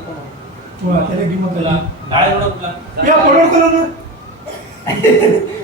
ತೆರೆ ಗಿಮ್ಮತ್ತಲ್ಲ ನಾಳೆ ನೋಡೋದಿಲ್ಲ. ಯಾ ಪಡೋಡ್ಕೊಳ್ಳೋಣ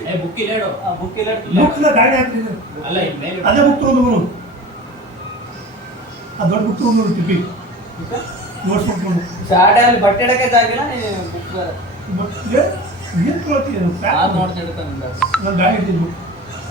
ಏ ಬುಕ್ ಇಲ್ಲ ಇಡು. ಆ ಬುಕ್ ಇಲ್ಲ ಇಡು. ಬುಕ್ನ ಗಾಡಿ ಹಾಕ್ತಿದ್ರು ಅಲ್ಲ ಈ ಮೇಲೆ ಅದೇ ಬುಕ್ ತಗೊಂಡು ಆ ದೊಡ್ಡ ಬುಕ್ ತಗೊಂಡು ಟಿಪಿ ನೋಟ್ಸ್ ಮಾಡ್ಕೊಂಡು ಶಾಡೆ ಅಲ್ಲಿ ಬಟ್ಟೆ ಇಡಕ್ಕೆ ಜಾಗಿಲ್ಲ ಬುಕ್ ಮತ್ತೆ ಏನು ಕೊಡ್ತೀಯ ನಾನು ನೋಡ್ತಾ ಇಡ್ತಾನೆ ನಾನು ಗಾಡಿ ಇಟ್ಟಿದ್ದು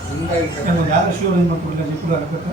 ಹಿಂಗಾಗಿ ಒಂದು ಯಾರು ಶಿವರ್ ಏನು ಮಾಡ್ಕೊಡ್ಲಿಲ್ಲ ಜಿಪ್ಪುರ ಹಾಕಕ್ಕೆ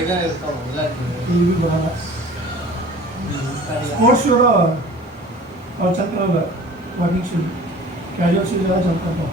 ಈಗ ಇರ್ತಾವ ಎಲ್ಲ ಟಿ ವಿ ಬರಲ್ಲ ಸ್ಪೋರ್ಟ್ಸ್ ಶೂರು ಅವ್ರು ಚಂದ್ರ ವಾಕಿಂಗ್ ಶೂಸ್ ಕ್ಯಾಜುವಲ್ ಶೂಸ್ ಎಲ್ಲ ಚಂದ್ರ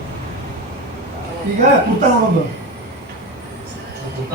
ಈಗ ಕುರ್ತಾ ನೋಡೋದು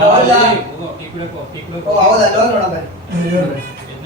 ಹೌದಾ? ಹೋಗೋ ಟಿಕ್ ಬೇಕು ಟಿಕ್ ಬೇಕು. ಓ ಹೌದಾ ಲೋ ನೋಡಮ್ಮ.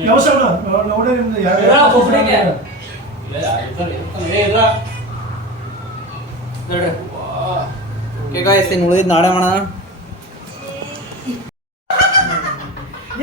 ಯಾವ ಸೌಂಡ್ ನೋಡೇ ನಿಮ್ದು ಇಲ್ಲ, ಒಬ್ಬೊಬ್ರಿಗೆ. ಇಲ್ಲ ಇರ್ತಾರೆ ಇರ್ತಾನೆ. ಏ ಇಲ್ಲ ನೋಡ್ರಿ ಓಕೆ ಗಾಯ್ಸ್ ಇನ್ನು ಉಳಿದಿದ್ದು ನಾಳೆ ಮಾಡೋಣ.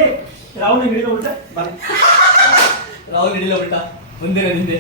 ಏ ರಾಹುಲ್ ಹಿಡಿದ ಉಲ್ಟ ರಾಹುಲ್ ಹಿಡಿಲ ಬಿಟ್ಟ ಮುಂದಿನ ಹಿಂದೆ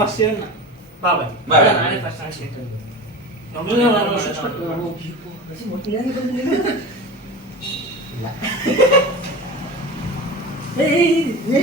ಫಸ್ಟ್ ಬಾ ಬಾಯ್ ಬಾಯ್. ನಾನೇ ಫಸ್ಟ್ ಆನ್ಸರ್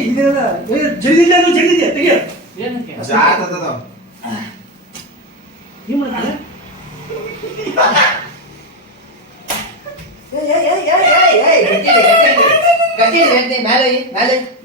ಇದೆಲ್ಲ ಜಲ್ದಿಲ್ಲ ಜಲ್ದಿದೆ ತೆಗಿಯ ಏನಕ್ಕೆ ನೀವು ಮಾಡ್ತಾರೆ ಗಟ್ಟಿರಿ ಮೇಲೆ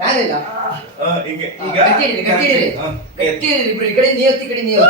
ಮೇಲೆ ಇಲ್ಲ ಗಟ್ಟಿರಿ ಇಬ್ರು ಈ ಕಡೆ ನೀವು ಈ ಕಡೆ ನೀವು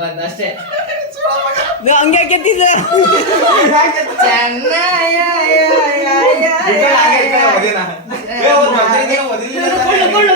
ಬಂದ್ ಅಷ್ಟೇ ಹಂಗೆ ಕೆತ್ತಿದ್ದ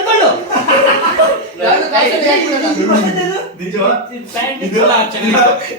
ಕೊಳ್ಳು ನಿಜ ಪ್ಯಾಂಟ್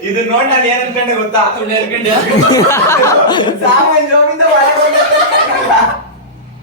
ಇದು ನೋಡ್ ನಾನು ಏನ್ ಅನ್ಕೊಂಡೆ ಗೊತ್ತಾ ಸಾಮಾನ್ ಜೋಬಿಂದ ಒಳಗೆ ಹೋಗಿದ್ದಲ್ಲ.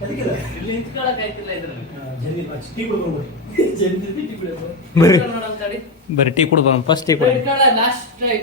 ಅದಕ್ಕಿಲ್ಲ ಇಲ್ಲಿ ನಿಂತ್ಕೊಳಕ್ಕಾಯ್ತಿಲ್ಲ ಇದ್ರಲ್ಲಿ. ಜಲ್ದಿ ಟೀ ಕುಡ್ಕೊಂಡು ಜಲ್ದಿ ಟೀ ಕುಡಿಯೋದು. ಬರ್ರಿ. ನೋಡೋಣ ತಡಿ. ಬರೀ ಟೀ ಕುಡ್ದು ಫಸ್ಟ್ ಟೀ ಕುಡಿ. ಇಟ್ಕೊಳ್ಳ, last try.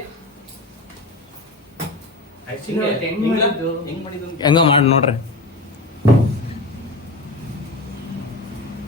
ಹೆಂಗ್ ಮಾಡಿದ್ದು? ಹೆಂಗ್ ಮಾಡಿದ್ದು ಅಂತ. ಹೆಂಗ ಮಾಡಿ ನೋಡ್ರಿ.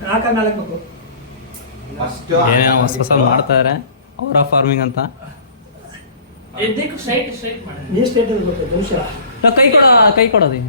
ನಾಲ್ಕು ಫಸ್ಟ್ ಏನೇನೋ ಹೊಸ ಹೊಸ ಮಾಡ್ತಾರೆ ಅವರ ಫಾರ್ಮಿಂಗ್ ಅಂತ. ಎದ್ದಕ್ಕೆ straight ಮಾಡಿ. ನೀ ಸ್ಟೇಟ್ ಗೊತ್ತು ಬಹುಶಃ ಕೈ ಕೊಡೋದು ಈಗ.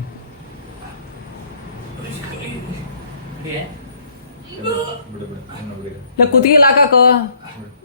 ಹೀಗೆ. ಬಿಡು ಇನ್ನು ಬಿಡು. ಕುತ್ತಿಗೆ ಲಾಕಾಕು.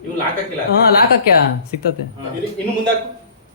ಇವು ಲಾಕಕ್ಕಿಲ್ಲ. ಹಾ ಲಾಕಕ್ಕೆ ಸಿಗ್ತತೆ. ಇನ್ನು ಮುಂದಾಕು.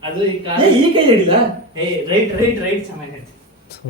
ಅದು ಈ ಕಾಲ ಈ ಕೈ ಹಿಡಿಲ್ಲ ರೈಟ್ ಚೆನ್ನಾಗೈತೆ.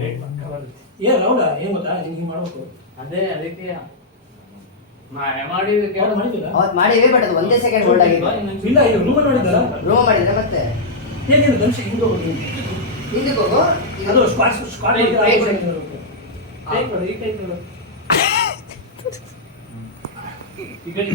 ರೈಟ್ ಪಕ್ಕ ಬರುತ್ತೆ. ರೌಡ ಏನ್ ಗೊತ್ತಾ ಹಿಂಗೆ ಮಾಡ್ಬೇಕು ಅದೇ ಅದಕ್ಕೆ ಮಾಡಿದ್ರೆ ಅವ್ರು ಮಾಡಿದ್ದಿಲ್ಲ ಅವತ್ತು ಮಾಡಿದ್ವಿ ಬಟ್ ಅದು ಒಂದೇ ಸೆಕೆಂಡ್ ಹೋಲ್ಡ್ ಆಗಿತ್ತು. ಇಲ್ಲ ಇದು ರೂಮಲ್ಲಿ ಮಾಡಿದ್ದಲ್ಲ ರೋ ಮಾಡಿದ್ರೆ ಮತ್ತೆ ಏನಿಲ್ಲ ದಂಶ ಹಿಂಗೆ ಹೋಗೋದು ಹಿಂದಕ್ಕೆ ಹೋಗು. ಅದು ಸ್ಕ್ವಾಟ್ ಕೈ ಕೊಡು, ಈ ಕೈ ಕೊಡು. ಈ ಕಡೆ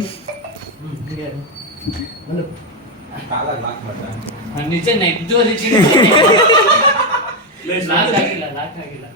ಹೀಗೆ. ಕಾಲ ಲಾಕ್ ಮಾಡ್ದ. ನಿಜ ನೆಗ್ದು ಲಾಕ್ ಆಗಿಲ್ಲ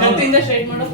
ಕತ್ತಿಂದ ಸ್ಟ್ರೈಟ್ ಮಾಡು.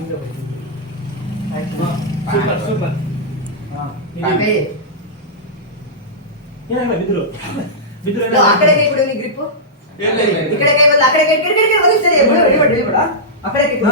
ಸೂಪರ್ ಕೈ. ಏನಾಗಲ್ಲ ಬಿದ್ರು ಇದು ಆ ಕಡೆ ಕೈ ಬಿಡು ನೀ ಗ್ರಿಪ್. ಈ ಕಡೆ ಕೈ ಬಂದು ಆ ಕಡೆ ಕೈ ಕಿಡಿ ಒಂದು ಸರಿ ಬಿಡು. ಆ ಕಡೆ ಕೈ ಬಿಡು.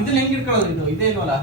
ಇದು ಹೆಂಗ್ ಇಟ್ಕೊಳ್ಳೋದು? ಇದು ಇದೇ ಇಲ್ವಲ್ಲ.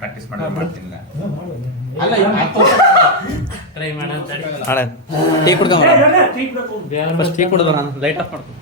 ಪ್ರಾಕ್ಟೀಸ್ ಮಾಡೋದು ಮಾಡ್ತಿಲ್ಲ. ಅಲ್ಲ ಟ್ರೈ ಮಾಡೋಣ. ಟೀ ಕುಡ್ಕೊಂಬ. ಟೀ ಕುಡ್ಬೇಕು ಫಸ್ಟ್ ಟೀ ಕುಡ್ದು ನಾನು ಲೈಟ್ ಆಫ್ ಮಾಡ್ತೀನಿ.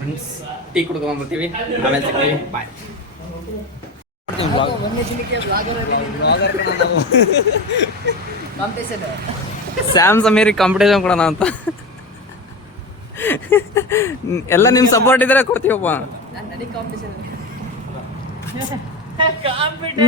ಫ್ರೆಂಡ್ಸ್ ಟೀ ಕುಡ್ಕೊಂಬರ್ತೀವಿ ಆಮೇಲೆ ಸಿಗ್ತೀವಿ. ಬಾಯ್. ಸ್ಯಾಮ್ ಸಮೀರಿ ಕಾಂಪಿಟೇಷನ್ ಕೊಡೋಣ ಅಂತ. ಎಲ್ಲ ನಿಮ್ ಸಪೋರ್ಟ್ ಇದ್ರೆ ಕೊಡ್ತೀವಪ್ಪ.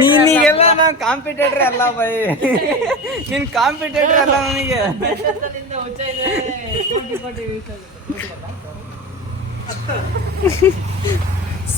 ನೀನಿಗೆಲ್ಲ ನಾ ಕಾಂಪಿಟೇಟರ್ ಅಲ್ಲ ಬೈ. ನೀನ್ ಕಾಂಪಿಟೇಟರ್ ಅಲ್ಲ ನನಗೆ.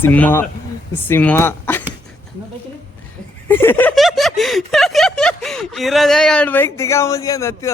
ಸಿಂಹ ಇರೋದೇ 2 ಬೈಕ್ ದಿಗಾ ಮುಗಿಯೋದು ಹತ್ತಿದ.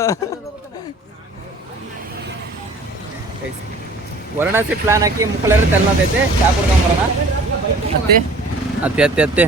ವಾರಣಾಸಿ ಪ್ಲಾನ್ ಹಾಕಿ ಮುಕ್ಕಳರ ತೆಲ್ಲದೈತೆ. ಚಾ ಕುಡ್ಕೊಂಬರೋಣ. ಅತ್ತೆ ಅತ್ತೆ ಅತ್ತೆ ಅತ್ತೆ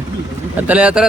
ಹತ್ತಲೆ ಹತ್ರ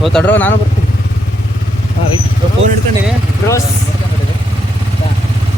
ಓ ತಡ್ರೋ ನಾನು ಬರ್ತೀನಿ. ಫೋನ್ ಹಿಡ್ಕೊಂಡಿನಿ ಬ್ರೋಸ್.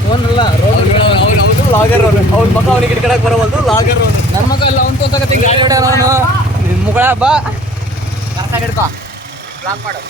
ಫೋನ್ ಅಲ್ಲ ಲಾಗರ್ ಅವ್ನ ಮಗ ಅವ್ನಿಗೆ ಹಿಡ್ಕೊಳಕ್ ಬರೋವಲ್ದು. ಲಾಗರ್ ನನ್ನ ಮಗ ಎಲ್ಲ ಅವ್ನು ತೋರ್ಸಕತ್ತಿ ಗಾಡಿ ಹೊಡ್ಯಾರ ಅವನು. ಮುಗಳ ಬಾ ಕರೆಕ್ಟಾಗಿ ಹಿಡ್ಕೊ. ಬ್ಲಾಕ್ ಮಾಡು.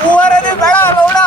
ಮೂವರನೇ ಬೇಡ ಲೌಡ.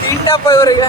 ತಿಂಡಪ್ಪ ಇವರಿಗೆ.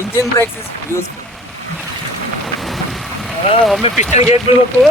Engine brakes is useful. ಒಮ್ಮೆ ಪಿಸ್ಟನ್ ಗೇಟ್ ಬಿಡ್ಬೇಕು.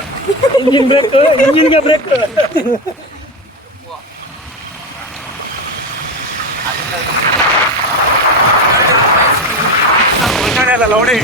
ಇಂಜಿನ್ಗೆ ಬ್ರೇಕ್. ಲೌಡಿ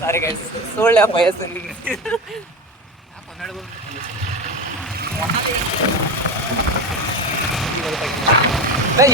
ಸಾರಿ ಗೈಸ್ ಸುಳ್ಳೆ ಬಯಸ್ತೀನಿ.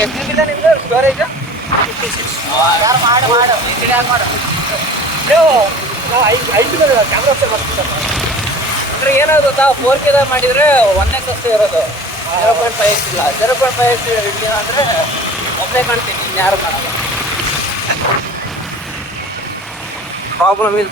ಎಷ್ಟಿಲ್ಲ ನಿಮ್ದು ಸ್ಟೋರೇಜ್? ಮಾಡು ಕ್ಯಾಮ್ರಾ ಬರ್ತಿದ್ದಪ್ಪ. ಅಂದ್ರೆ ಏನಾದ್ರು ಗೊತ್ತಾ 4K ಮಾಡಿದ್ರೆ 1x ಅಷ್ಟೇ ಇರೋದು. 0.5x ಇಲ್ಲ. 0.5x ಇಲ್ಲ ಅಂದ್ರೆ ಒಬ್ಬನೇ ಕಾಣ್ತೀನಿ, ಇನ್ಯಾರು ಕಾಣಲ್ಲ. ಪ್ರಾಬ್ಲಮ್ ಇಲ್ಲ.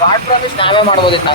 ಗಾಡ್ ಪ್ರಾಮಿಸ್ ನಾವೇ ಮಾಡ್ಬೋದಿತ್ತು.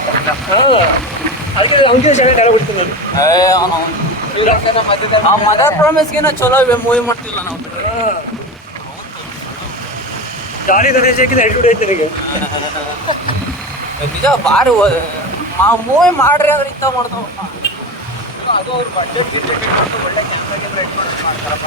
ಅದಕ್ಕೆ ಅವ್ನಿಗೆ ಚೆನ್ನಾಗಿ ಡೈಲಾಗ್ ಬಿಡ್ತೀನಿ ನಾನು. ಮದರ್ ಪ್ರಾಮಿಸ್ಗಿನ ಚಲೋ ಮೂವಿ ಮಾಡ್ತಿಲ್ಲ ನಾವು. ಗಾಳಿ ಗಣೇಶ್ ಹಾಕಿದ್ರೆ ಎಲ್ಟುಡ್ ಐತೆ ನನಗೆ. ನಿಜ ಭಾರಿ ಮೂವಿ ಮಾಡ್ರಿ ಅಂದ್ರೆ ಇಂಥ ಮಾಡ್ತಾವ. ಅದು ಅವ್ರು ಬಡ್ಜೆಟ್ ಒಳ್ಳೆ ಕ್ಯಾಮ್ರಾ ಮಾಡ್ತಾರಪ್ಪ.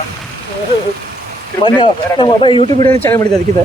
ಮೊನ್ನೆ ನಮ್ಮ ಅಪ್ಪ ಯೂಟ್ಯೂಬ್ ವಿಡಿಯೋ ಚೆನ್ನಾಗಿ ಮಾಡಿದ್ದೆ ಅದಕ್ಕಿಂತ.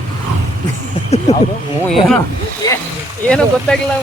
ಏನೋ ಗೊತ್ತಾಗಿಲ್ಲ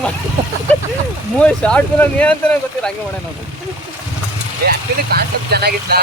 ಮೂವಿ ಶಾರ್ಟ್ ಫಿಲಮ್ ಏನಂತಾನೆ ಗೊತ್ತಿಲ್ಲ, ಹಂಗೆ ಮಾಡೋಣ ನಾವು. ಆಕ್ಚುಲಿ ಕಾನ್ಸೆಪ್ಟ್ ಚೆನ್ನಾಗಿತ್ತು,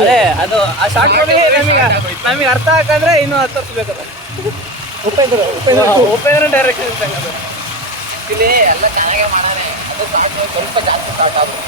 ಅದೇ ಅದು ಆ ಶಾರ್ಟ್ ನಮಗೆ ಅರ್ಥ ಹಾಕಂದ್ರೆ ಇನ್ನೂ 10 ವರ್ಷ ಬೇಕಲ್ಲ. ಉಪೇಂದ್ರ ಡೈರೆಕ್ಷನ್ ಅದು ಇಲ್ಲಿ ಎಲ್ಲ ಚೆನ್ನಾಗೇ ಮಾಡಾರೆ. ಅದು ಶಾರ್ಟ್ ಸ್ವಲ್ಪ ಜಾಸ್ತಿ ಸ್ಟಾರ್ಟ್ ಆಗೋದು.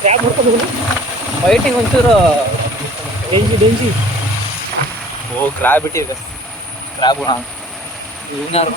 ಕ್ರ್ಯಾಬ್ ನೋಡ್ಕೊಂಡು ಫೈಟಿಂಗ್ ಒಂಚೂರು ಡೆಂಜಿ ಓ ಕ್ರ್ಯಾಬ್ ಬಿಟ್ಟಿದೆ, ಕ್ರ್ಯಾಬ್ ಇನ್ಯಾರು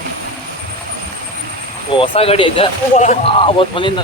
ಓ ಹೊಸ ಗಾಡಿ ಐತೆ ಅವತ್ತು ಬಂದಿದ್ದ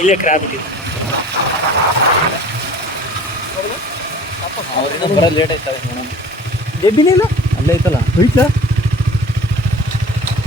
ಇಲ್ಲೇ ಕ್ರ್ಯಾಬ್ ಬಿಟ್ಟಿದೆ. ಅವ್ರಿಂದ ಬರೋದು ಲೇಟ್ ಆಯ್ತದೆ ಮೇಡಮ್. ಡೆಬ್ಬಿನೇ ಇಲ್ಲ ಅಲ್ಲೇ ಐತಲ್ಲ ಹೋಯ್ತಾ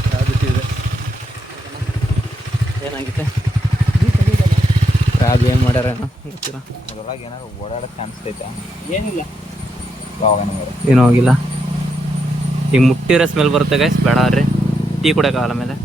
ಕ್ರ್ಯಾಬ್ ಬಿಟ್ಟಿದೆ. ಏನಾಗಿದೆ ಕ್ರ್ಯಾಬ್ ಏನು ಮಾಡ್ಯಾರ ಏನೋ ಗೊತ್ತಿಲ್ಲ. ಅದ್ರೊಳಗೆ ಏನಾದ್ರು ಓಡಾಡೋದು ಕಾಣಿಸ್ತೈತಾ? ಏನಿಲ್ಲ. ಏನೂ ಹೋಗಿಲ್ಲ. ಈಗ ಮುಟ್ಟಿರೋ ಸ್ಮೆಲ್ ಬರುತ್ತೆ ಗೈಸ್, ಬೇಡ ರೀ ಟೀ ಕುಡಿಯೋಕ್ಕಾಗಲ್ಲ ಮೇಲೆ.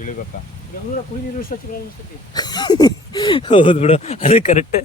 ಇಳಿಬೇಕಾ? ಕುಡಿ ನೀರು ಅನಿಸ್ತೈತಿ. ಹೌದು ಬಿಡು, ಅದು ಕರೆಕ್ಟ್.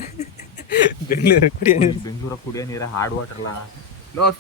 ಬೆಂಗಳೂರ ಕುಡಿಯೋ ನೀರ ಹಾರ್ಡ್ ವಾಟರ್ ಅಲ್ಲ,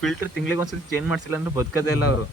ಫಿಲ್ಟರ್ ತಿಂಗಳಿಗೆ ಒಂದ್ಸತಿ ಚೇಂಜ್ ಮಾಡ್ಸಿಲ್ಲ ಅಂದ್ರೆ ಬದುಕದೇ ಇಲ್ಲ ಅವರು.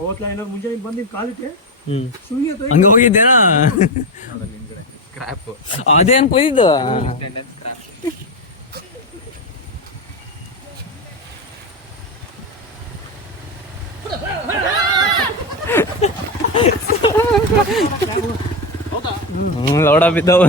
ಅವತ್ಲ ಏನಾದ್ರು ಮುಂಜಾನೆ ಬಂದು ಕಾಲಿಟ್ಟೆ ಹಂಗ ಹೋಗಿದ್ದೇನಾ? ಕ್ರ್ಯಾಪ್ ಅದೇನು ಕೊಯ್ದಿದ್ದು ಲೌಡ ಬಿದ್ದಾವ.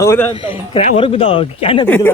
ಹೌದಾ ಅಂತ ಕ್ರ್ಯಾಬ್ ಹೊರಗೆ ಬಿದ್ದಾವ, ಕ್ಯಾನ್ ಬಿದ್ದಿಲ್ಲ.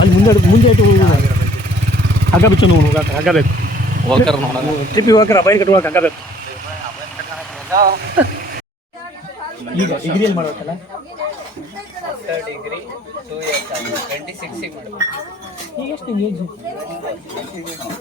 ಅಲ್ಲಿ ಮುಂದೆ ಆಯ್ತು ಹಗ್ಗ ಬಿಚ್ಚು ಹೋಗಕ್ಕೆ ಹಗ್ಗ ಬೇಕು. ಹೋಗ್ತಾರ ನೋಡೋಣ. ಟ್ರಿಪ್ಪಿಗೆ ಹೋಗ್ತಾರೆ ಅಬಾಯಿ ಕಟ್ಟುವಾಗ ಹಗ್ಗ ಬೇಕು. ಈಗ ಡಿಗ್ರಿಯಲ್ಲಿ ಮಾಡ್ಬೇಕಲ್ಲ. ಡಿಗ್ರಿ 2 years 26 ಮಾಡ್ಬೇಕು. ಈಗ ಎಷ್ಟು ನಿಂಗೆ ಏಜ್?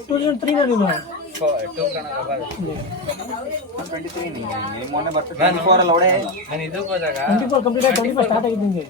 2003 ನೀನು 24 ಇದಕ್ಕೆ ಹೋದಾಗ 24 ಕಂಪ್ಲೀಟ್ ಆಗಿ 25 ಸ್ಟಾರ್ಟ್ ಆಗಿದ್ದು ನಿಂಗೆ.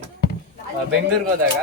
ಬೆಂಗಳೂರಿಗೆ ಹೋದಾಗ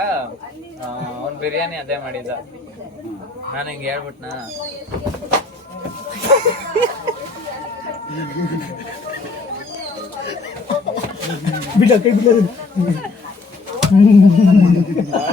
ಅವ್ನು ಬಿರಿಯಾನಿ ಅದೇ ಮಾಡಿದ್ದ. ನಾನು ಹಿಂಗೆ ಹೇಳ್ಬಿಟ್ನಾ, ಬಿಡ ಕೈ ಬಿಡ.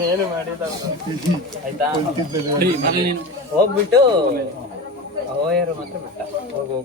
ಏನು ಮಾಡಿದ ಆಯ್ತಾ. ಹೋಗ್ಬಿಟ್ಟು ಹೋಯರು ಮಾತ್ರ ಬಿಟ್ಟ, ಹೋಗು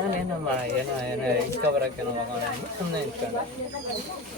ನಾನೇನು ಏನೋ ಇಸ್ಕೊಬರಕ್ಕೇನೋ ಹೋಗೋಣ ಸುಮ್ಮನೆ ನಿಂತ್ಕೊಂಡೆ.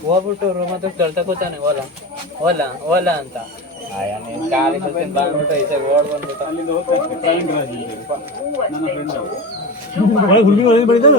ಹೋಗ್ಬಿಟ್ಟು ರೂಮ್ ಹತ್ರ ತಳ್ತಕೋತಾನೆ ಓಲ ಅಂತ. ಕಾಲಿ ಬಂದ್ಬಿಟ್ಟು ಈಚೆ ಓಡ್ ಬಂದ್ಬಿಟ್ಟು ಹುಡುಗಿ ಒಳಗೆ ಬೆಳಿತಾನ.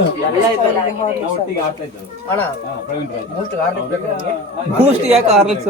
ಬೂಸ್ಟ್ ಯಾಕೆ ಹಾರ್ಲಿಕ್ಸ್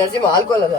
ನರಸಿಂಹ ಆಲ್ಕೋಲ್ ಅದ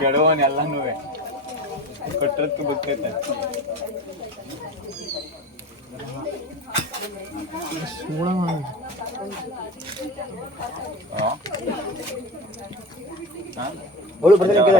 ಕೆಡವನ್ ಎಲ್ಲಾನು ಕೊಟ್ಟರತ್ತು ಗೊತ್ತೈತೆ.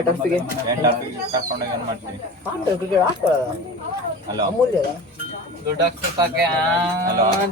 ಟರ್ಫಿಗೆ ಕರ್ಕೊಂಡೋಗಿ ಏನ್ ಮಾಡ್ತೀನಿ? ಹಲೋ ಅಮೂಲ್ಯ ದುಡ್ಡು ಹಾಕ್ಸಕ್ಕೆ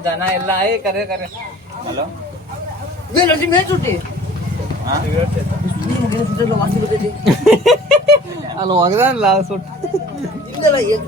ಜನ ಎಲ್ಲ ಕರೆ ಹಲೋ ನರಸಿಂಹ ಏನ್ ಸುಟ್ಟಿ ವಾಸಿ ಗೊತ್ತೈತಿ ಅಲ್ಲಿ ಒಗದಲ್ಲ ಸುಟ್ಟು ಹಿಂದೆಲ್ಲ ಏನ್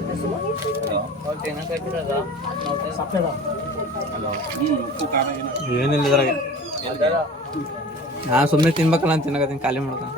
ಏನಿಲ್ಲ ಇದ್ರಾಗ. ನಾ ಸುಮ್ಮನೆ ತಿನ್ಬೇಕಲ್ಲ ಅಂತ ತಿನ್ನಕತ್ತೀನಿ, ಖಾಲಿ ಮಾಡ್ತಾನ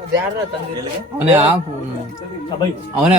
ಅವನೇ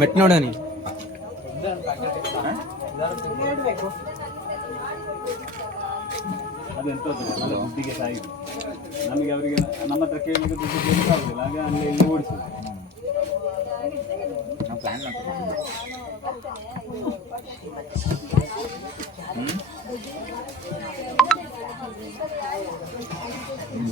ಮೆಟ್ ನೋಡನಿ. ದುಡ್ಡಿಗೆ ಸಾಯಿತು ನಮಗೆ ಅವರಿಗೆ ನಮ್ಮ ಹತ್ರ ಕೇಳಲಿಕ್ಕೆ ದುಡ್ಡು ಕೇಳಲಿಕ್ಕೆ ಆಗುದಿಲ್ಲ. ಹಾಗೆ ಅಲ್ಲಿ ಇಲ್ಲಿ ಓಡಿಸುದು.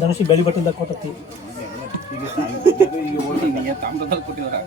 ಧನುಷಿ ಬೆಳಿ ಬಟ್ಟಿಂದ ಕೊಟ್ಟತಿ. ಈಗ ಓಡಿ ತಾಮ್ರದಲ್ಲಿ ಕೊಟ್ಟಿದ್ದಾರೆ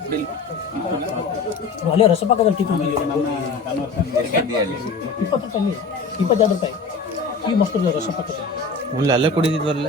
ಅಲ್ಲೇ ರಸಪಾಕದಲ್ಲಿ ಟೀ ಕುಡಿದ್ವಿ. ನಮ್ಮ ಕನ್ವರ್ಷನ್ 20 ರೂಪಾಯಿ 22 ರೂಪಾಯಿ ಈ ಮಕ್ಕಳು ರಸಪಕ್ಕ ಮುಂದೆ ಅಲ್ಲೇ ಕುಡಿದಿದ್ವಲ್ಲ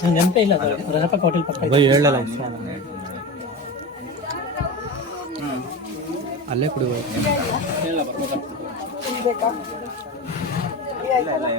ನಂಗೆ ನೆನಪೇ ಇಲ್ಲ ಅದು ರಸಪಕ್ಕ ಹೋಟೆಲ್ ಪಕ್ಕ ಇದೆ. ಹೇಳಲ್ಲ ಅಲ್ಲೇ ಕುಡಿಬೋದು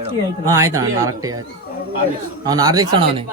ಟೀ ಆಯ್ತು ಹಾಂ ಆಯ್ತು ಅಣ್ಣ 4 ಟೀ ಆಯ್ತು ಅವ್ನು ಹಾರ್ಲಿಕ್ಸ್ ಅಣ್ಣ ಅವನಿಗೆ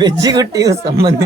ವೆಜ್ಜಿಗೂ ಟೀಗೂ ಸಂಬಂಧ